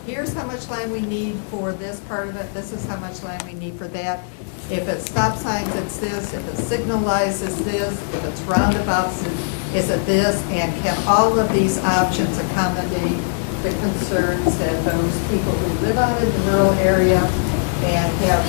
Here's how much land we need for this part of it, this is how much land we need for that. If it's stop signs, it's this. If it's signalized, it's this. If it's roundabouts, is it this? And can all of these options accommodate the concerns that those people who live out in the rural area and have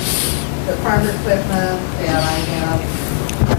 the farm equipment that I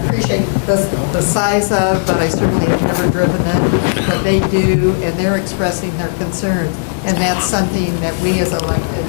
appreciate the size of, but I certainly have never driven it, but they do, and they're expressing their concerns. And that's something that we as elected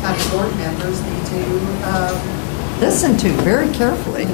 county board members need to listen to very carefully.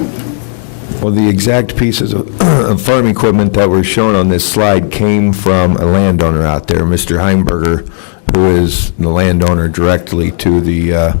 Well, the exact pieces of farm equipment that were shown on this slide came from a landowner out there, Mr. Heimberger, who is the landowner directly to the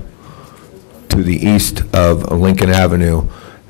east of Lincoln Avenue,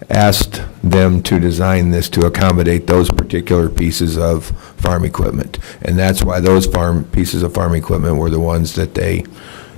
asked them to design this to accommodate those particular pieces of farm equipment. And that's why those pieces of farm equipment were the ones that they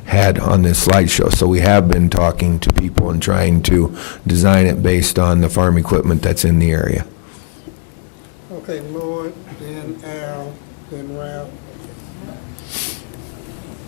had on this slideshow. So we have been talking to people and trying to design it based on the farm equipment that's in the area. Okay, Lloyd, then Al, then Ralph.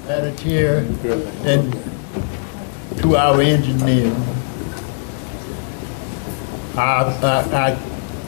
Madam Chair, and to our engineer,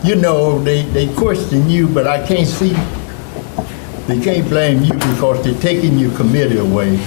you know, they question you, but I can't see, they can't blame you because they're taking your committee away.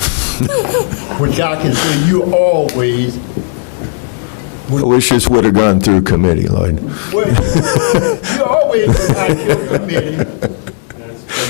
Which I can say you always. I wish this would have gone through committee, Lloyd. Well, you always like your committee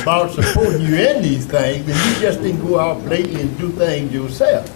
about supporting you in these things, and you just didn't go out blatantly and do things yourself.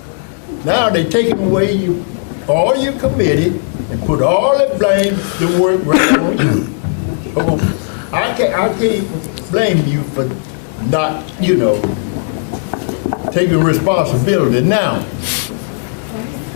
Now they're taking away all your committee and put all the blame, the work right on you. So I can't blame you for not, you know, taking responsibility. Now,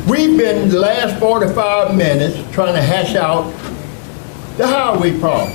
we've been the last 45 minutes trying to hash out the highway problem.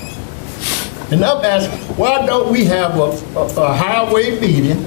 And I'm asking, why don't we have a highway meeting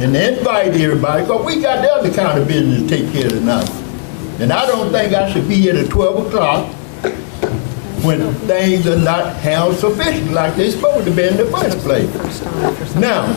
and invite everybody, because we got the other kind of business to take care of tonight. And I don't think I should be here at 12 o'clock when things are not handled sufficiently like they're supposed to be in the first place. Now,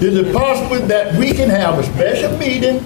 is it possible that we can have a special meeting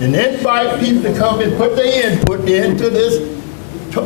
and invite people to come and put their input into this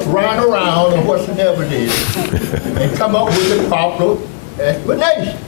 run around or whatsoever it is and come up with a proper explanation?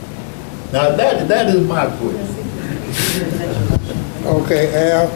Now, that is my question. Okay, Al.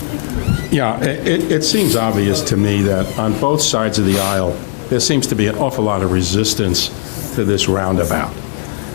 Yeah, it seems obvious to me that on both sides of the aisle, there seems to be an awful lot of resistance to this roundabout.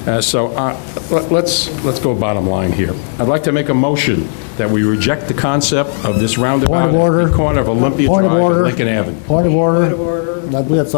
Let's go bottom line here. I'd like to make a motion that we reject the concept of this roundabout at the corner of Olympia Drive and Lincoln Avenue. Point of order. I believe that's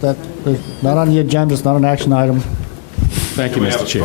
that's not on the agenda, it's not an action item. Thank you, Mr. Chair.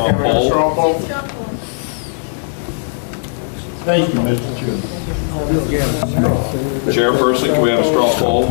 Thank you, Mr. Chairman. Chairperson, can we have a straw poll?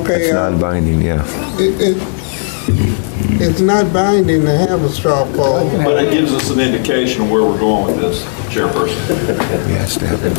Okay. It's non-binding, yeah. It's not binding to have a straw poll. But it gives us an indication of where we're going with this, Chairperson. Yes, to have it.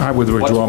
I would withdraw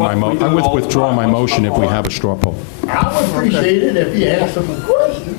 my motion if we have a straw poll. I would appreciate it if you answered the question.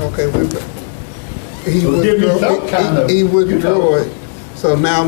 Okay, he So give me some kind of, he withdrew it. So now,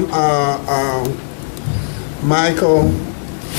Michael,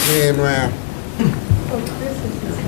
and Ralph.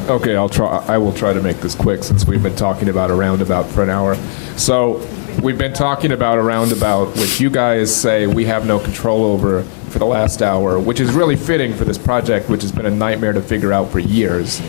Okay, I will try to make this quick since we've been talking about a roundabout for an hour. So we've been talking about a roundabout which you guys say we have no control over for the last hour, which is really fitting for this project, which has been a nightmare to figure out for years.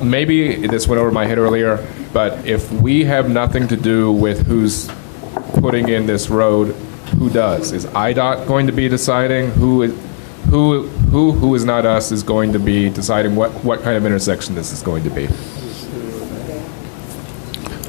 Maybe this went over my head earlier, but if we have nothing to do with who's putting in this road, who does? Is IDOT going to be deciding who is not us is going to be deciding what kind of intersection this is going to be?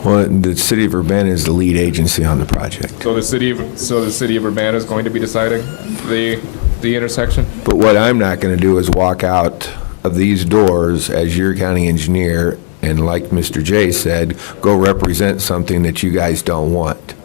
Well, the city of Urbana is the lead agency on the project. So the city of Urbana is going to be deciding the intersection? But what I'm not going to do is walk out of these doors as your county engineer and, like Mr. J said, go represent something that you guys don't want.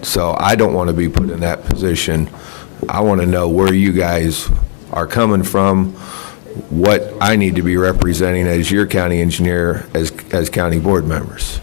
So I don't want to be put in that position. I want to know where you guys are coming from, what I need to be representing as your county engineer, as county board members.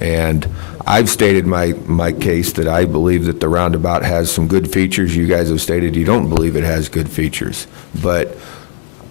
And I've stated my case that I believe that the roundabout has some good features. You guys have stated you don't believe it has good features. But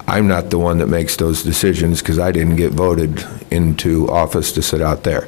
I'm not the one that makes those decisions because I didn't get voted into office to sit out there.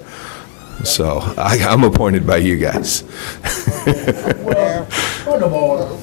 So I'm appointed by you guys. Well, first of all,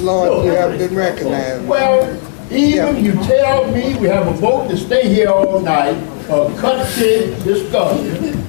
Lord, you have been recognized. well, even you tell me we have a vote to stay here all night, a country discussion,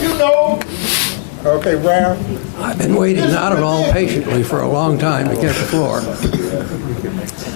you know. Okay, Ralph? I've been waiting not at all patiently for a long time to get the floor.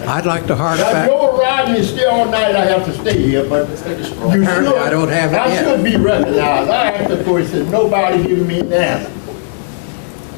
I'd like to hark Now, back. if you're riding me stay all night, I have to stay here, but you Apparently, should. I don't have it I yet. should be recognized. I asked the question, nobody giving me an answer.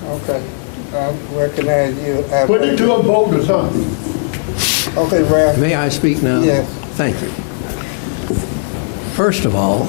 Okay, I recognize you. Put it to a vote or something. Okay, Ralph. May I speak now? Yes. Thank you. First of all,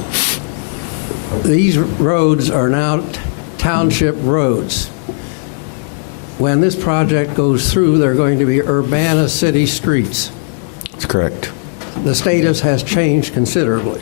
these roads are now township roads. When this project goes through, they're going to be Urbana city streets. That's correct. The status has changed considerably.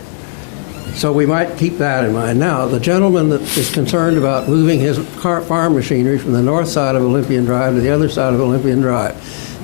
So we might keep that in mind. Now, the gentleman that is concerned about moving his farm machinery from the north side of Olympian Drive to the other side of Olympian Drive,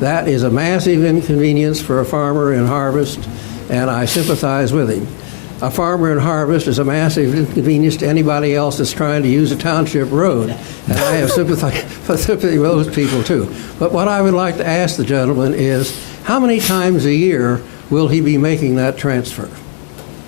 that is a massive inconvenience for a farmer in harvest, and I sympathize with him. A farmer in harvest is a massive inconvenience to anybody else that's trying to use a township road, and I have sympathy with those people too. But what I would like to ask the gentleman is, how many times a year will he be making that transfer?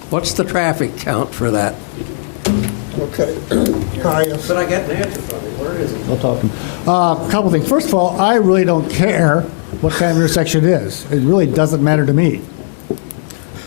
What's the traffic count for that? Okay. But I get an answer from him. Where is he? No talking. A couple things. First of all, I really don't care what kind of intersection it is. It really doesn't matter to me.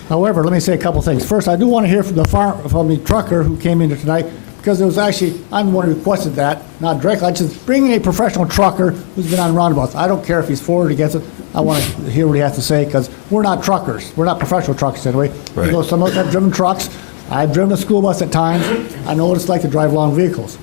However, let me say a couple things. First, I do want to hear from the trucker who came in tonight, because it was actually, I'm the one who requested that, not directly. I just bring in a professional trucker who's been on roundabouts. I don't care if he's for or against it. I want to hear what he has to say, because we're not truckers. We're not professional truckers anyway. Right. You know, some of us have driven trucks. I've driven a school bus at times. I know what it's like to drive long vehicles.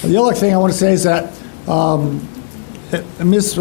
The other thing I want to say is that Ms.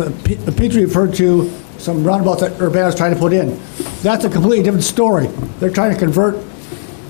Petrie referred to some roundabouts that Urbana's trying to put in. That's a completely different story. They're trying to convert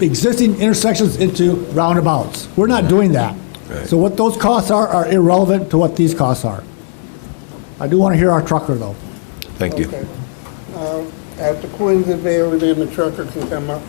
existing intersections into roundabouts. We're not doing that. Right. So what those costs are irrelevant to what these costs are. I do want to hear our trucker, though. Thank you. Okay. After Quinn's available, then the trucker can come up.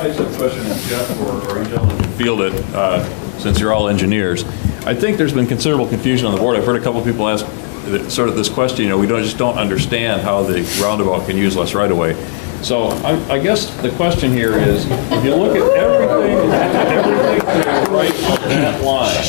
I just have a question, Jeff, or you gentlemen can field it, since you're all engineers. I think there's been considerable confusion on the board. I've heard a couple of people ask sort of this question, we just don't understand how the roundabout can use less right-of-way. So I guess the question here is, if you look at everything to the right of that line,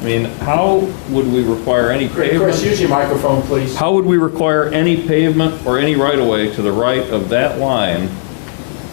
I mean, how would we require any pavement? Chris, use your microphone, please. How would we require any pavement or any right-of-way to the right of that line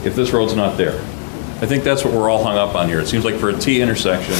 if this road's not there? I think that's what we're all hung up on here. It seems like for a T intersection,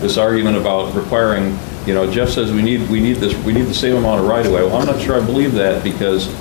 this argument about requiring, Jeff says we need the same amount of right-of-way. Well, I'm not sure I believe that, because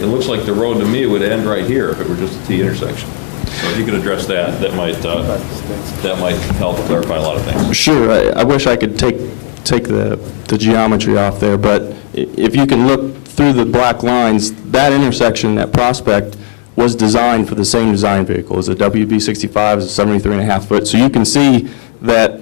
it looks like the road to me would end right here if it were just a T intersection. So if you could address that, that might help clarify a lot of things. Sure. I wish I could take the geometry off there, but if you can look through the black lines, that intersection at Prospect was designed for the same design vehicle as a WB65, as a 73.5 foot. So you can see that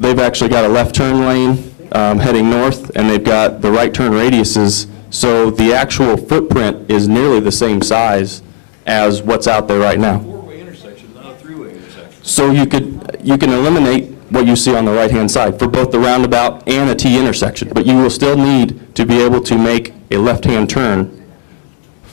they've actually got a left turn lane heading north, and they've got the right turn radiuses. So the actual footprint is nearly the same size as what's out there right now. Four-way intersection, not a three-way intersection. So you can eliminate what you see on the right-hand side for both the roundabout and a T intersection, but you will still need to be able to make a left-hand turn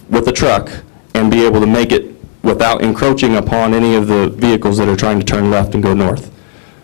with a truck and be able to make it without encroaching upon any of the vehicles that are trying to turn left and go north.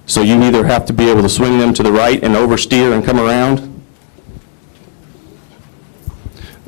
So you either have to be able to swing them to the right and oversteer and come around.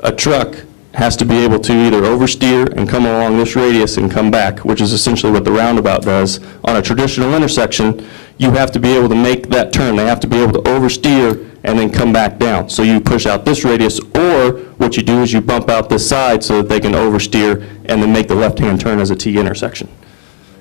A truck has to be able to either oversteer and come along this radius and come back, which is essentially what the roundabout does. On a traditional intersection, you have to be able to make that turn. They have to be able to oversteer and then come back down. So you push out this radius, or what you do is you bump out this side so that they can oversteer and then make the left-hand turn as a T intersection.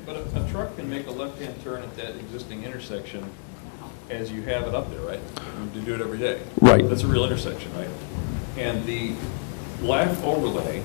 But a truck can make a left-hand turn at that existing intersection as you have it up there, right? You do it every day. Right. That's a real intersection, right? And the black overlay,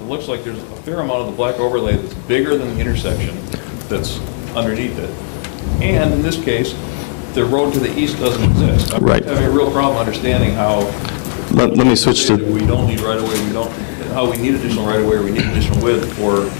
it looks like there's a fair amount of the black overlay that's bigger than the intersection that's underneath it. And in this case, the road to the east doesn't exist. I'm Right. having a real problem understanding how Let me switch to... we don't need right-of-way, how we need additional right-of-way, or we need additional width for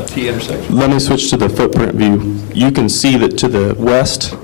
a T intersection. Let me switch to the footprint view. You can see that to the west,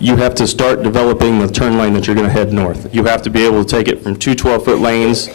you have to start developing the turn lane that you're going to head north. You have to be able to take it from two 12-foot lanes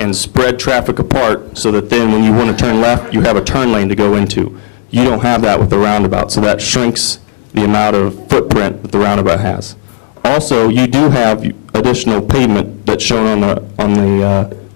and spread traffic apart so that then when you want to turn left, you have a turn lane to go into. You don't have that with the roundabout, so that shrinks the amount of footprint that the roundabout has. Also, you do have additional pavement that's shown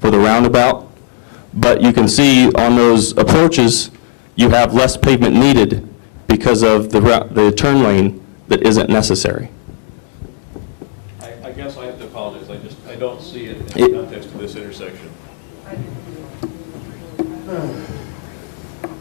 for the roundabout, but you can see on those approaches, you have less pavement needed because of the turn lane that isn't necessary. I guess I have to apologize. I don't see it in the context of this intersection.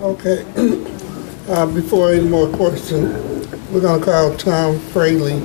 Okay. Before any more questions, we're going to call Tom Fraley.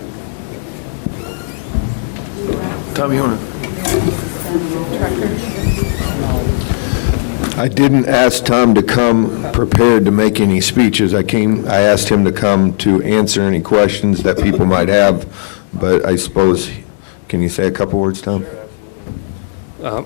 Tom, you want I didn't ask Tom to come prepared to make any speeches. I asked him to come to answer any questions that people might have, but I suppose, can you say a couple words, Tom? Tell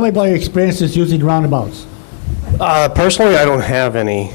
me about your experiences using roundabouts. Personally, I don't have any.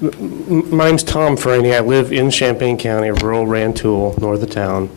My name's Tom Fraley. I live in Champaign County, rural Rantoul, north of town.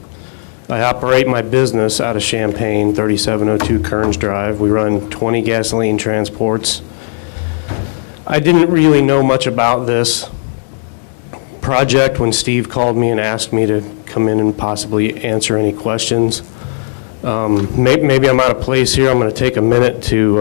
I operate my business out of Champaign, 3702 Kearns Drive. We run 20 gasoline transports. I didn't really know much about this project when Steve called me and asked me to come in and possibly answer any questions. Maybe I'm out of place here. I'm going to take a minute to,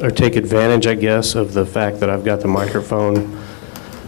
or take advantage, I guess, of the fact that I've got the microphone.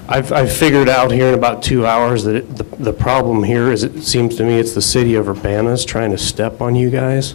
I've figured out here in about 2 hours that the problem here is, it seems to me, it's the city of Urbana's trying to step on you guys.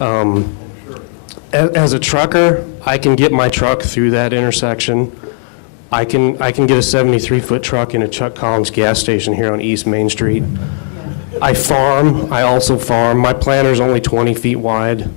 As a trucker, I can get my truck through that intersection. I can get a 73-foot truck in a Chuck Collins gas station here on East Main Street. I farm. I also farm. My planter's only 20 feet wide.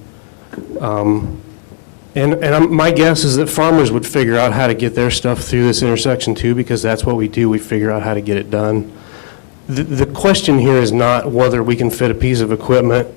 My guess is that farmers would figure out how to get their stuff through this intersection too, because that's what we do. We figure out how to get it done. The question here is not whether we can fit a piece of equipment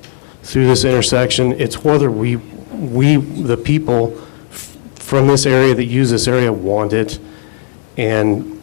through this intersection. It's whether we the people from this area that use this area, want it, and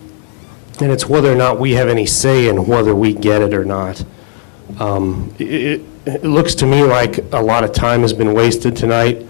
it's whether or not we have any say in whether we get it or not. It looks to me like a lot of time has been wasted tonight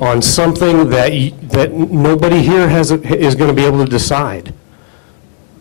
on something that nobody here is going to be able to decide.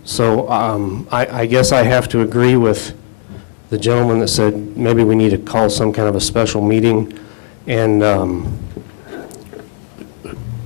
So I guess I have to agree with the gentleman that said maybe we need to call some kind of a special meeting, and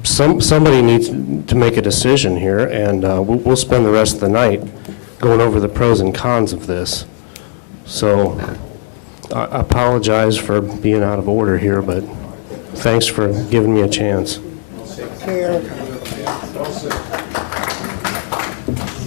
somebody needs to make a decision here, and we'll spend the rest of the night going over the pros and cons of this. So I apologize for being out of order here, but thanks for giving me a chance. Chair.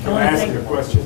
Ask your question.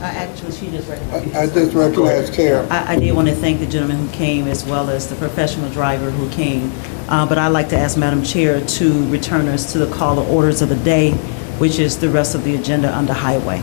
Actually, she just recognized. I just recognize Chair. I did want to thank the gentleman who came as well as the professional driver who came. But I'd like to ask Madam Chair to return us to the call of orders of the day, which is the rest of the agenda under highway.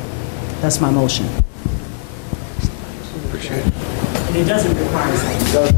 That's my motion. Appreciate it. And it doesn't require a second.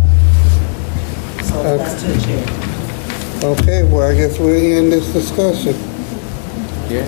So that's to the chair. Okay, well, I guess we'll end this discussion. Yeah.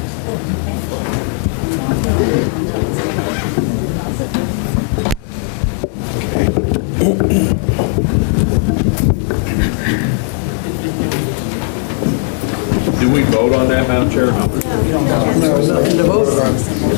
Do we vote on that, Madam Chair? No, nothing to vote on.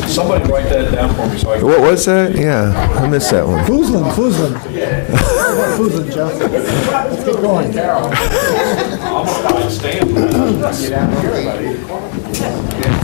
Somebody write that down for me so I can... What was that? Yeah, I missed that one. Foozlin. Foozlin, Jeff. Let's get going.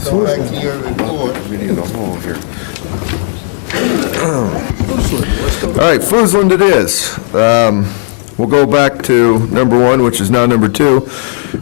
So back to your report. We need a hole here. All right, Foozland it is. We'll go back to number 1, which is now number 2.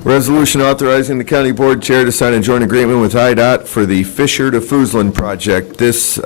Resolution authorizing the county board chair to sign a joint agreement with IDOT for the Fisher to Foozland project. This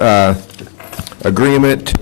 agreement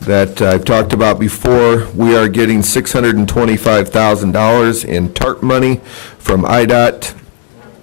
that I've talked about before, we are getting $625,000 in TARP money from IDOT.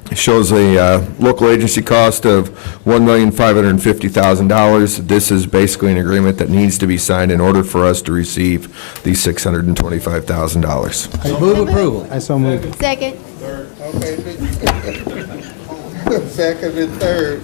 It shows a local agency cost of $1,550,000. This is basically an agreement that needs to be signed in order for us to receive the $625,000. I move approval. I so move. Second. Okay. Second and third.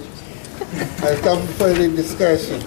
I come for any discussion.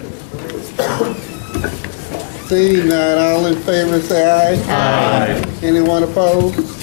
Seeing none, all in favor say aye. Aye. Anyone opposed?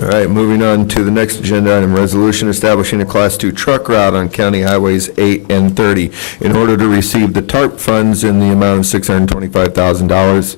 All right, moving on to the next agenda item, resolution establishing a Class 2 truck route on County Highways 8 and 30 in order to receive the TARP funds in the amount of $625,000.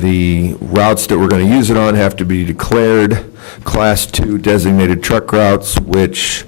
The routes that we're going to use it on have to be declared Class 2 designated truck routes, which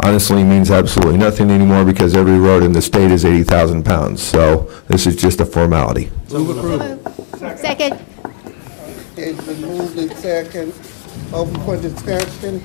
honestly means absolutely nothing anymore because every road in the state is 80,000 pounds. So this is just a formality. Move approval. Second. It's been moved in second. Open for discussion.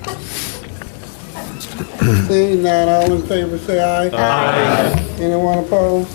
Seeing none, all in favor say aye. Aye. Anyone opposed?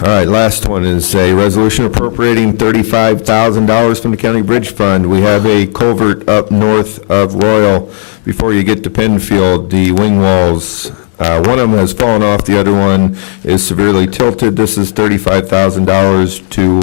All right, last one is a resolution appropriating $35,000 from the county bridge fund. We have a culvert up north of Royal. Before you get to Penfield, the wing walls, one of them has fallen off, the other one is severely tilted. This is $35,000 to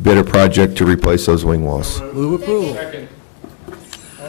bid a project to replace those wing walls. Move approval. Okay,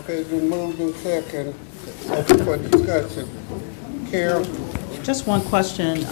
it's been moved in second. Open for discussion. Carol? Just one question,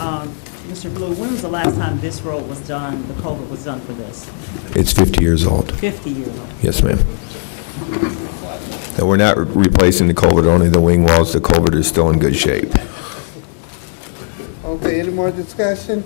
Mr. Blue, when was the last time this road was done, the culvert was done for this? It's 50 years old. 50 years old. Yes, ma'am. And we're not replacing the culvert, only the wing walls. The culvert is still in good shape. Okay, any more discussion?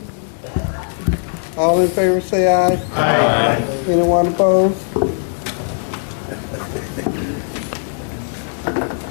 All in favor say aye. Aye. Anyone opposed?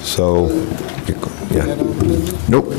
So, yeah. Nope.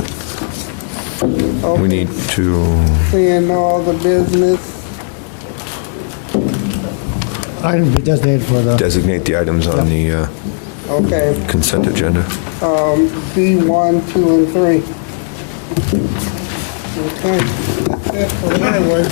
We need to, Seeing no other business, Item be designated for the, designate the items on the okay. consent agenda. B1, 2, and 3. Okay, that's it for the highway.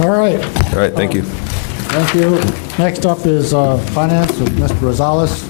all right. All right, thank you. Thank you. Next up is finance with Mr. Rosales.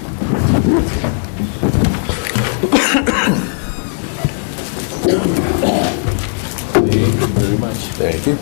Thank you very much. Thank you.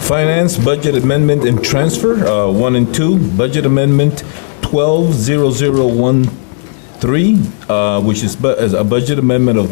Finance, budget amendment and transfer, 1 and 2. Budget amendment 120013, which is a budget amendment of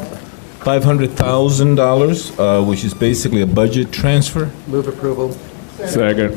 $500,000, which is basically a budget transfer. Move approval. Second.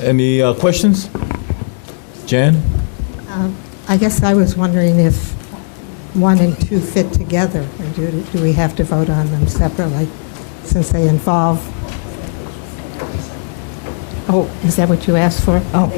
Any questions? Jan? I guess I was wondering if 1 and 2 fit together, or do we have to vote on them separately, since they involve... Oh, is that what you asked for? Oh,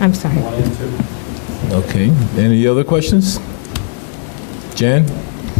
I'm sorry. Okay. Any other questions? Jan?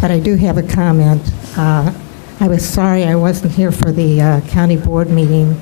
But I do have a comment. I was sorry I wasn't here for the county board meeting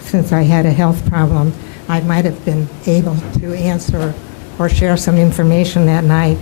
since I had a health problem. I might have been able to answer or share some information that night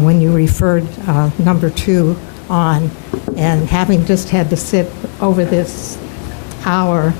when you referred number 2 on, and having just had to sit over this hour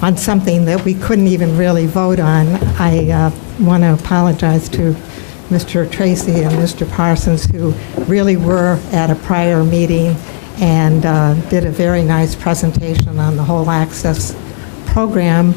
on something that we couldn't even really vote on, I want to apologize to Mr. Tracy and Mr. Parsons, who really were at a prior meeting and did a very nice presentation on the whole access program.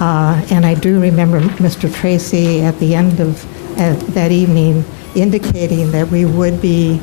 And I do remember Mr. Tracy at the end of that evening indicating that we would be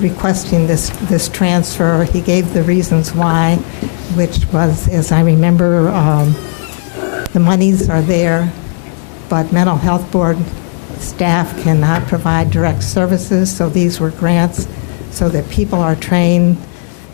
requesting this transfer. He gave the reasons why, which was, as I remember, the monies are there, but mental health board staff cannot provide direct services, so these were grants so that people are trained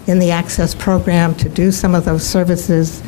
in the access program to do some of those services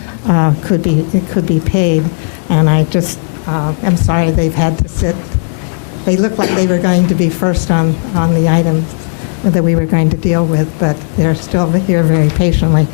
could be paid. And I just am sorry they've had to sit. They looked like they were going to be first on the items that we were going to deal with, but they're still here very patiently.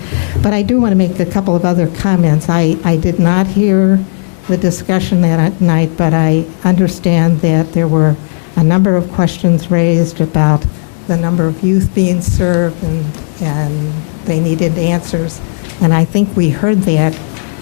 But I do want to make a couple of other comments. I did not hear the discussion that night, but I understand that there were a number of questions raised about the number of youth being served, and they needed answers. And I think we heard that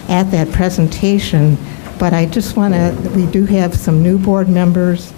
at that presentation, but I just want to, we do have some new board members.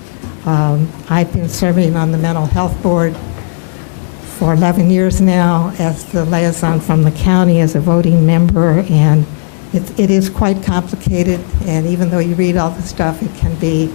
I've been serving on the mental health board for 11 years now as the liaison from the county as a voting member, and it is quite complicated, and even though you read all the stuff, it can be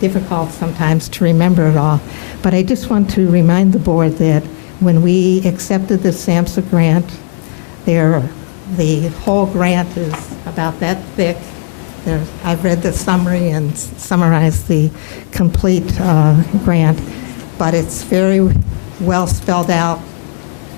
difficult sometimes to remember it all. But I just want to remind the board that when we accepted the SAMHSA grant, the whole grant is about that thick. I've read the summary and summarized the complete grant, but it's very well spelled out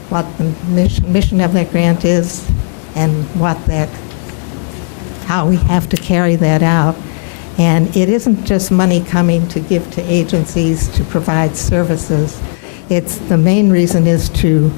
what the mission of that grant is and how we have to carry that out. And it isn't just money coming to give to agencies to provide services. The main reason is to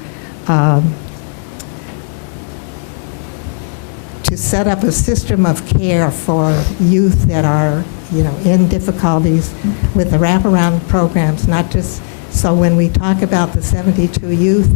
set up a system of care for youth that are, in difficulties with the wraparound programs, not just, so when we talk about the 72 youth,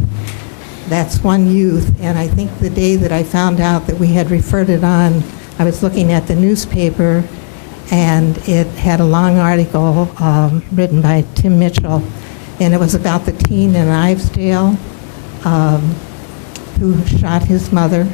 that's one youth, and I think the day that I found out that we had referred it on, I was looking at the newspaper, and it had a long article written by Tim Mitchell, and it was about the teen in Ivesdale who shot his mother,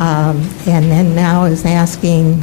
and then now is asking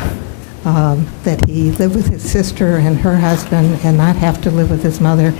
that he live with his sister and her husband and not have to live with his mother.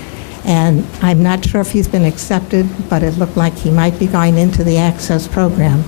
And I'm not sure if he's been accepted, but it looked like he might be going into the access program.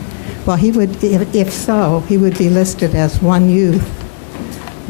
Well, he would, if so, he would be listed as one youth,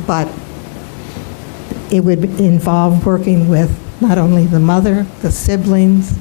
but it would involve working with not only the mother, the siblings,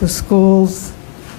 the schools,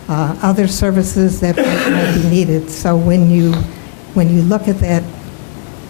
other services that might be needed. So when you look at that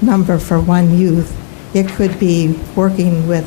number for one youth, it could be working with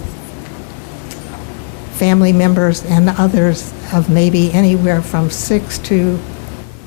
family members and others of maybe anywhere from 6 to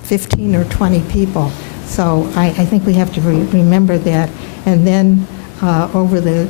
15 or 20 people. So I think we have to remember that. And then over the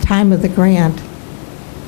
time of the grant,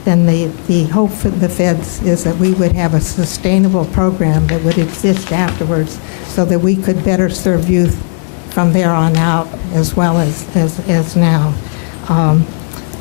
then the hope for the feds is that we would have a sustainable program that would exist afterwards so that we could better serve youth from there on out as well as now.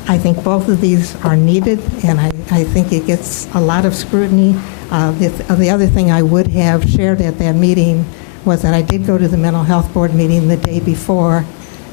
I think both of these are needed, and I think it gets a lot of scrutiny. The other thing I would have shared at that meeting was that I did go to the mental health board meeting the day before,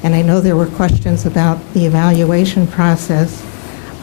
And I know there were questions about the evaluation process.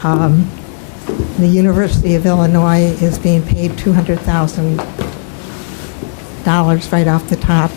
The University of Illinois is being paid $200,000 right off the top.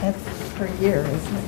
That's per year, isn't it?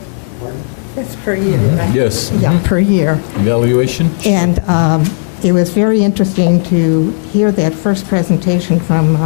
That's per year, right? Yes. Yeah, per year. Evaluation? And it was very interesting to hear that first presentation from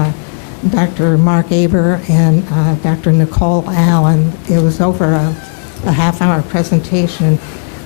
Dr. Mark Aber and Dr. Nicole Allen. It was over a half-hour presentation.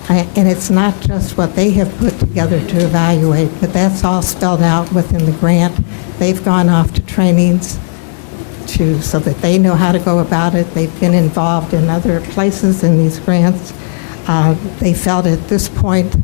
And it's not just what they have put together to evaluate, but that's all spelled out within the grant. They've gone off to trainings so that they know how to go about it. They've been involved in other places in these grants. They felt at this point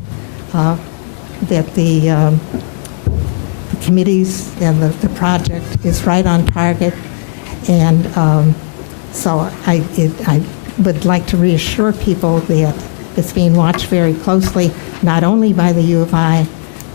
that the committees and the project is right on target. And so I would like to reassure people that it's being watched very closely, not only by the U of I,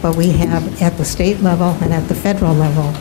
but we have at the state level and at the federal level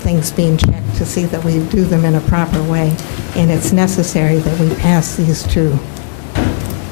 things being checked to see that we do them in a proper way. And it's necessary that we pass these too.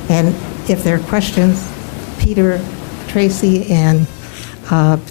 And if there are questions, Peter Tracy and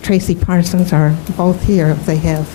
Tracy Parsons are both here if they have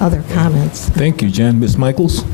other comments. Thank you, Jan. Ms. Michaels?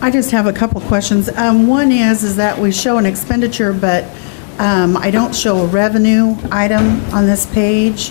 I just have a couple questions. One is that we show an expenditure, but I don't show a revenue item on this page.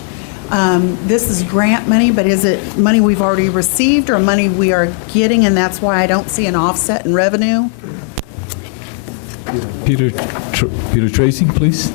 This is grant money, but is it money we've already received or money we are getting, and that's why I don't see an offset in revenue? Peter Tracy, please.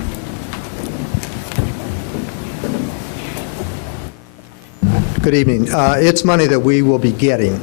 Good evening. It's money that we will be getting.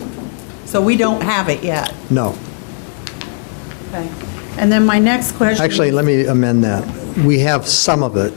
So we don't have it yet. No. Okay. And then my next question. Actually, let me amend that. We have some of it,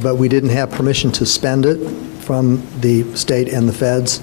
but we didn't have permission to spend it from the state and the feds.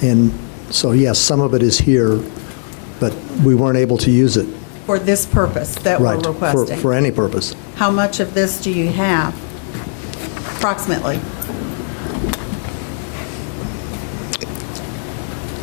And so, yes, some of it is here, but we weren't able to use it. For this purpose that we're Right, requesting? for any purpose. How much of this do you have, approximately?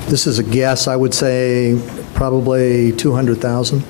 This is a guess. I would say probably 200,000.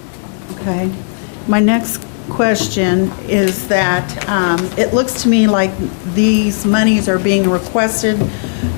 Okay. My next question is that it looks to me like these monies are being requested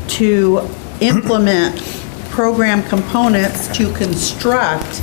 to implement program components to construct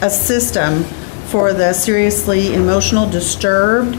a system for the seriously emotional disturbed.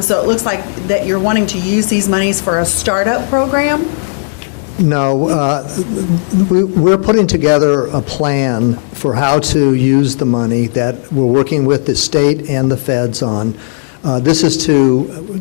So it looks like that you're wanting to use these monies for a startup program? No, we're putting together a plan for how to use the money that we're working with the state and the feds on. This is to,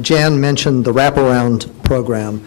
Jan mentioned the wraparound program.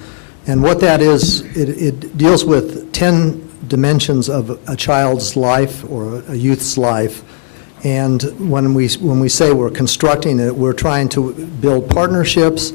And what that is, it deals with 10 dimensions of a child's life or a youth's life. And when we say we're constructing it, we're trying to build partnerships,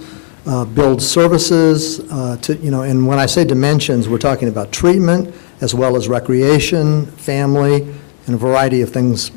build services, and when I say dimensions, we're talking about treatment as well as recreation, family, and a variety of things,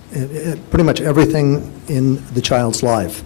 pretty much everything in the child's life.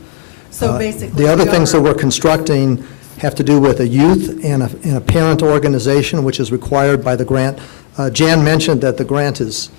So basically, the other things that we're constructing have to do with a youth and a parent organization, which is required by the grant. Jan mentioned that the grant is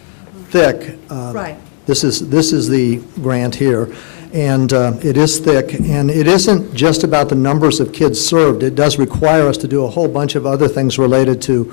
thick. Right. This is the grant here, and it is thick, and it isn't just about the numbers of kids served. It does require us to do a whole bunch of other things related to,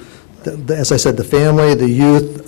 as I said, the family, the youth,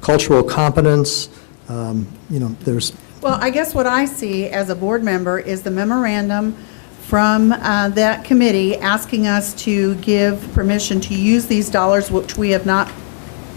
cultural competence. There's. Well, I guess what I see as a board member is the memorandum from that committee asking us to give permission to use these dollars, which we have not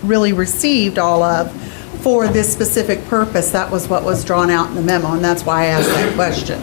really received all of, for this specific purpose. That was what was drawn out in the memo, and that's why I asked that question.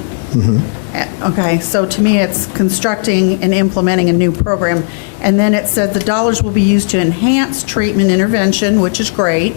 Okay, so to me, it's constructing and implementing a new program. And then it said the dollars will be used to enhance treatment intervention, which is great,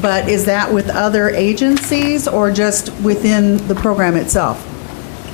but is that with other agencies or just within the program itself?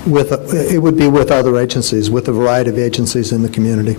It would be with other agencies, with a variety of agencies in the community.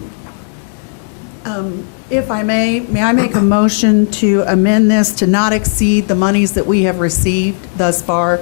If I may I make a motion to amend this to not exceed the monies that we have received thus far?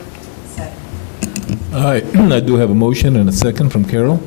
All right, I do have a motion and a second from Carol.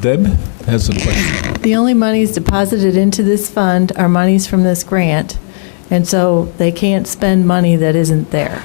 Deb has a question. The only monies deposited into this fund are monies from this grant, and so they can't spend money that isn't there.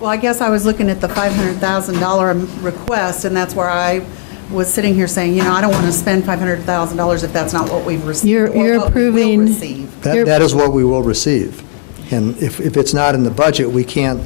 Well, I guess I was looking at the $500,000 request, and that's where I was sitting here saying, you know, I don't want to spend $500,000 if that's not what we've received. You're or what we will approving- receive. That is what we will receive. And if it's not in the budget, we can't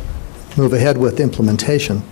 move ahead with implementation.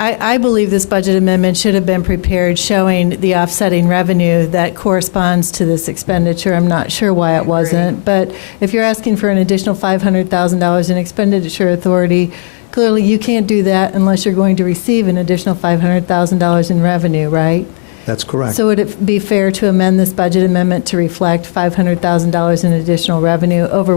I believe this budget amendment should have been prepared showing the offsetting revenue that corresponds to this expenditure. I'm not sure why it wasn't, but if you're asking for an additional $500,000 in expenditure authority, clearly you can't do that unless you're going to receive an additional $500,000 in revenue, right? That's correct. So would it be fair to amend this budget amendment to reflect $500,000 in additional revenue over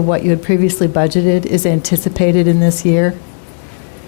what you had previously budgeted is anticipated in this year?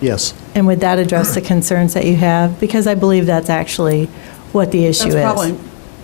Yes. And would that address the concerns that you have? Because I believe that's actually what the issue is. That's probably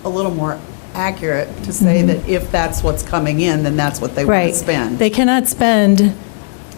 a little more accurate to say that if that's what's coming in, then that's what they want Right. to spend. They cannot spend,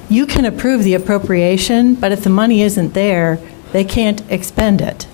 you can approve the appropriation, but if the money isn't there, they can't expend it.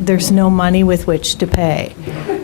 There's no money with which to pay.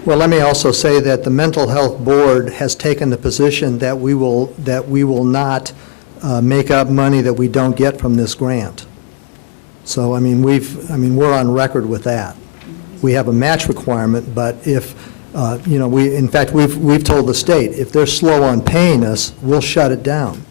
Well, let me also say that the Mental Health Board has taken the position that we will not make up money that we don't get from this grant. So, I mean, we're on record with that. We have a match requirement, but if, in fact, we've told the state, if they're slow on paying us, we'll shut it down.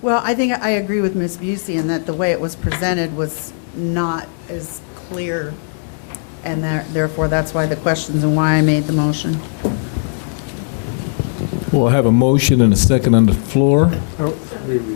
Well, I think I agree with Ms. Busey in that the way it was presented was not as clear, and therefore that's why the questions and why I made the motion. We'll have a motion and a second on the floor.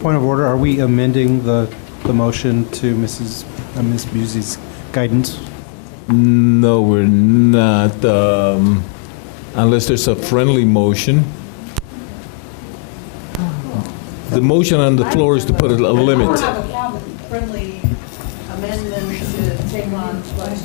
Point of order, are we amending the motion to Ms. Busey's guidance? No, we're not, unless there's a friendly motion. The motion on the floor is to put a limit. I don't have a problem with friendly amendment to take on what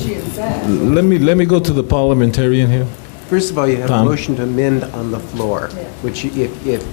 she had said. Let me go to the parliamentarian here. First of all, you have Tom? a motion to amend on the floor, which if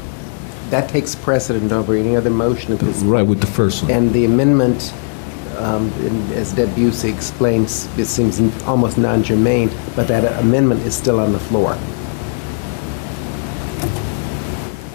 that takes precedent over any other motion at this. Right, with the first one. And the amendment, as Deb Busey explains, it seems almost non-germane, but that amendment is still on the floor.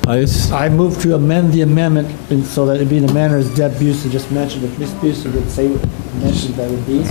I move to amend the amendment so that it be in the manner as Deb Busey just mentioned. If Ms. Busey would say what mentioned that would be.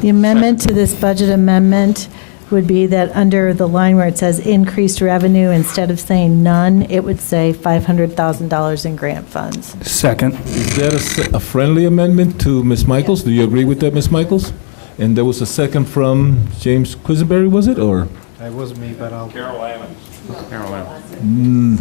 The amendment to this budget amendment would be that under the line where it says increased revenue, instead of saying none, it would say $500,000 in grant funds. Second. Is that a friendly amendment to Ms. Michaels? Do you agree with that, Ms. Michaels? And there was a second from James Quisenberry, was it, or? That wasn't me, but I'll. Carol Ammons.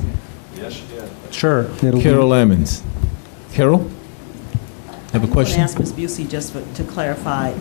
Yes, you did. Sure. Carol Ammons. Carol? Have a I question? want to ask Ms. Busey just to clarify.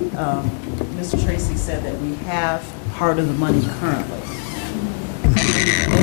Mr. Tracy said that we have part of the money currently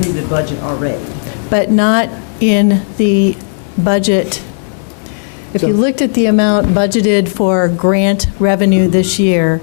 in the budget already. But not in the budget. If you looked at the amount budgeted for grant revenue this year,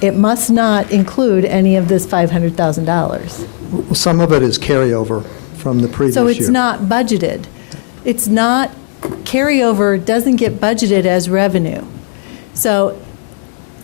it must not include any of this $500,000. Some of it is carryover from the previous year. So it's not budgeted. It's not, carryover doesn't get budgeted as revenue. So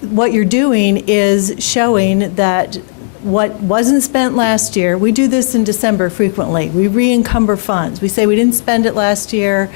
what you're doing is showing that what wasn't spent last year, we do this in December frequently. We re-encumber funds. We say we didn't spend it last year,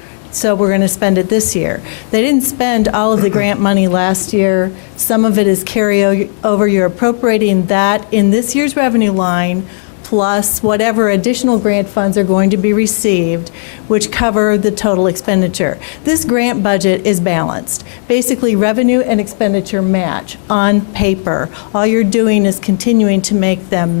so we're going to spend it this year. They didn't spend all of the grant money last year. Some of it is carryover. You're appropriating that in this year's revenue line, plus whatever additional grant funds are going to be received, which cover the total expenditure. This grant budget is balanced. Basically, revenue and expenditure match on paper. All you're doing is continuing to make them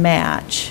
match.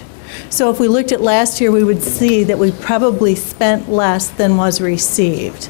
So if we looked at last year, we would see that we probably spent less than was received.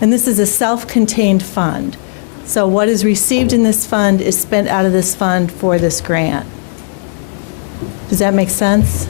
And this is a self-contained fund. So what is received in this fund is spent out of this fund for this grant. Does that make sense?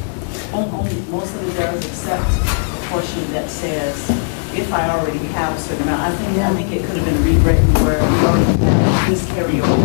Most of it does, except the portion that says, if I already have a certain amount. I think it could have been rewritten where we already have this carryover,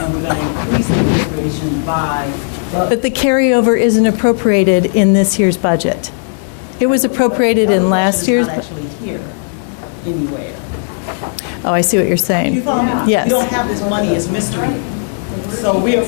and we're going to increase the appropriation by. But the carryover isn't appropriated in this year's budget. It was appropriated in last year's. It's not actually here anywhere. Oh, I see what you're saying. You follow me? Yes. We don't have this money as mystery. So we're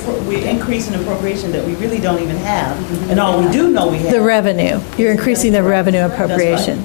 increasing appropriation that we really don't even have, and all we do know we have. The revenue. You're increasing the revenue appropriation.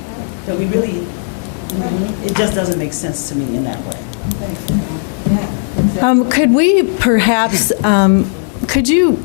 That we really It just doesn't make sense to me in that way. Could we perhaps, could you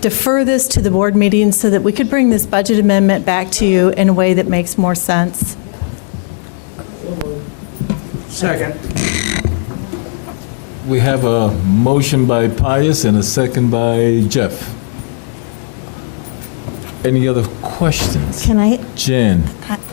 defer this to the board meeting so that we could bring this budget amendment back to you in a way that makes more sense? Second. We have a motion by Pius and a second by Jeff. Any other questions? Can I? Jen?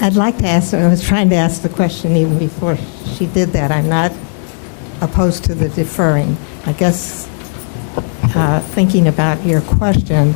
I'd like to ask, I was trying to ask the question even before she did that. I'm not opposed to the deferring. I guess thinking about your question,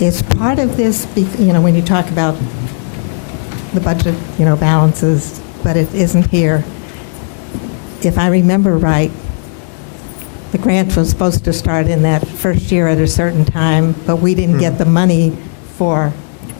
is part of this, when you talk about the budget, balances, but it isn't here. If I remember right, the grant was supposed to start in that first year at a certain time, but we didn't get the money for.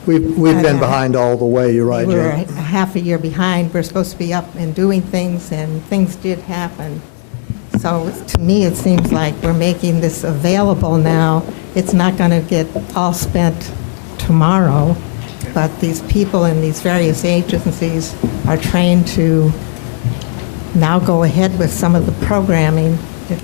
We've been behind all the way, you're right, We were Jane. a half a year behind. We're supposed to be up and doing things, and things did happen. So to me, it seems like we're making this available now. It's not going to get all spent tomorrow, but these people in these various agencies are trained to now go ahead with some of the programming.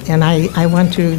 And I want to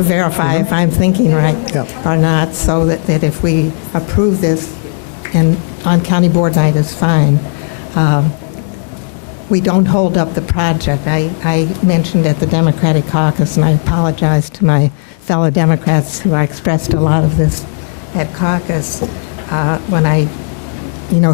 verify if I'm thinking right or not, so that if we approve this, and on county board night is fine, we don't hold up the project. I mentioned at the Democratic caucus, and I apologize to my fellow Democrats who I expressed a lot of this at caucus. When I,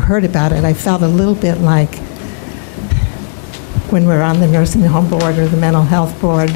heard about it, I felt a little bit like when we're on the nursing home board or the mental health board,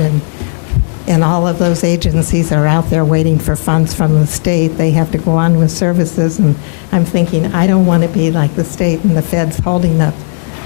and all of those agencies are out there waiting for funds from the state. They have to go on with services, and I'm thinking, I don't want to be like the state and the feds holding up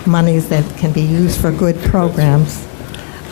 monies that can be used for good programs.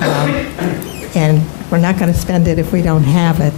And we're not going to spend it if we don't have it,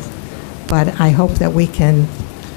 but I hope that we can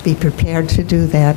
be prepared to do that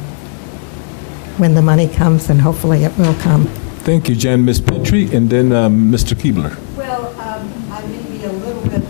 when the money comes, and hopefully it will come. Thank you, Jen. Ms. Petrie, and then Mr. Keebler. Well, I may be a little bit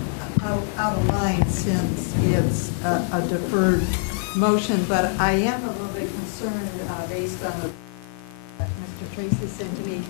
out of line since it's a deferred motion, but I am a little bit concerned based on what Mr. Tracy said to me,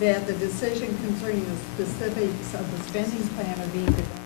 that the decision concerning the specifics of the spending plan are being developed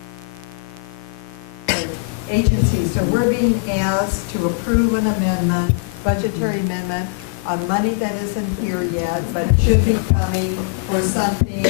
by agencies. So we're being asked to approve an amendment, budgetary amendment, on money that isn't here yet, but should be coming for something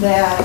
that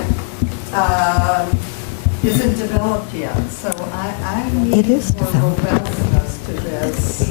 isn't developed yet. So I need more robustness to this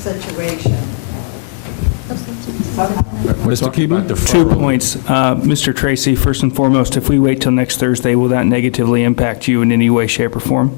situation. Mr. Keebler? 2 points. Mr. Tracy, first and foremost, if we wait till next Thursday, will that negatively impact you in any way, shape, or form?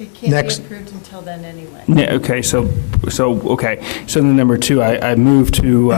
It can't Next. be approved until then anyway. Yeah, okay, so then number two, I move to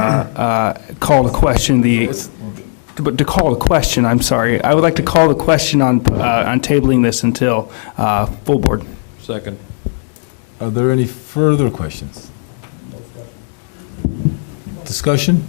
call the question, to call the question, I'm sorry. I would like to call the question on tabling this until full board. Second. Are there any further questions? Discussion?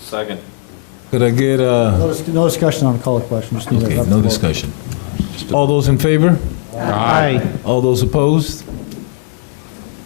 Second. Could I get No discussion on the call of question. Just need okay, to no discussion. All those in favor? Aye. All those opposed?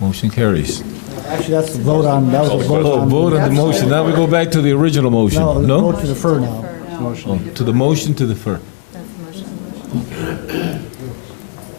Motion carries. Actually, that's the vote on, that was the vote Oh, on. vote on the motion. Now we go back to the original motion. No, the No? vote to defer now. Oh, to the motion to defer.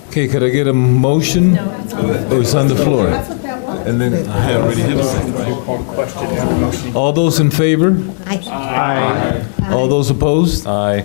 Okay, could I get a motion? Oh, it's on the floor. And then I already have a second, right? All those in favor? Aye. All those opposed? Aye.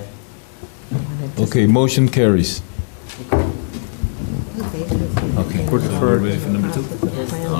Okay, motion carries. Okay. We're deferred. Ready for number two?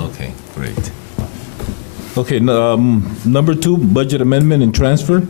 Okay, great. Okay, number two, budget amendment and transfer,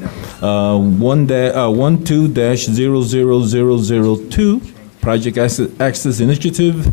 12-00002, Project Access Initiative,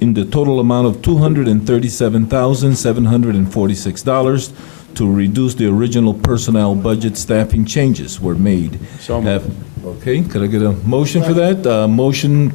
in the total amount of $237,746 to reduce the original personnel budget. Staffing changes were made. Okay, could I get a motion for that? Motion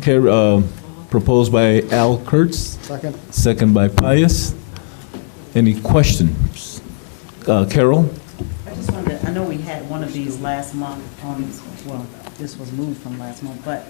proposed by Al Kurtz. Second. Second by Pius. Any questions? Carol? I just wanted to, I know we had one of these last month on, well, this was moved from last month, but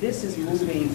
this is moving,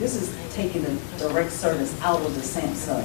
this is taking the direct service out of the SAMHSA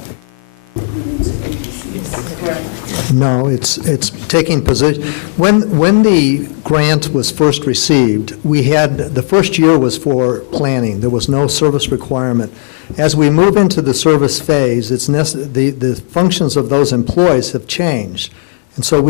No, it's taking position. When the grant was first received, we had, the first year was for planning. There was no service requirement. As we move into the service phase, the functions of those employees have changed. And so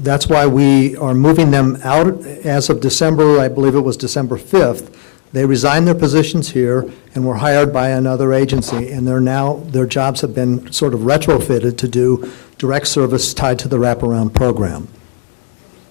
that's why we are moving them out as of December, I believe it was December 5th. They resigned their positions here and were hired by another agency, and their jobs have been sort of retrofitted to do direct service tied to the wraparound program.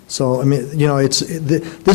So, I mean, you know, this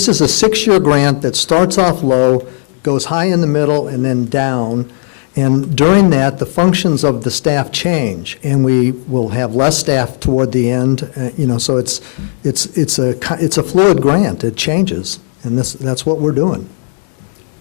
is a 6-year grant that starts off low, goes high in the middle, and then down. And during that, the functions of the staff change, and we will have less staff toward the end. You know, so it's a fluid grant. It changes, and that's what we're doing.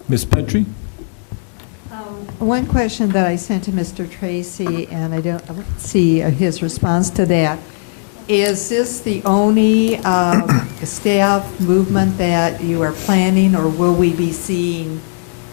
Ms. Petrie? One question that I sent to Mr. Tracy, and I don't see his response to that. Is this the only staff movement that you are planning, or will we be seeing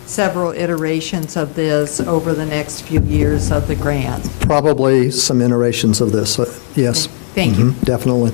several iterations of this over the next few years of the grant? Probably some iterations of this, yes. Thank you. Definitely.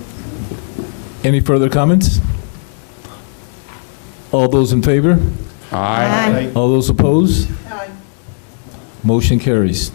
Any further comments? All those in favor? Aye. All those opposed? Aye. Motion carries.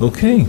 Okay.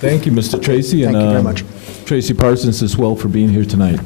Thank you, Mr. Tracy. Thank you very much. Tracy Parsons as well for being here tonight.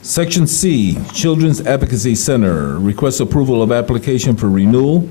Section C, Children's Advocacy Center, request approval of application for renewal,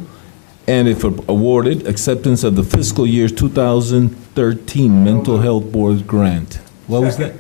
and if awarded, acceptance of the fiscal year 2013 Mental Health Board grant. What was that?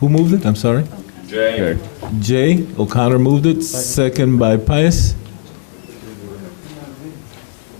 Who moved it? I'm sorry? Jay. Jay O'Connor moved it, second by Pius.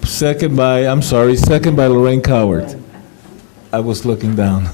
Second by Lorraine Coward. I was looking down.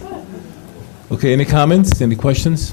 Okay, any comments, any questions?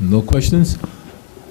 No questions?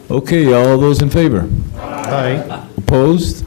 Okay, all those in favor? Aye. Opposed?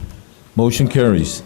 Motion carries.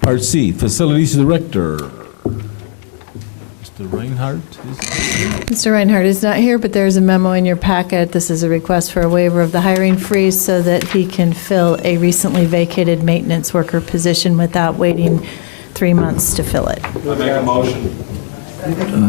Part C, Facilities Director. Mr. Reinhardt? Mr. Reinhardt is not here, but there's a memo in your packet. This is a request for a waiver of the hiring freeze so that he can fill a recently vacated maintenance worker position without waiting 3 months to fill it. I make a motion.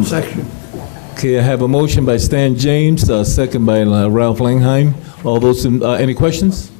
Section. Okay, I have a motion by Stan James, second by Ralph Langheim. All those, any questions?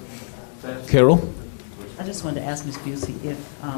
Carol? I just wanted to ask Ms. Busey if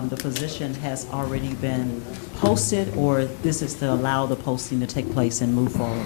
the position has already been posted, or this is to allow the posting to take place and move forward?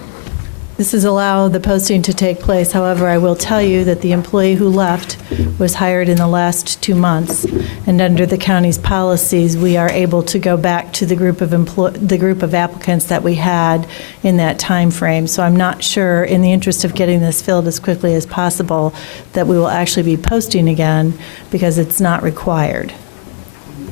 This is allow the posting to take place. However, I will tell you that the employee who left was hired in the last 2 months, and under the county's policies, we are able to go back to the group of applicants that we had in that time frame. So I'm not sure, in the interest of getting this filled as quickly as possible, that we will actually be posting again, because it's not required.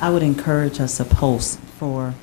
I would encourage us to post for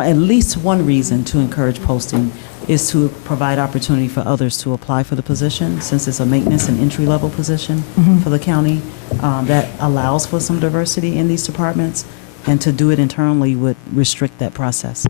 at least one reason to encourage posting is to provide opportunity for others to apply for the position, since it's a maintenance and entry-level position for the county that allows for some diversity in these departments, and to do it internally would restrict that process.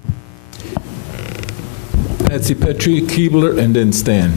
Patsy Petrie, Keebler, and then Stan.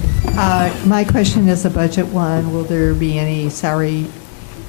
My question is a budget one. Will there be any salary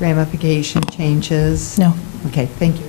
ramification changes? No. Okay, thank you.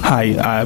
Hi,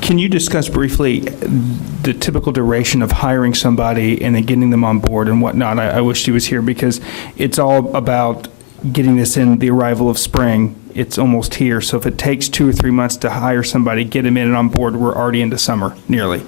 can you discuss briefly the typical duration of hiring somebody and then getting them on board and whatnot? I wish he was here, because it's all about getting this in the arrival of spring. It's almost here, so if it takes 2 or 3 months to hire somebody, get them in and on board, we're already into summer, nearly.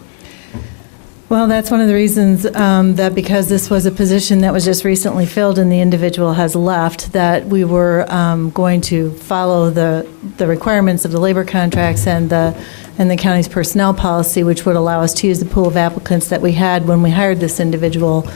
Well, that's one of the reasons that, because this was a position that was just recently filled and the individual has left, that we were going to follow the requirements of the labor contracts and the county's personnel policy, which would allow us to use the pool of applicants that we had when we hired this individual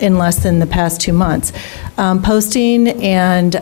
in less than the past 2 months. Posting, and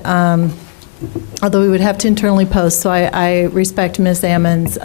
although we would have to internally post, so I respect Ms. Ammon's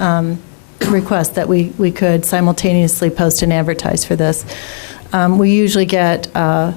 request that we could simultaneously post and advertise for this. We usually get a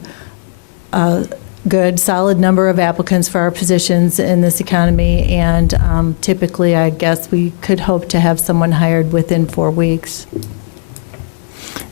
good, solid number of applicants for our positions in this economy, and typically, I guess we could hope to have someone hired within 4 weeks.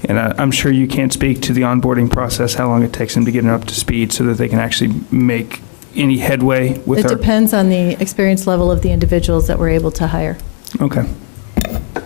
And I'm sure you can't speak to the onboarding process, how long it takes them to get up to speed so that they can actually make any headway with It our? depends on the experience level of the individuals that we're able to hire. Okay.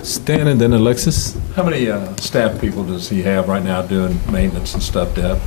Stan and then Alexis. How many staff people does he have right now doing maintenance and stuff, Deb?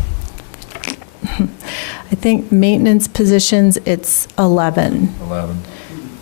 I think maintenance positions, it's 11. 11.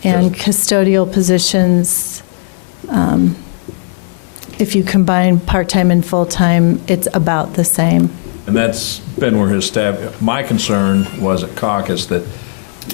And custodial positions, if you combine part-time and full-time, it's about the same. And that's been where his staff, my concern was at caucus that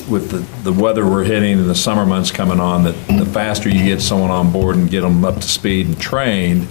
with the weather we're hitting and the summer months coming on, that the faster you get someone on board and get them up to speed and trained,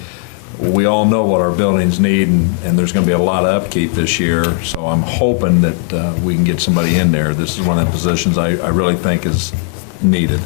we all know what our buildings need, and there's going to be a lot of upkeep this year. So I'm hoping that we can get somebody in there. This is one of the positions I really think is needed.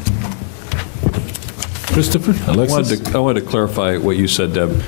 Christopher, Alexis? I wanted to clarify what you said, Deb.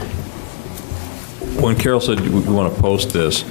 When Carol said we want to post this,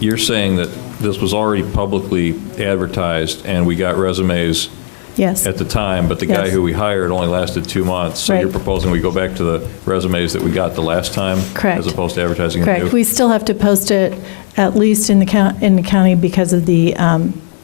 you're saying that this was already publicly advertised and we got resumes Yes. at the time, but the guy Yes. who we hired only lasted 2 months. So Right. you're proposing we go back to the resumes that we got the last time? Correct. As opposed to advertising Correct. anew? We still have to post it at least in the county because of the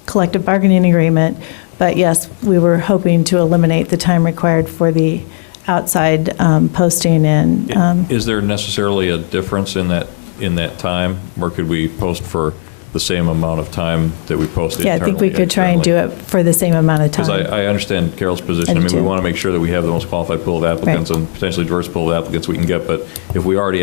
collective bargaining agreement. But yes, we were hoping to eliminate the time required for the outside posting and. Is there necessarily a difference in that time, or could we post for the same amount of time that we posted Yeah, I think we could try and do it for the same amount of time. Because I understand Carol's position. I I do mean, we too. want to make sure that we have the most qualified pool of applicants and potentially diverse pool of applicants we can get. But if we already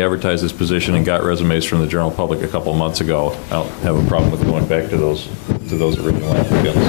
advertised this position and got resumes from the general public a couple of months ago, I don't have a problem with going back to those original applicants.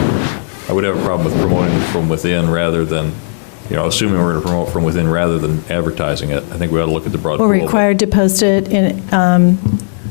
I would have a problem with promoting from within rather than, assuming we're going to promote from within rather than advertising it. I think we ought to look at the broad pool. We're required to post it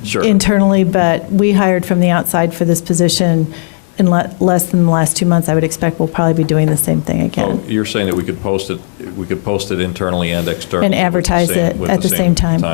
Sure. internally, but we hired from the outside for this position in less than the last 2 months. I would expect we'll probably be doing the same thing again. So you're saying that we could post it internally and externally? And advertise it at the same time.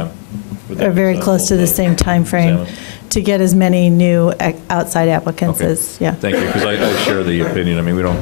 Or very close to the same time frame to get as many new outside applicants Okay. as, yeah. Thank you, because I share the opinion. I mean,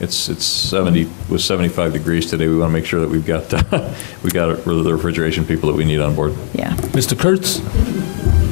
it's 70, with 75 degrees today, we want to make sure that we've got the refrigeration people that we need on board. Yeah. Mr. Kurtz,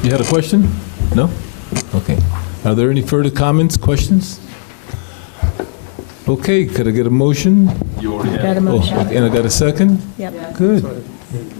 you had a question? No? Okay. Are there any further comments, questions? Okay, could I get a motion? You already Got a motion. And I got a second? Yep. Good.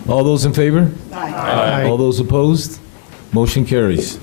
All those in favor? Aye. All those opposed? Motion carries.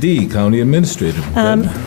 D, County Administrator.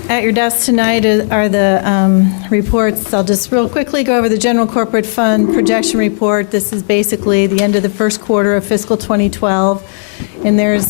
At your desk tonight are the reports. I'll just real quickly go over the General Corporate Fund Projection Report. This is basically the end of the first quarter of fiscal 2012. And there's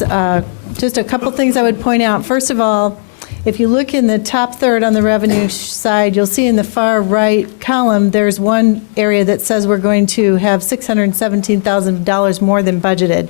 just a couple things I would point out. First of all, if you look in the top third on the revenue side, you'll see in the far right column, there's one area that says we're going to have $617,000 more than budgeted.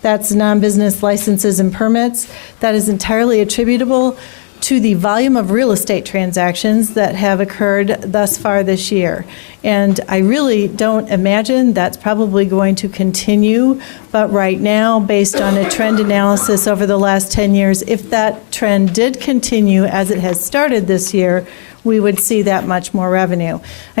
That's non-business licenses and permits. That is entirely attributable to the volume of real estate transactions that have occurred thus far this year. And I really don't imagine that's probably going to continue, but right now, based on a trend analysis over the last 10 years, if that trend did continue as it has started this year, we would see that much more revenue. I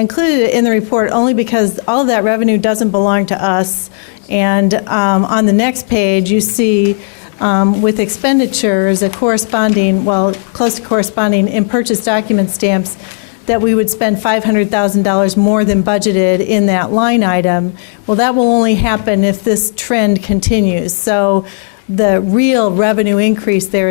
included it in the report only because all of that revenue doesn't belong to us. And on the next page, you see with expenditures, a corresponding, well, close to corresponding in purchase document stamps, that we would spend $500,000 more than budgeted in that line item. Well, that will only happen if this trend continues. So the real revenue increase there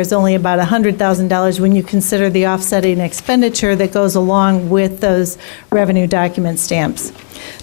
is only about $100,000 when you consider the offsetting expenditure that goes along with those revenue document stamps.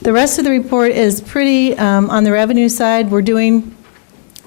The rest of the report is pretty, on the revenue side, we're doing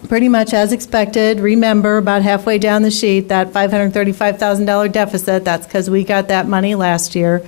pretty much as expected. Remember, about halfway down the sheet, that $535,000 deficit, that's because we got that money last year.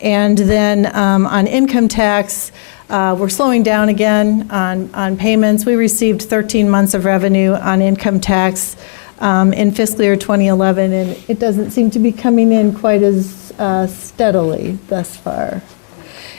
And then on income tax, we're slowing down again on payments. We received 13 months of revenue on income tax in fiscal year 2011, and it doesn't seem to be coming in quite as steadily thus far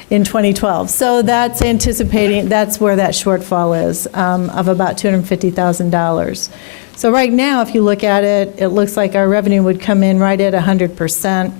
in 2012. So that's anticipating, that's where that shortfall is, of about $250,000. So right now, if you look at it, it looks like our revenue would come in right at 100%.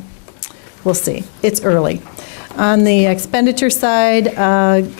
We'll see. It's early. On the expenditure side,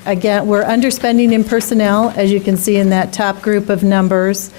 again, we're underspending in personnel, as you can see in that top group of numbers.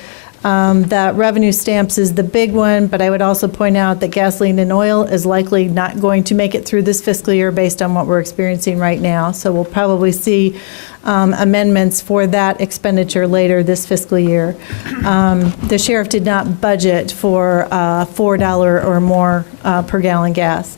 That revenue stamps is the big one, but I would also point out that gasoline and oil is likely not going to make it through this fiscal year based on what we're experiencing right now. So we'll probably see amendments for that expenditure later this fiscal year. The sheriff did not budget for $4 or more per gallon gas.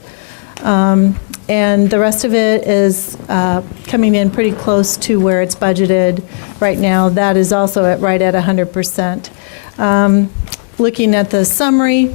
And the rest of it is coming in pretty close to where it's budgeted right now. That is also right at 100%. Looking at the summary,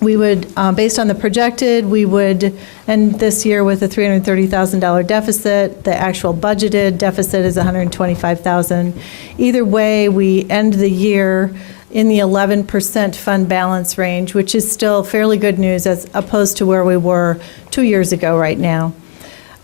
we would, based on the projected, we would end this year with a $330,000 deficit. The actual budgeted deficit is $125,000. Either way, we end the year in the 11% fund balance range, which is still fairly good news as opposed to where we were 2 years ago right now.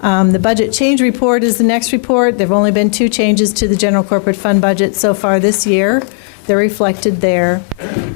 The budget change report is the next report. There have only been 2 changes to the general corporate fund budget so far this year. They're reflected there.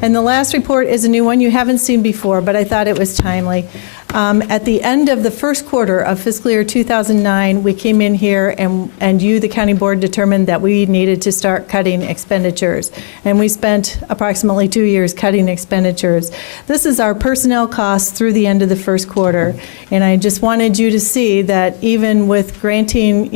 And the last report is a new one you haven't seen before, but I thought it was timely. At the end of the first quarter of fiscal year 2009, we came in here and you, the county board, determined that we needed to start cutting expenditures. And we spent approximately 2 years cutting expenditures. This is our personnel costs through the end of the first quarter. And I just wanted you to see that even with granting,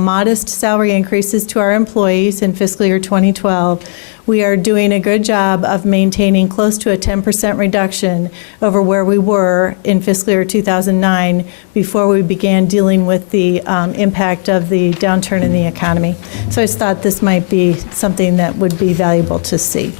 modest salary increases to our employees in fiscal year 2012, we are doing a good job of maintaining close to a 10% reduction over where we were in fiscal year 2009 before we began dealing with the impact of the downturn in the economy. So I just thought this might be something that would be valuable to see.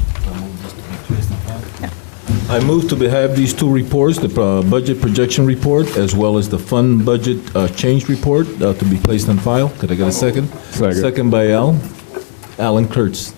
I move to have these 2 reports, the budget projection report as well as the fund budget change report to be placed on file. Could I get a second? Second. Second by Alan Kurtz.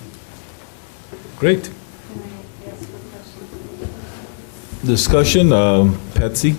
Great. Discussion, Petrie?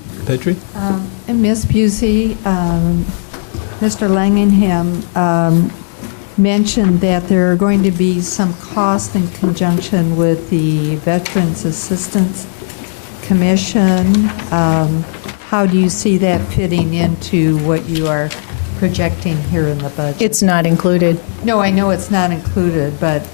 And Ms. Busey, Mr. Langenham mentioned that there are going to be some costs in conjunction with the Veterans Assistance Commission. How do you see that fitting into what you are projecting here in the budget? It's not included. No, I know it's not included, but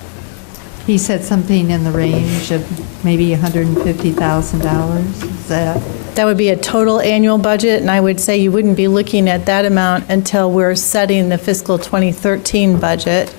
he said something in the range of maybe $150,000. Is that? That would be a total annual budget, and I would say you wouldn't be looking at that amount until we're setting the fiscal 2013 budget,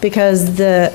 because the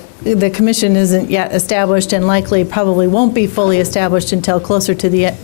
commission isn't yet established and likely probably won't be fully established until closer to the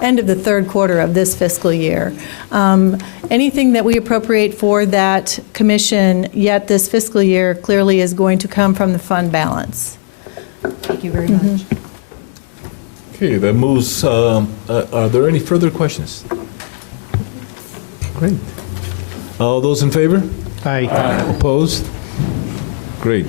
end of the third quarter of this fiscal year. Anything that we appropriate for that commission yet this fiscal year clearly is going to come from the fund balance. Thank you very much. Okay, that moves, are there any further questions? Great. All those in favor? Aye. Opposed? Great.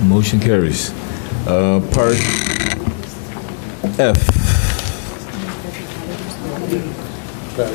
Motion carries. Part F.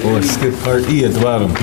Oh, skip Part E at the bottom.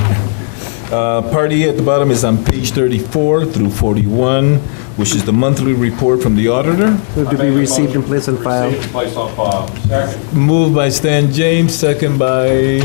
Part E at the bottom is on page 34 through 41, which is the monthly report from the auditor. Move to be received and placed on file. Moved by Stan James, second by,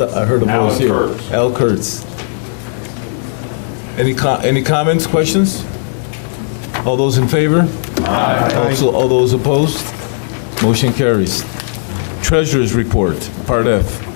I heard a voice here. Al Kurtz. Any comments, questions? All those in favor? Aye. Also, all those opposed? Motion carries. Treasurer's report, Part F.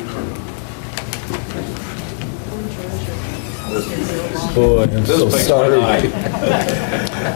Boy, I'm so sorry.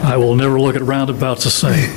I will never look at roundabouts the same.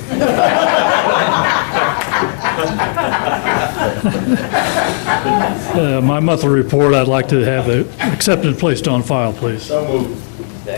My monthly report, I'd like to have it accepted and placed on file, please. So moved.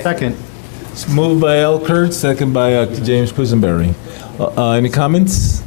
Second. It's moved by Al Kurtz, second by James Quisenberry. Any comments?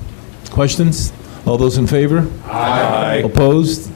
Questions? All those in favor? Aye. Opposed?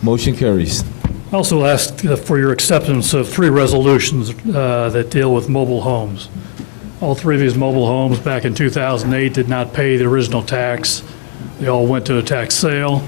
Motion carries. I also ask for your acceptance of 3 resolutions that deal with mobile homes. All 3 of these mobile homes back in 2008 did not pay the original tax. They all went to a tax sale.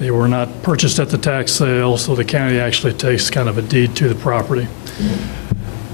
They were not purchased at the tax sale, so the county actually takes kind of a deed to the property.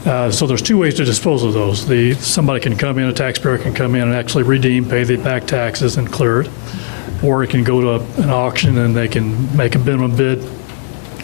So there's 2 ways to dispose of those. Somebody can come in, a taxpayer can come in and actually redeem, pay the back taxes and clear it. Or it can go to an auction and they can make a minimum bid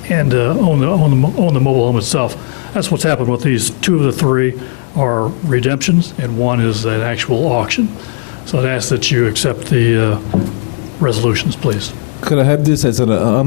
and own the mobile home itself. That's what's happened with these. 2 of the 3 are redemptions, and 1 is an actual auction. So I'd ask that you accept the resolutions, please. Could I have this as an I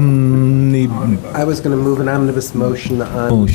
was going to move an omnibus motion on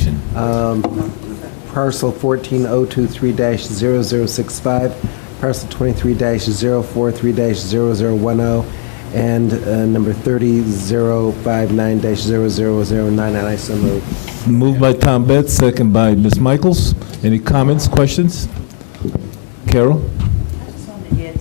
parcel 14023-0065, parcel 23-043-0010, and number 30-059-0009, and I so move. Moved by Tom Betts, second by Ms. Michaels. Any comments, questions? Carol? I just wanted to get,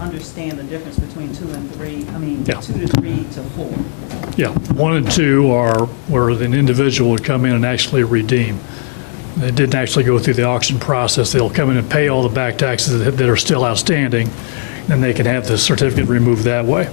understand the difference between 2 and 3, I mean, Yeah. 2 to 3 to 4. Yeah, 1 and 2 are where an individual would come in and actually redeem. They didn't actually go through the auction process. They'll come in and pay all the back taxes that are still outstanding, and they can have the certificate removed that way.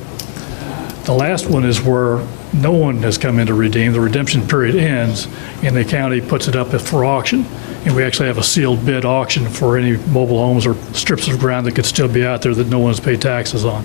The last one is where no one has come in to redeem. The redemption period ends, and the county puts it up for auction. And we actually have a sealed bid auction for any mobile homes or strips of ground that could still be out there that no one has paid taxes on.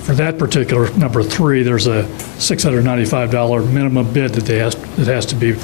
For that particular number 3, there's a $695 minimum bid that has to be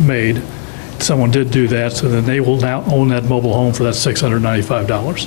made. Someone did do that, so then they will now own that mobile home for that $695.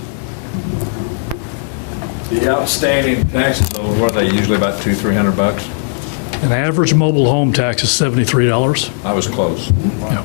The outstanding taxes, though, what are they, usually about $200-300? An average mobile home tax is $73. I was close. Yeah.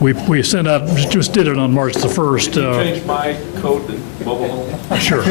We sent out, just did it on March the 1st. Change my code to mobile home? Sure.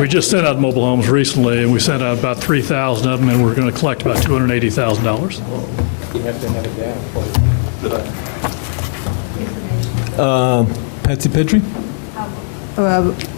We just sent out mobile homes recently, and we sent out about 3,000 of them, and we're going to collect about $280,000. You have to have it down. Patsy Petrie?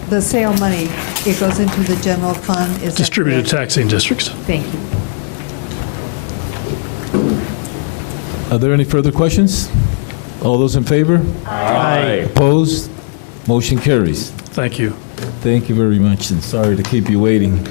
The sale money, it goes into the general fund, is that Distributed correct? taxing districts. Thank you. Are there any further questions? All those in favor? Aye. Opposed? Motion carries. Thank you. Thank you very much, and sorry to keep you waiting.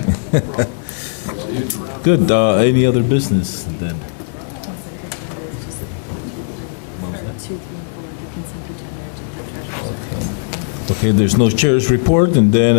Good. Any other business then? Okay, there's no chair's report, and then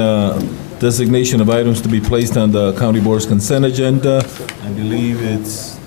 designation of items to be placed on the county board's consent agenda. I believe it's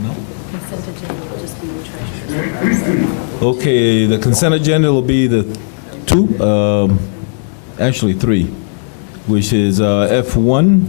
no. Consent agenda will just be the treasurer's. Okay, the consent agenda will be the 2, actually 3, which is F1,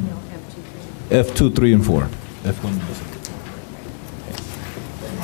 F2, 3, and 4. F1.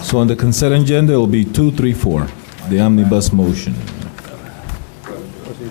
So on the consent agenda, it will be 2, 3, 4, the omnibus motion.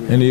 Any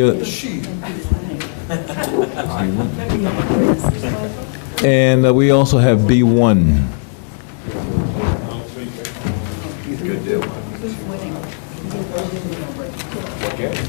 and we also have B1.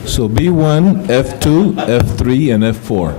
So B1, F2, F3, and F4.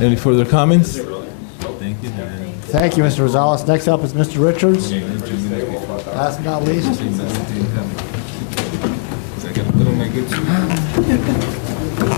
Any further comments? Thank you. Thank you, Mr. Rosales. Next up is Mr. Richards. Last but not least.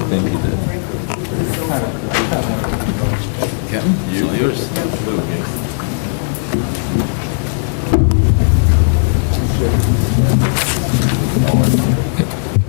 Thank you, Dad. Yours.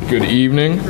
Good evening.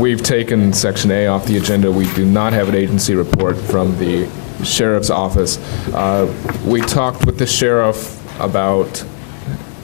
We've taken Section A off the agenda. We do not have an agency report from the sheriff's office. We talked with the sheriff about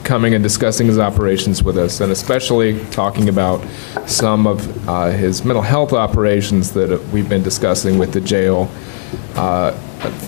coming and discussing his operations with us, and especially talking about some of his mental health operations that we've been discussing with the jail.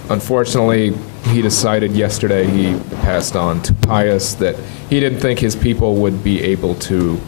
Unfortunately, he decided yesterday, he passed on to Pius, that he didn't think his people would be able to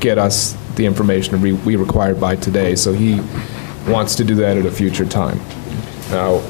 get us the information we required by today, so he wants to do that at a future time. Now,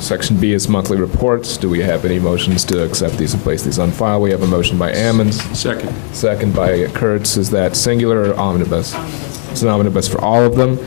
Section B is monthly reports. Do we have any motions to accept these and place these on file? We have a motion by Ammons. Second. Second by Kurtz. Is that singular or omnibus? It's an omnibus for all of them.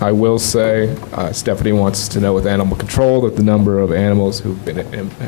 I will say, Stephanie wants to know with animal control that the number of animals who've been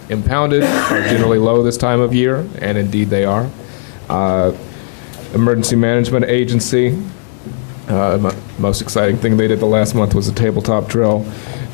impounded are generally low this time of year, and indeed they are. Emergency Management Agency, most exciting thing they did the last month was a tabletop drill.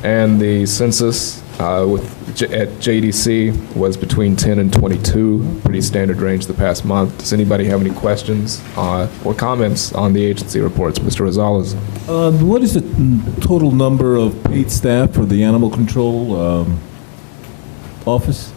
And the census at JDC was between 10 and 22, pretty standard range the past month. Does anybody have any questions or comments on the agency reports? Mr. Rosales. What is the total number of paid staff for the animal control office?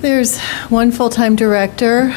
There's one full-time director.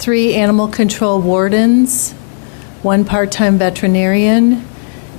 3 animal control wardens, 1 part-time veterinarian,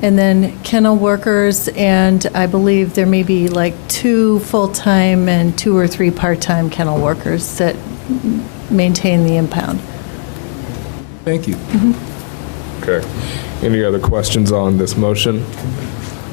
and then kennel workers, and I believe there may be like 2 full-time and 2 or 3 part-time kennel workers that maintain the impound. Thank you. Okay. Any other questions on this motion?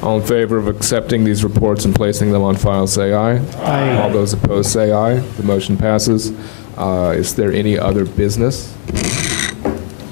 All in favor of accepting these reports and placing them on file, say aye. Aye. All those opposed, say aye. The motion passes. Is there any other business?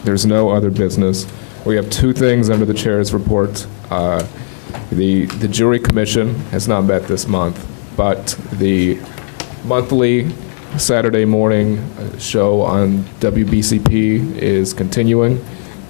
There's no other business. We have 2 things under the chair's report. The jury commission has not met this month, but the monthly Saturday morning show on WBCP is continuing,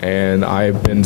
and I've been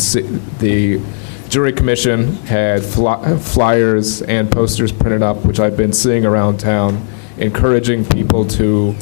the jury commission had flyers and posters printed up, which I've been seeing around town, encouraging people to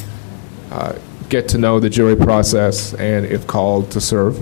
get to know the jury process and, if called, to serve.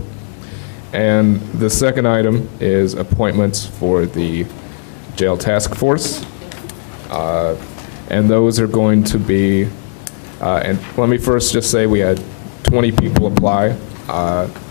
And the second item is appointments for the jail task force. And those are going to be, and let me first just say we had 20 people apply.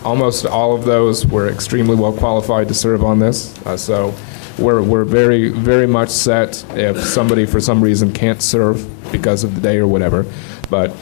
Almost all of those were extremely well qualified to serve on this. So we're very, very much set if somebody for some reason can't serve because of the day or whatever. But,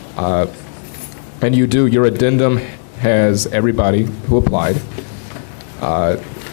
and your addendum has everybody who applied.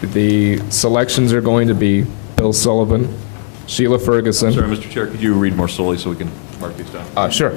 The selections are going to be Bill Sullivan, Sheila Ferguson. Sorry, Mr. Chair, could you read more slowly so we can mark these down? Sure.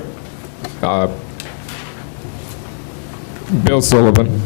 Bill Sullivan,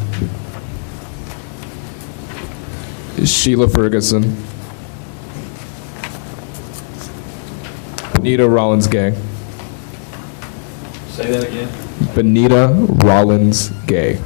Sheila Ferguson, Benita Rollins-Gay. Say that again. Benita Rollins-Gay.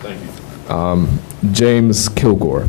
Thank you. James Kilgore.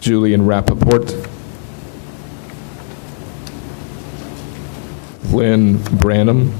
Julian Rappaport. Lynn Branham.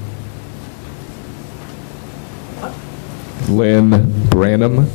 Lynn Branham.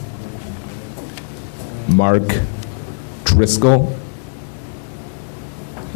Mark Driscoll.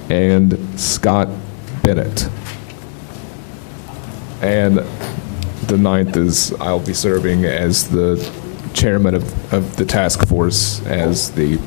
And Scott Bennett. And the 9th is I'll be serving as the chairman of the task force as the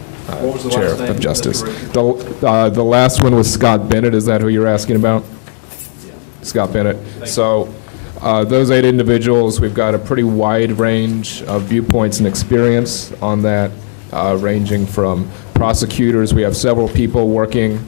chair of justice. The last one was Scott Bennett. Is that who you're asking about? Yeah. Scott Bennett. So those 8 individuals, we've got a pretty wide range of viewpoints and experience on that, ranging from prosecutors. We have several people working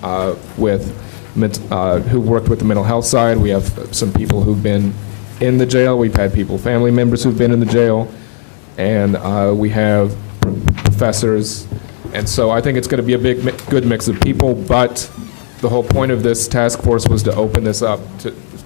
who worked with the mental health side. We have some people who've been in the jail. We've had family members who've been in the jail. And we have professors. And so I think it's going to be a good mix of people, but the whole point of this task force was to open this up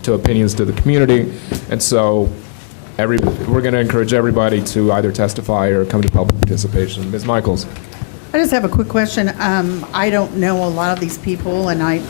to opinions to the community. And so we're going to encourage everybody to either testify or come to public participation. Ms. Michaels. I just have a quick question. I don't know a lot of these people, and I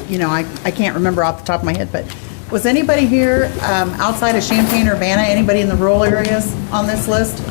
can't remember off the top of my head, but was anybody here outside of Champaign, Urbana, anybody in the rural areas on this list?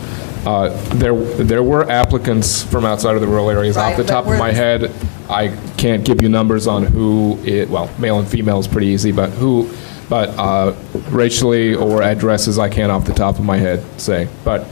There were applicants from outside of the rural areas. Right, off the top of my head, I can't give you numbers on male and female is pretty easy, but racially or addresses I can't off the top of my head say, but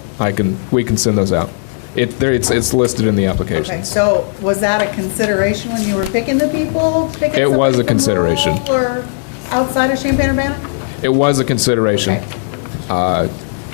we can send those out. It's listed in the applications. Okay, so was that a consideration when you were picking the people? It was a consideration. Or outside of Champaign-Urbana? It was a consideration. Okay.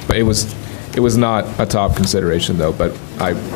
But it was not a top consideration, though. But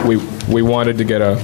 we wanted to get a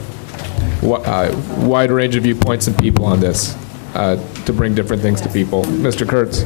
wide range of viewpoints and people on this to bring different things to people. Mr. Kurtz.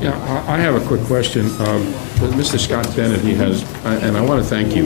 Yeah, I have a quick question. Mr. Scott Bennett, and I want to thank you,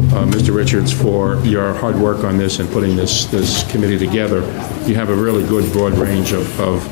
Mr. Richards, for your hard work on this and putting this committee together. You have a really good broad range of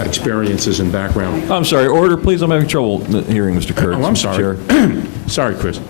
experiences and background. I'm sorry, order, please. I'm having trouble hearing Mr. Kurtz. Oh, I'm sorry. Chair. Sorry, Chris.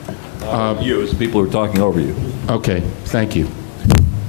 You, as the people who are talking over you. Okay, thank you.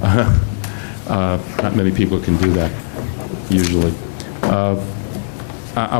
Not many people can do that, usually.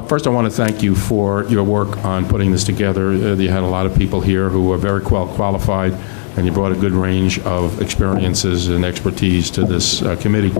First, I want to thank you for your work on putting this together. You had a lot of people here who are very well qualified and you brought a good range of experiences and expertise to this committee.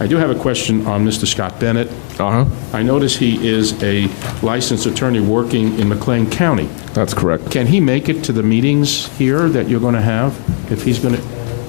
I do have a question on Mr. Scott Bennett. I notice he is a licensed attorney working in McLean County. That's correct. Can he make it to the meetings here that you're going to have? If he's going to,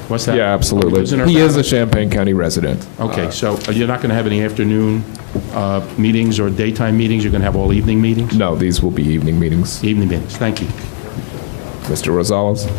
what's that? Yeah, absolutely. He is a Champaign County resident. Okay, so you're not going to have any afternoon meetings or daytime meetings? You're going to have all evening meetings? No, these will be evening meetings. Evening meetings, thank you. Mr. Rosales?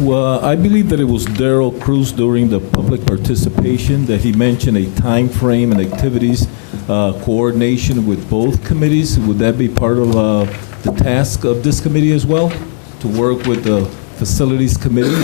Well, I believe that it was Darrell Cruz during the public participation that he mentioned a time frame and activities coordination with both committees. Would that be part of the task of this committee as well, to work with the facilities committee?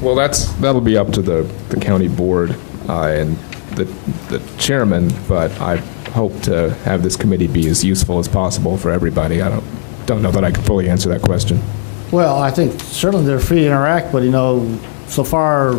Well, that'll be up to the county board and the chairman, but I hope to have this committee be as useful as possible for everybody. I don't know that I can fully answer that question. Well, I think certainly they're free to interact, but, so far,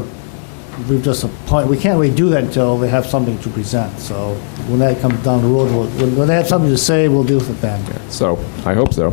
we've just appointed, we can't really do that until they have something to present. So when that comes down the road, when they have something to say, we'll deal with it then. So I hope so.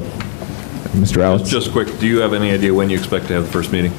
Mr. Alex? Just quick, do you have any idea when you expect to have the first meeting?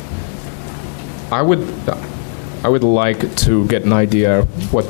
I would like to get an idea what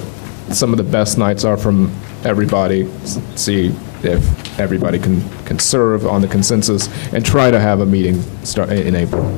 some of the best nights are from everybody, see if everybody can serve on the consensus, and try to have a meeting start in April.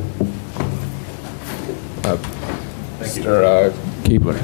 Mr. Keebler.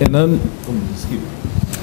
And then,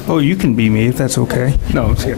Oh, you can be me if that's okay. No, it's here.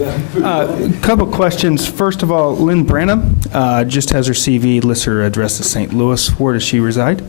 Couple questions. First of all, Lynn Branham just has her CV, lists her address as St. Louis. Where does she reside?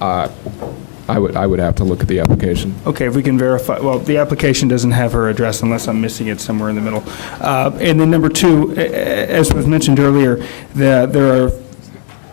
I would have to look at the application. Okay, if we can verify, well, the application doesn't have her address unless I'm missing it somewhere in the middle. And then number two, as was mentioned earlier, there are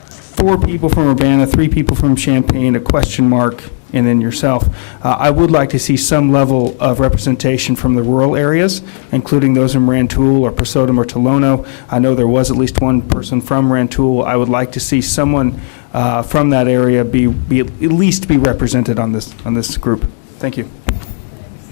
4 people from Urbana, 3 people from Champaign, a question mark, and then yourself. I would like to see some level of representation from the rural areas, including those in Rantoul or Presodum or Tolono. I know there was at least one person from Rantoul. I would like to see someone from that area be at least be represented on this group. Thank you.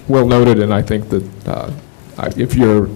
Well noted, and I think that if you're,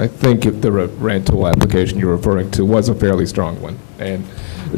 I think if the Rantoul application you're referring to was a fairly strong one, and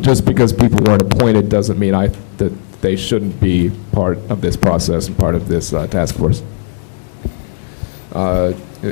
just because people weren't appointed doesn't mean that they shouldn't be part of this process and part of this task force.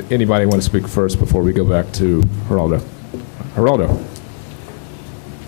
Anybody want to speak first before we go back to Geraldo? Geraldo.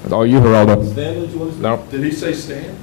Oh, you, Geraldo. No. Did he say stand?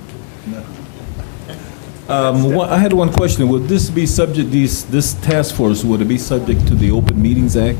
I had one question. Would this be subject, this task force, would it be subject to the Open Meetings Act?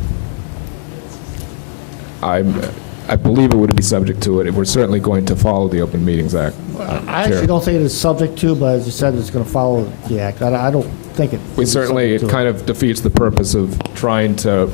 I believe it would be subject to it. We're certainly going to follow the Open Meetings Act. I actually don't think it is subject to, but as you said, it's going to follow the act. I don't think it. It kind of defeats the purpose of trying to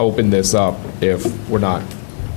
open this up if we're not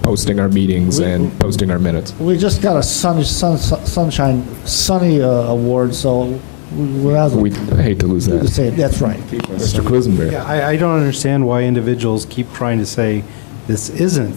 posting our meetings and posting our minutes. We just got a sunny award, so we hate to lose that. That's right. Mr. Quisenberry. Yeah, I don't understand why individuals keep trying to say this isn't,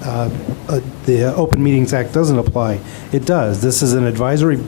the Open Meetings Act doesn't apply. It does. This is an advisory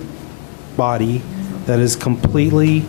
body that is completely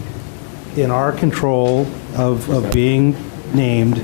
in our control of being named.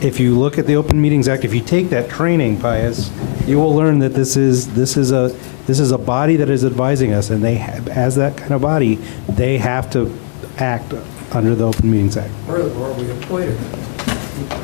If you look at the Open Meetings Act, if you take that training, Pius, you will learn that this is a body that is advising us, and they have, as that kind of body, they have to act under the Open Meetings Act. Furthermore, we appointed.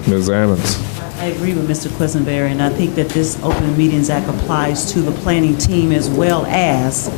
Ms. Ammons. I agree with Mr. Quisenberry, and I think that this Open Meetings Act applies to the planning team as well as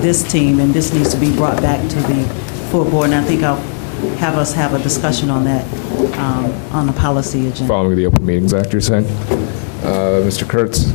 this team, and this needs to be brought back to the full board, and I think I'll have us have a discussion on that on the policy agenda. Following the Open Meetings Act, you're saying? Mr. Kurtz?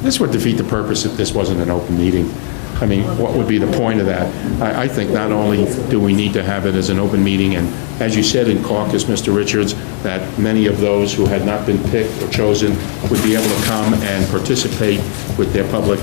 This would defeat the purpose if this wasn't an open meeting. I mean, what would be the point of that? I think not only do we need to have it as an open meeting, and as you said in caucus, Mr. Richards, that many of those who had not been picked or chosen would be able to come and participate with their public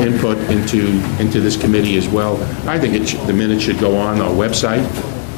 input into this committee as well. I think the minutes should go on our website.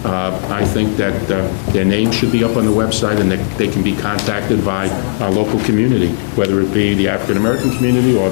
I think that their names should be up on the website, and that they can be contacted by our local community, whether it be the African American community or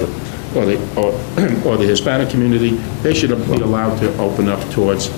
the Hispanic community. They should be allowed to open up towards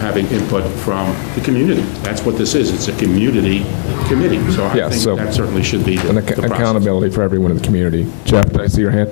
having input from the community. That's what this is. It's a community committee. So I think that certainly should be the process. Accountability for everyone in the community. Jeff, did I see your hand?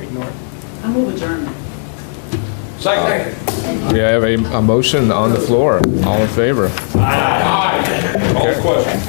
Ignore it. I move adjournment. We have a motion on the floor. All in favor? Aye. Call the question.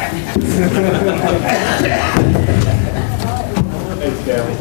Thanks, Gary.